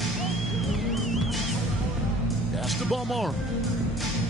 Pass to Balmore.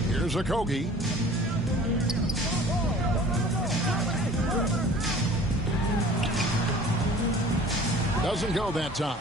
Here's Okogie. Doesn't go that time.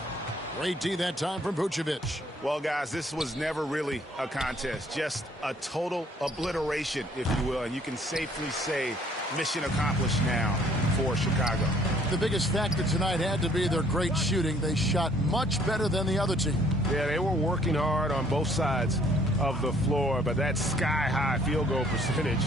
Great D that time from Vucevic. Well, guys, this was never really a contest. Just a total obliteration, if you will. And you can safely say mission accomplished now for Chicago. The biggest factor tonight had to be their great shooting. They shot much better than the other team. Yeah, they were working hard on both sides of the floor, but that sky-high field goal percentage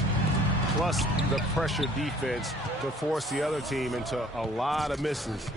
plus the pressure defense to force the other team into a lot of misses.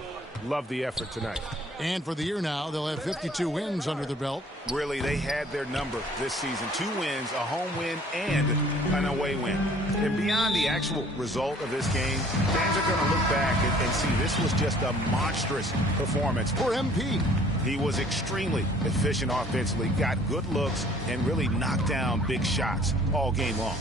Love the effort tonight. And for the year now, they'll have 52 wins under their belt. Really, they had their number this season. 2 wins, a home win, and an away win. And beyond the actual result of this game, fans are going to look back and see this was just a monstrous performance for MP. He was extremely efficient offensively, got good looks, and really knocked down big shots all game long.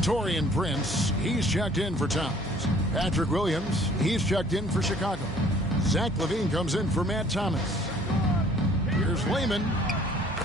Taurean Prince, he's checked in for Towns. Patrick Williams, he's checked in for Chicago. Zach LaVine comes in for Matt Thomas. Here's Layman.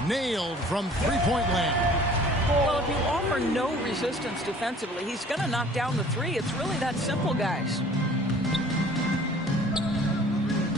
Nailed from three-point land. Well, if you offer no resistance defensively, he's going to knock down the 3. It's really that simple, guys.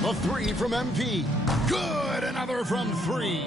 The 3 from MP. Good. Another from 3.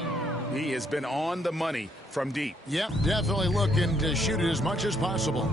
He has been on the money from deep. Yep, definitely looking to shoot it as much as possible.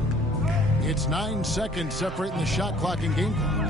It's 9 seconds separating the shot clock and game clock.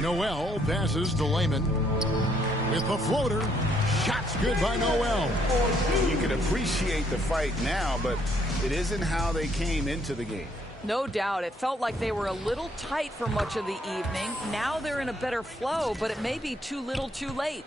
Noel passes to Layman with the floater. Shots good by Noel. You can appreciate the fight now, but it isn't how they came into the game. No doubt. It felt like they were a little tight for much of the evening. Now they're in a better flow, but it may be too little too late.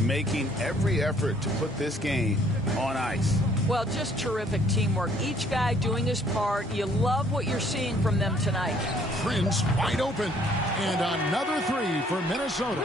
Making every effort to put this game on ice. Well, just terrific teamwork. Each guy doing his part. You love what you're seeing from them tonight. Prince wide open. And another three for Minnesota.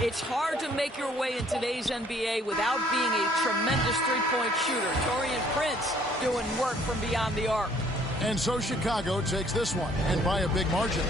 It's hard to make your way in today's NBA without being a tremendous three-point shooter. Taurean Prince doing work from beyond the arc. And so Chicago takes this one, and by a big margin.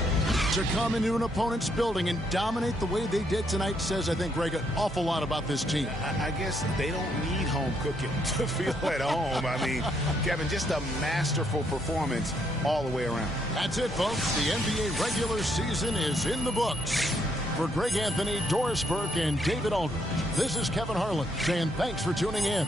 To come into an opponent's building and dominate the way they did tonight says, I think, Greg, an awful lot about this team. I guess they don't need home cooking to feel at home. I mean, Kevin, just a masterful performance all the way around. That's it, folks. The NBA regular season is in the books. For Greg Anthony, Doris Burke, and David Aldridge, this is Kevin Harlan saying thanks for tuning in.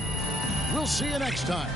We'll see you next time.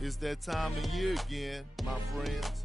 It's that time of year again, my friends.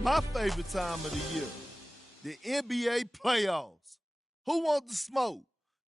My favorite time of the year, the NBA playoffs. Who wants the smoke?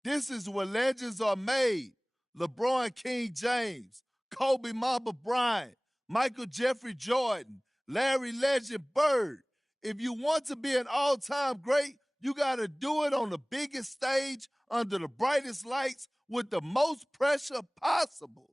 This is where legends are made. LeBron King James, Kobe Mamba Bryant, Michael Jeffrey Jordan, Larry Legend Bird. If you want to be an all-time great, you got to do it on the biggest stage under the brightest lights with the most pressure possible.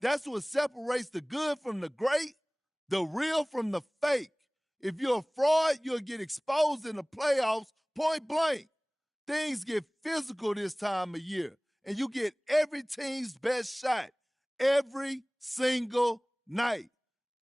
That's what separates the good from the great, the real from the fake. If you're a fraud, you'll get exposed in the playoffs point blank. Things get physical this time of year, and you get every team's best shot every single night.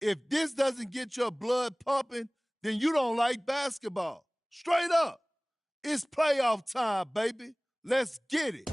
If this doesn't get your blood pumping, then you don't like basketball. Straight up. It's playoff time, baby. Let's get it.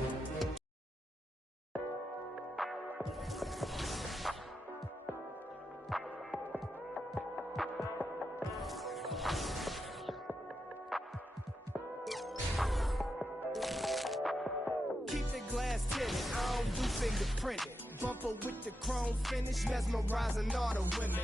Fingerprinted, bumper with the chrome finish, mesmerizing all the women.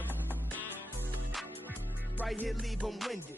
Right here, leave them winded.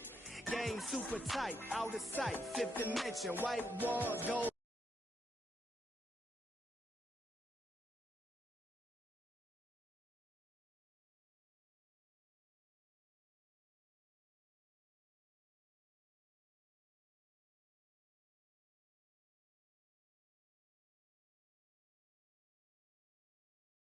Game super tight, out of sight, fifth dimension, white walls, gold.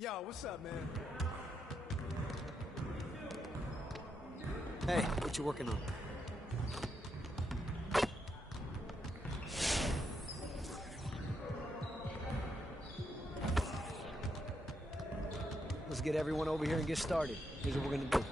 Yo, what's up, man? Hey, what you working on? Let's get everyone over here and get started. Here's what we're gonna do.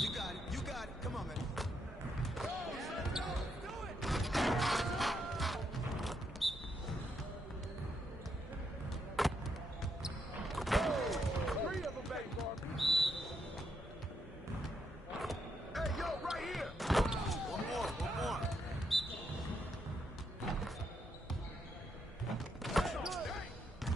You got it, you got it. Come on, man.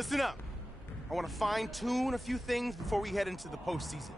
Listen up. I want to fine-tune a few things before we head into the postseason.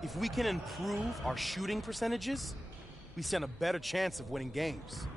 If we can improve our shooting percentages, we stand a better chance of winning games.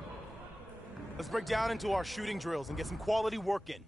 Let's break down into our shooting drills and get some quality work in.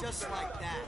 Just like that.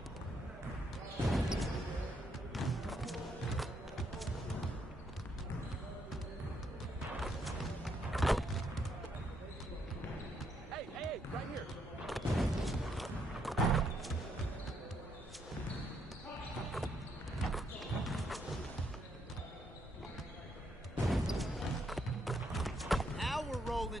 Rolling.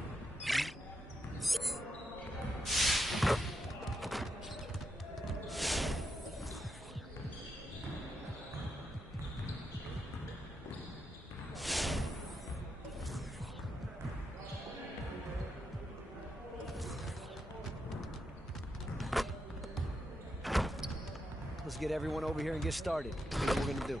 Let's get everyone over here and get started. See what we're gonna do.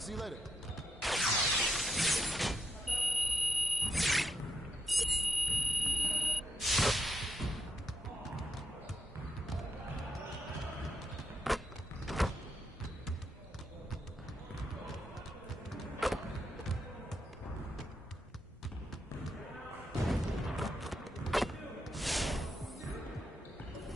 See you later.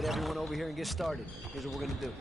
get everyone over here and get started. Here's what we're going to do.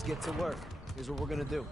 Let's get to work. Here's what we're going to do.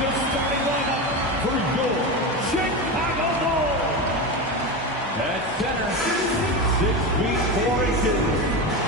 the starting lineup for your Chicago Bulls. At center, 6 feet 4 inches.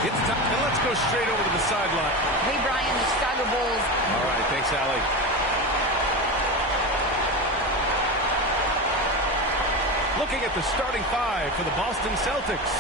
It's time. And let's go straight over to the sideline. Hey, Brian, the Chicago Bulls. All right, thanks, Allie. Looking at the starting five for the Boston Celtics.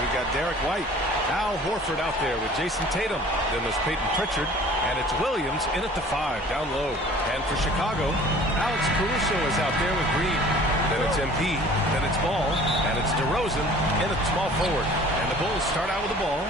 We've got Derek White, Al Horford out there with Jason Tatum. Then there's Peyton Pritchard, and it's Williams in at the 5, down low. And for Chicago, Alex Caruso is out there with Green. Then it's MP, then it's Ball, and it's DeRozan in at small forward. And the Bulls start out with the ball.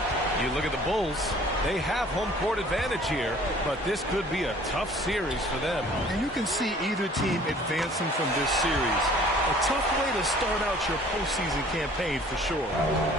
You look at the Bulls, they have home court advantage here, but this could be a tough series for them. And you can see either team advancing from this series. A tough way to start out your postseason campaign for sure.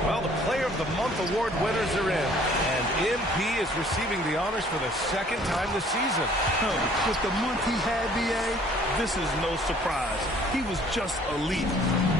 Well, the Player of the Month award winners are in, and MP is receiving the honors for the second time this season. With the month he had, BA, this is no surprise. He was just elite.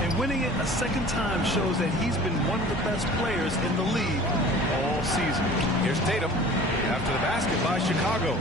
And winning it a second time shows that he's been one of the best players in the league all season. Here's Tatum after the basket by Chicago.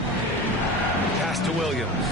Pass to Williams.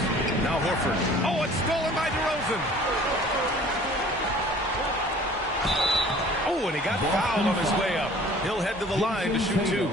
Now Horford. Oh, it's stolen by DeRozan. Oh, and he got fouled on his way up. He'll head to the line to shoot 2.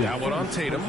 Now one on Tatum.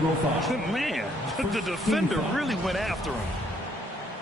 Man, the defender really went after him.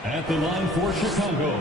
At the line for Chicago,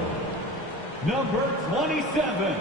number 27.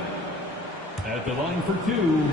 At the line for 2.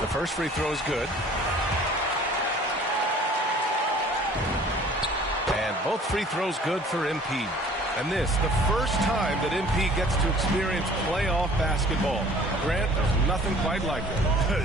The first free throw is good. And both free throws good for MP. And this, the first time that MP gets to experience playoff basketball. Grant, there's nothing quite like it.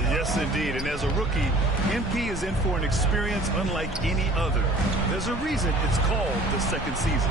Yes, indeed. And as a rookie, MP is in for an experience unlike any other. There's a reason it's called the second season.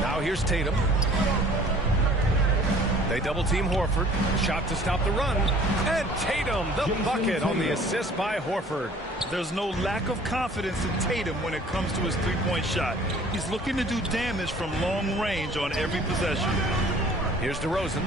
Now here's Tatum. They double team Horford. Shot to stop the run. And Tatum, the bucket on the assist by Horford. There's no lack of confidence in Tatum when it comes to his three-point shot. He's looking to do damage from long range on every possession. Here's DeRozan.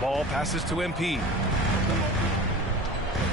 Ball passes to MP.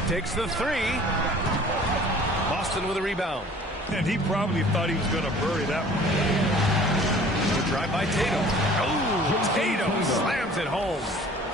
Takes the 3. Boston with a rebound. And he probably thought he was going to bury that one. The drive by Tatum. Oh, Tatum slams it home.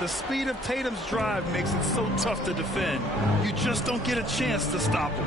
The speed of Tatum's drive makes it so tough to defend. You just don't get a chance to stop him.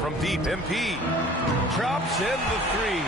From deep, MP drops in the 3.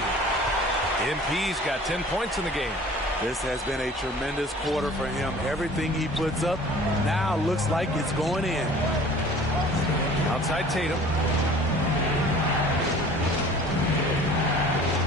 MP's got 10 points in the game. This has been a tremendous quarter for him. Everything he puts up now looks like it's going in. Outside Tatum.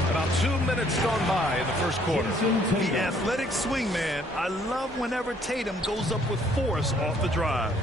About 2 minutes gone by in the first quarter. The athletic swingman. I love whenever Tatum goes up with force off the drive.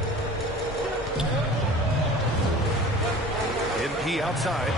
MP outside.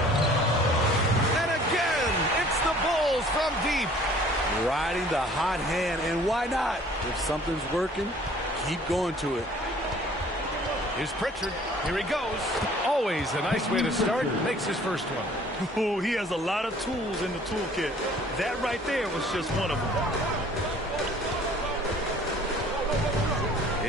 And again, it's the Bulls from deep. Riding the hot hand, and why not? If something's working, keep going to it. Here's Pritchard. Here he goes. Always a nice way to start. Makes his first one. Oh, he has a lot of tools in the toolkit. That right there was just one of them.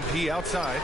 MP outside.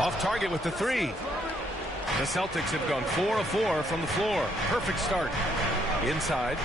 Off target with the 3. The Celtics have gone 4 of 4 from the floor. Perfect start. Inside.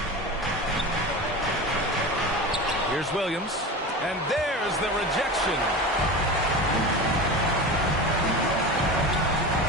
Here's Williams. And there's the rejection.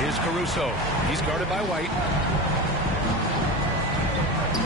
Here's Caruso. He's guarded by White.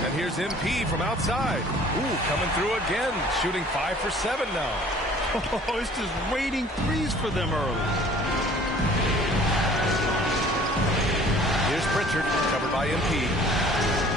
And here's MP from outside. Ooh, coming through again. Shooting 5 for 7 now. Oh, it's just raining threes for them early. Here's Pritchard, covered by MP.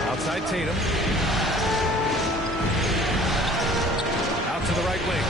Outside Tatum. Out to the right wing.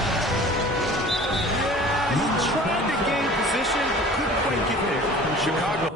Yeah, he tried to gain position, but couldn't quite get there. Chicago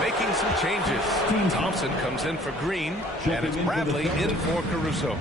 making some changes. Thompson comes in for Green, and it's Bradley in for Caruso.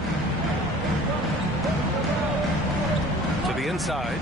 To the inside.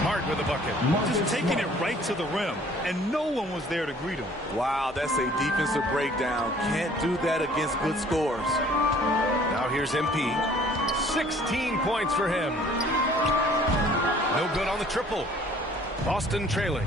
Smart with a bucket. Just taking it right to the rim, and no one was there to greet him. Wow, that's a defensive breakdown. Can't do that against good scores. Now here's MP. 16 points for him. No good on the triple. Boston trailing.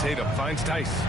Tatum finds Tice.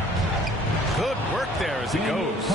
Good work there as he goes.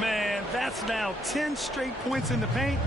Man, that's now 10 straight points in the paint.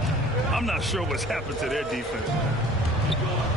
I'm not sure what's happened to their defense.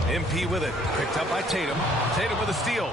MP with it. Picked up by Tatum. Tatum with a steal.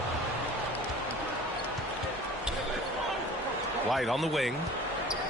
White on the wing.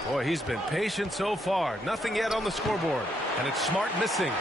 Boy, he's been patient so far. Nothing yet on the scoreboard. And it's Smart missing.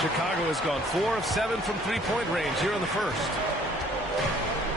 Chicago has gone 4 of 7 from three-point range here in the first.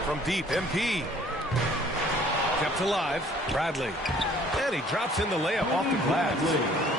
From deep, MP. Kept alive. Bradley. And he drops in the layup off the glass.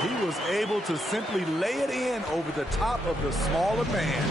He was able to simply lay it in over the top of the smaller man.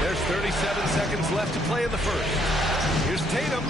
There's 37 seconds left to play in the first. Here's Tatum.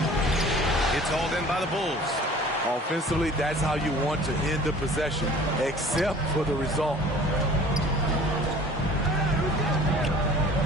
It's hauled in by the Bulls. Offensively, that's how you want to end the possession, except for the result.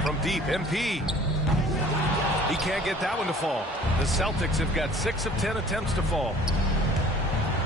From deep, MP. He can't get that one to fall. The Celtics have got 6 of 10 attempts to fall.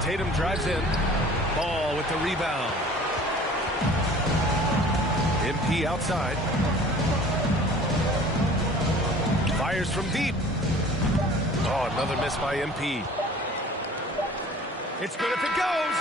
Tatum drives in. Ball with the rebound. MP outside. Fires from deep. Oh, another miss by MP. It's good if it goes.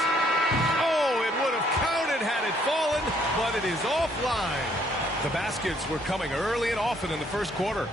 Oh, it would have counted had it fallen, but it is offline. The baskets were coming early and often in the first quarter.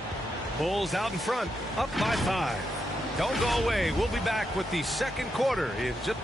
Bulls out in front, up by 5. Don't go away. We'll be back with the second quarter in just...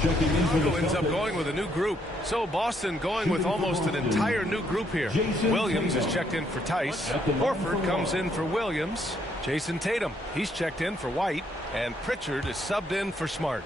Chicago ends up going with a new group. So Boston going with almost an entire new group here. Williams is checked in for Tice. Horford comes in for Williams. Jason Tatum, he's checked in for White. And Pritchard is subbed in for Smart.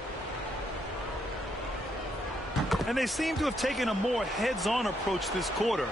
And they seem to have taken a more heads-on approach this quarter,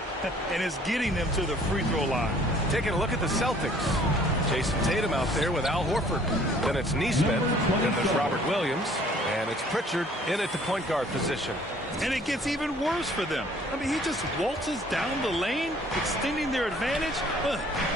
and it's getting them to the free throw line. Taking a look at the Celtics. Jason Tatum out there with Al Horford. Then it's Neesmith. Then there's Robert Williams. And it's Pritchard in at the point guard position. And it gets even worse for them. I mean, he just waltzes down the lane, extending their advantage.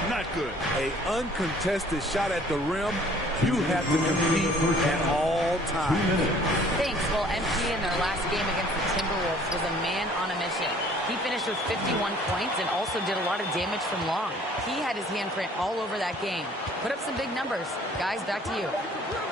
Not good. An uncontested shot at the rim. You have to compete at all times. Thanks. Well, MP in their last game against the Timberwolves was a man on a mission. He finished with 51 points and also did a lot of damage from long. He had his handprint all over that game. Put up some big numbers. Guys, back to you.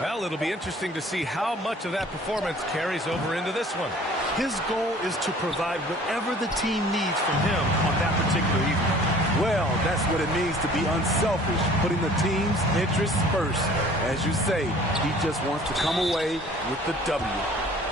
Well, it'll be interesting to see how much of that performance carries over into this one. His goal is to provide whatever the team needs from him on that particular evening. Well, that's what it means to be unselfish, putting the team's interests first. As you say, he just wants to come away with the W.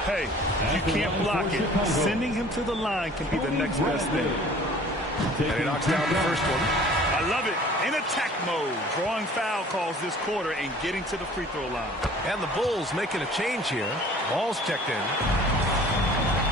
Hey, you can't block it. Sending him to the line can be the next best thing. And he knocks down the first one. I love it. In attack mode. Drawing foul calls this quarter and getting to the free throw line. And the Bulls making a change here. Ball's checked in.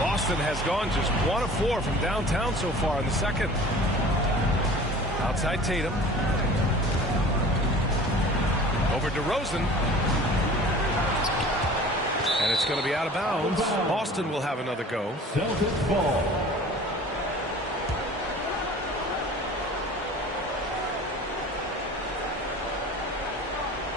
Boston has gone just 1 of 4 from downtown so far in the second. Outside Tatum. Over DeRozan. And it's going to be out of bounds. Boston will have another go. Celtics ball.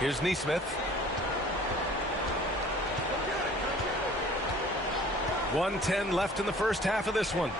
Here's Neesmith. 1:10 left in the first half of this one.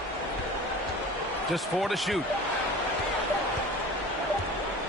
Just 4 to shoot.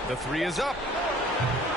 The 3 is up.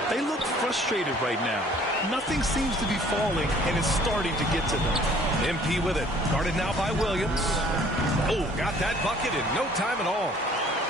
They look frustrated right now. Nothing seems to be falling, and it's starting to get to them. MP with it. Guarded now by Williams. Oh, got that bucket in no time at all.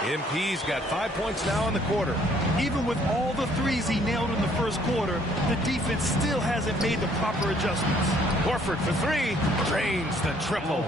MP's got 5 points now in the quarter. Even with all the threes he nailed in the first quarter, the defense still hasn't made the proper adjustments. Horford for 3. Drains the triple.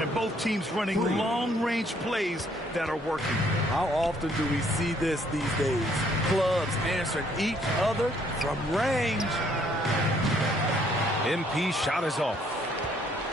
And both teams running long-range plays that are working. How often do we see this these days? Clubs answering each other from range. MP shot is off.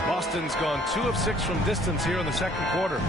Boston's gone 2 of 6 from distance here in the second quarter.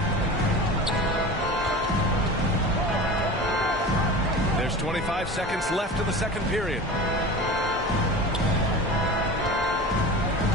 There's 25 seconds left in the second period.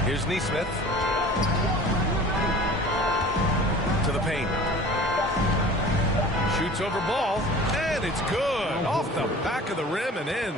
Here's Neesmith. To the paint. Shoots over ball. And it's good. Off the back of the rim and in.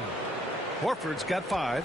Horford's got 5.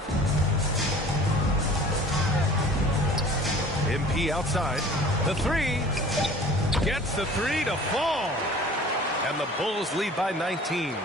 MP outside. The three. Gets the three to fall. And the Bulls lead by 19.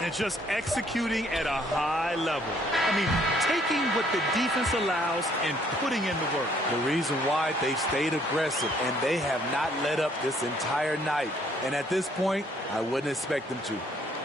And just executing at a high level. I mean, taking what the defense allows and putting in the work. The reason why they've stayed aggressive, and they have not let up this entire night. And at this point, I wouldn't expect them to.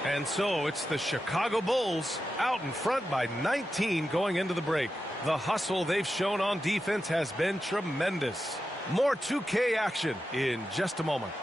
And so it's the Chicago Bulls out in front by 19 going into the break. The hustle they've shown on defense has been tremendous. More 2K action in just a moment.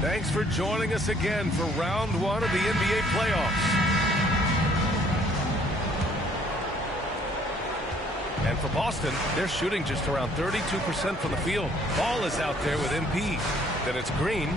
Thanks for joining us again for round one of the NBA playoffs. And for Boston, they're shooting just around 32% from the field. Ball is out there with MP. Then it's Green.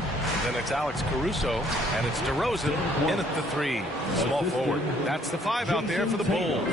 Then it's Alex Caruso. And it's DeRozan in at the three. Small forward. That's the five out there for the Bulls.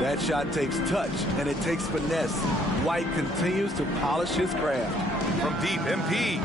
That shot takes touch, and it takes finesse. White continues to polish his craft. From deep, MP.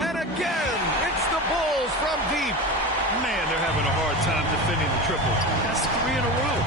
And again, it's the Bulls from deep. Man, they're having a hard time defending the triple. That's three in a row.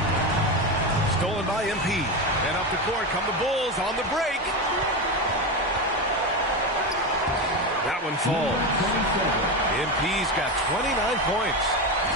Stolen by MP. And up the court come the Bulls on the break. That one falls. MP's got 29 points.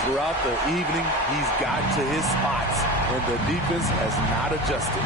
Throughout the evening, he's gotten to his spots, and the defense has not adjusted.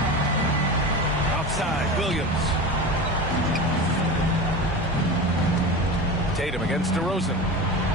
Outside, Williams. Tatum against DeRozan.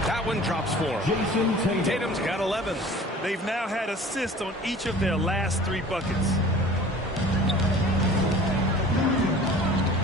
That one drops for him. Tatum's got 11. They've now had assists on each of their last three buckets.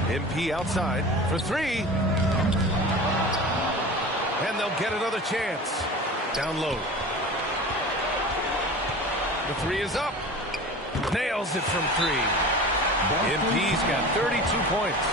MP outside for three. And they'll get another chance. Down low. The three is up. Nails it from three. MP's got 32 points.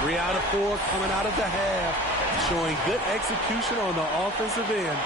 3 out of 4 coming out of the half. Showing good execution on the offensive end.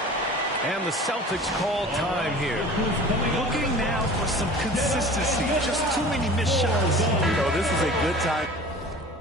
And the Celtics call time here. Looking now for some consistency. Just too many missed shots. You know, this is a good time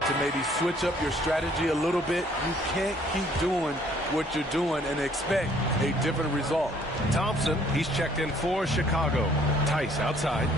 to maybe switch up your strategy a little bit. You can't keep doing what you're doing and expect a different result. Thompson, he's checked in for Chicago. Tice outside.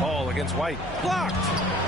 Ball against White. Blocked.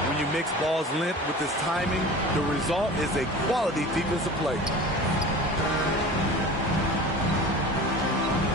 When you mix Ball's length with his timing, the result is a quality defensive play.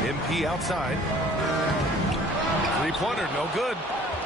MP outside. Three-pointer, no good.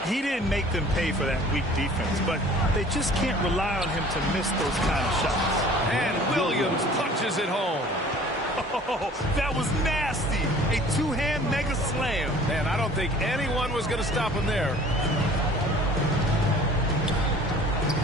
He didn't make them pay for that weak defense, but they just can't rely on him to miss those kind of shots. And Williams punches it home. Oh, that was nasty. A two-hand mega slam. Man, I don't think anyone was going to stop him there.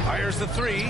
Fires the three.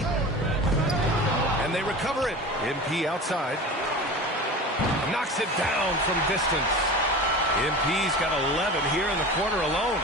And they recover it. MP outside. Knocks it down from distance. MP's got 11 here in the quarter alone.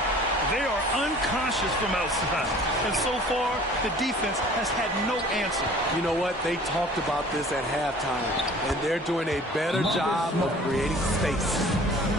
They are unconscious from outside. And so far, the defense has had no answer. You know what? They talked about this at halftime, and they're doing a better job of creating space.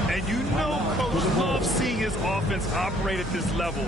And you know Coach loves seeing his offense operate at this level.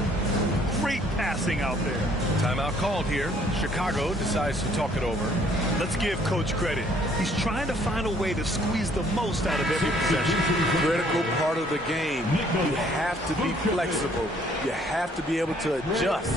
Great passing out there. Timeout called here. Chicago decides to talk it over. Let's give Coach credit. He's trying to find a way to squeeze the most out of every possession. Critical part of the game. You have to be flexible. You have to be able to adjust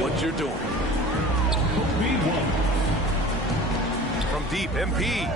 what you're doing. From deep, MP.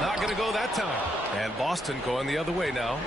Not going to go that time. And Boston going the other way now.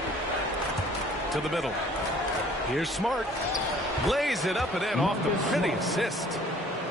To the middle. Here's Smart. Lays it up and in off the pretty assist.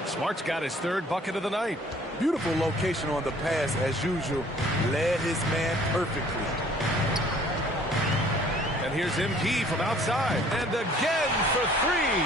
Smart's got his third bucket of the night. Beautiful location on the pass as usual. Led his man perfectly. And here's MP from outside. And again for three.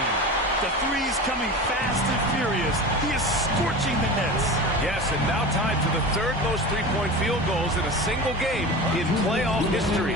The three's coming fast and furious. He is scorching the nets. Yes, and now tied for the third most three-point field goals in a single game in playoff history.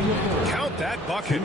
Count that bucket.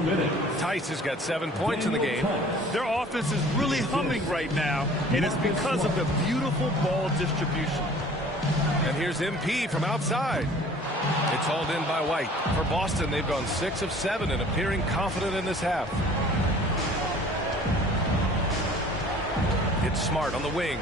Tice has got 7 points in the game. Their offense is really humming right now, and it's because of the beautiful ball distribution. And here's MP from outside. It's hauled in by White. For Boston, they've gone 6 of 7 and appearing confident in this half. It's Smart on the wing.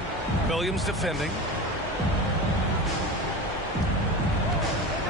Williams defending.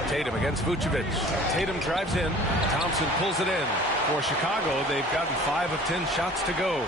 Tatum against Vucevic. Tatum drives in. Thompson pulls it in. For Chicago, they've gotten 5 of 10 shots to go.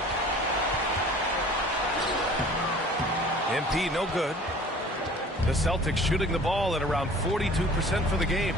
MP no good. The Celtics shooting the ball at around 42% for the game.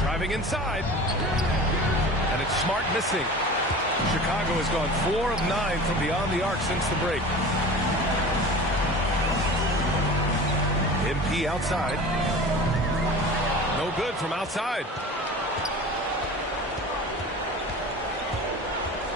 Driving inside. And it's Smart missing. Chicago has gone 4 of 9 from beyond the arc since the break. MP outside. No good from outside.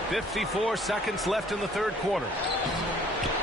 54 seconds left in the third quarter.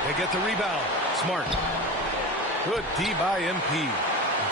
They get the rebound. Smart. Good D by MP.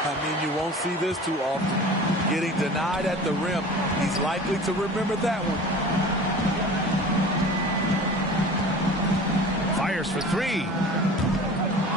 I mean, you won't see this too often. Getting denied at the rim. He's likely to remember that one. Fires for 3.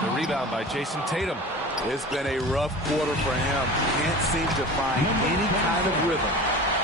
The rebound by Jason Tatum. It's been a rough quarter for him. Can't seem to find any kind of rhythm.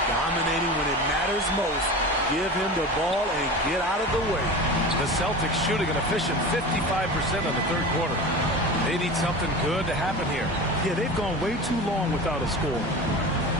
Dominating when it matters most. Give him the ball and get out of the way. The Celtics shooting an efficient 55% in the third quarter. They need something good to happen here. Yeah, they've gone way too long without a score.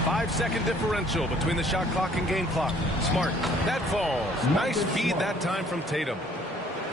5-second differential between the shot clock and game clock. Smart. That falls. Nice feed that time from Tatum.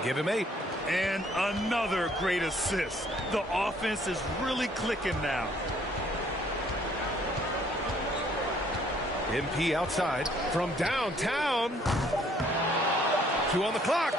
Give him 8. And another great assist. The offense is really clicking now. MP outside from downtown. 2 on the clock.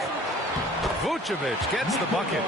Vucevic gets the bucket.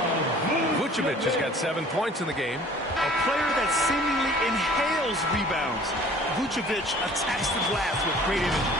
Vucevic has got 7 points in the game. A player that seemingly inhales rebounds. Vucevic attacks the glass with great energy.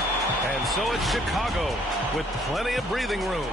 And so it's Chicago with plenty of breathing room.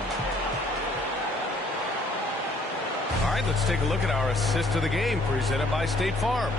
All right, let's take a look at our assist of the game presented by State Farm.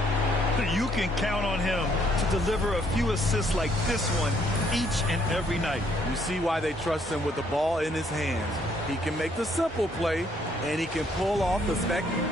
You can count on him to deliver a few assists like this one each and every night. You see why they trust him with the ball in his hands. He can make the simple play, and he can pull off the spectacular.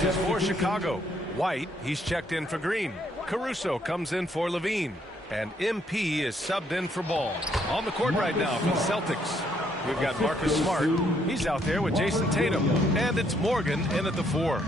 Just for Chicago. White, he's checked in for Green. Caruso comes in for Levine. And MP is subbed in for Ball. On the court right now for the Celtics. We've got Marcus Smart. He's out there with Jason Tatum. And it's Morgan in at the 4.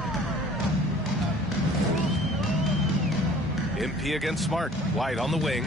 MP against Smart. White on the wing.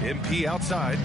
MP outside.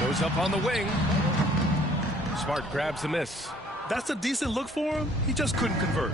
Goes up on the wing. Smart grabs the miss. That's a decent look for him. He just couldn't convert.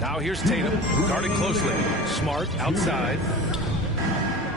Now here's Tatum, guarding closely. Smart outside.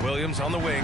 Williams on the wing.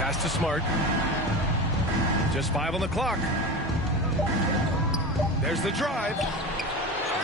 Pass to Smart. Just 5 on the clock. There's the drive.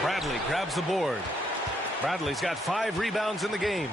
Bradley grabs the board. Bradley's got 5 rebounds in the game.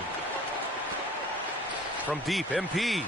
From deep, MP.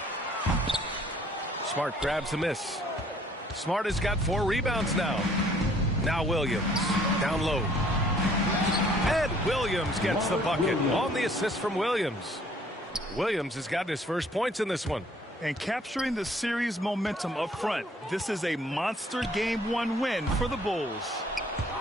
Smart grabs the miss. Smart has got 4 rebounds now. Now Williams, down low. And Williams gets the bucket on the assist from Williams. Williams has gotten his first points in this one. And capturing the series momentum up front. This is a monster Game 1 win for the Bulls.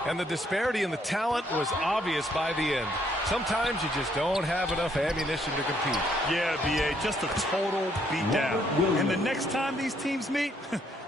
And the disparity in the talent was obvious by the end. Sometimes you just don't have enough ammunition to compete. Yeah, B.A., just a total beatdown. And the next time these teams meet,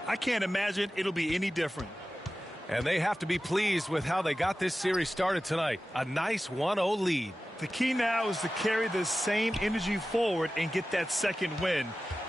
I can't imagine it'll be any different. And they have to be pleased with how they got this series started tonight. A nice 1-0 lead. The key now is to carry this same energy forward and get that second win.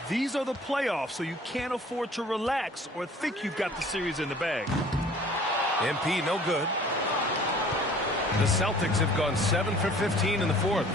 These are the playoffs, so you can't afford to relax or think you've got the series in the bag. MP no good. The Celtics have gone 7 for 15 in the fourth.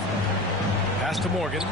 Pass to Morgan.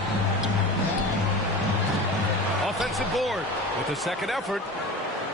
Offensive board with the second effort.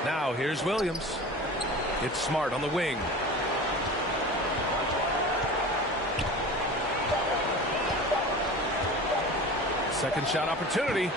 Now here's Williams. It's Smart on the wing. Second shot opportunity.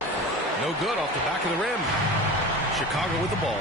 No good off the back of the rim. Chicago with the ball.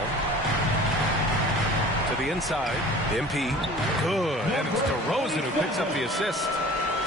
To the inside. MP. Good. And it's DeRozan who picks up the assist.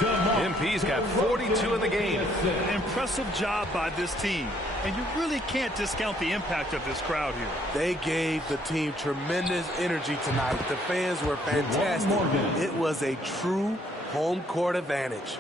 MP's got 42 in the game. An impressive job by this team. And you really can't discount the impact of this crowd here. They gave the team tremendous energy tonight. The fans were fantastic. It was a true home court advantage.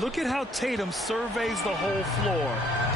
Look at how Tatum surveys the whole floor.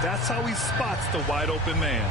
That's how he spots the wide open man.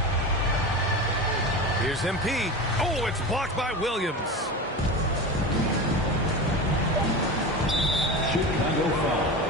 Here's MP. Oh, it's blocked by Williams. Chicago foul.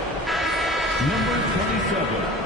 Number 27.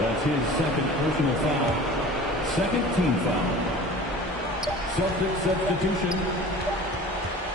That's his second personal foul. Second team foul. Celtics substitution.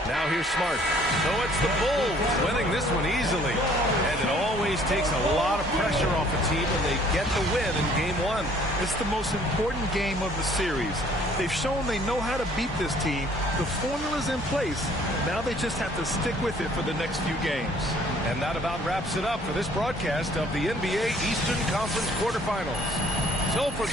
Now here's Smart. So it's the Bulls winning this one easily. And it always takes a lot of pressure off a team when they get the win in game one. It's the most important game of the series. They've shown they know how to beat this team. The formula's in place. Now they just have to stick with it for the next few games. And that about wraps it up for this broadcast of the NBA Eastern Conference quarterfinals. So for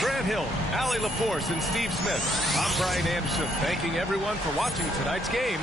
Grant Hill, Allie LaForce, and Steve Smith, I'm Brian Anderson, thanking everyone for watching tonight's game.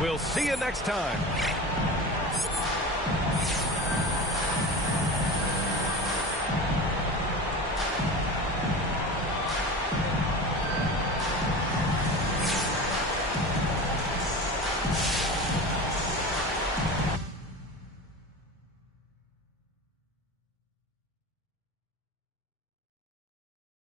We'll see you next time.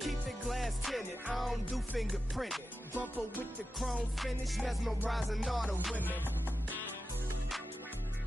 Keep the glass tinted, I don't do fingerprinting. Bumper with the chrome finish, mesmerizing all the women.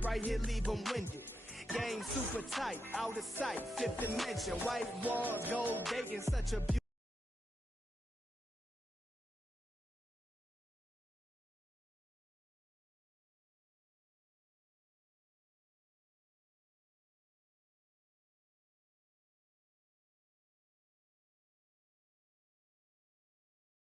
Right here, leave them winded. Game super tight, out of sight, fifth dimension. White walls, gold dating, such a beauty.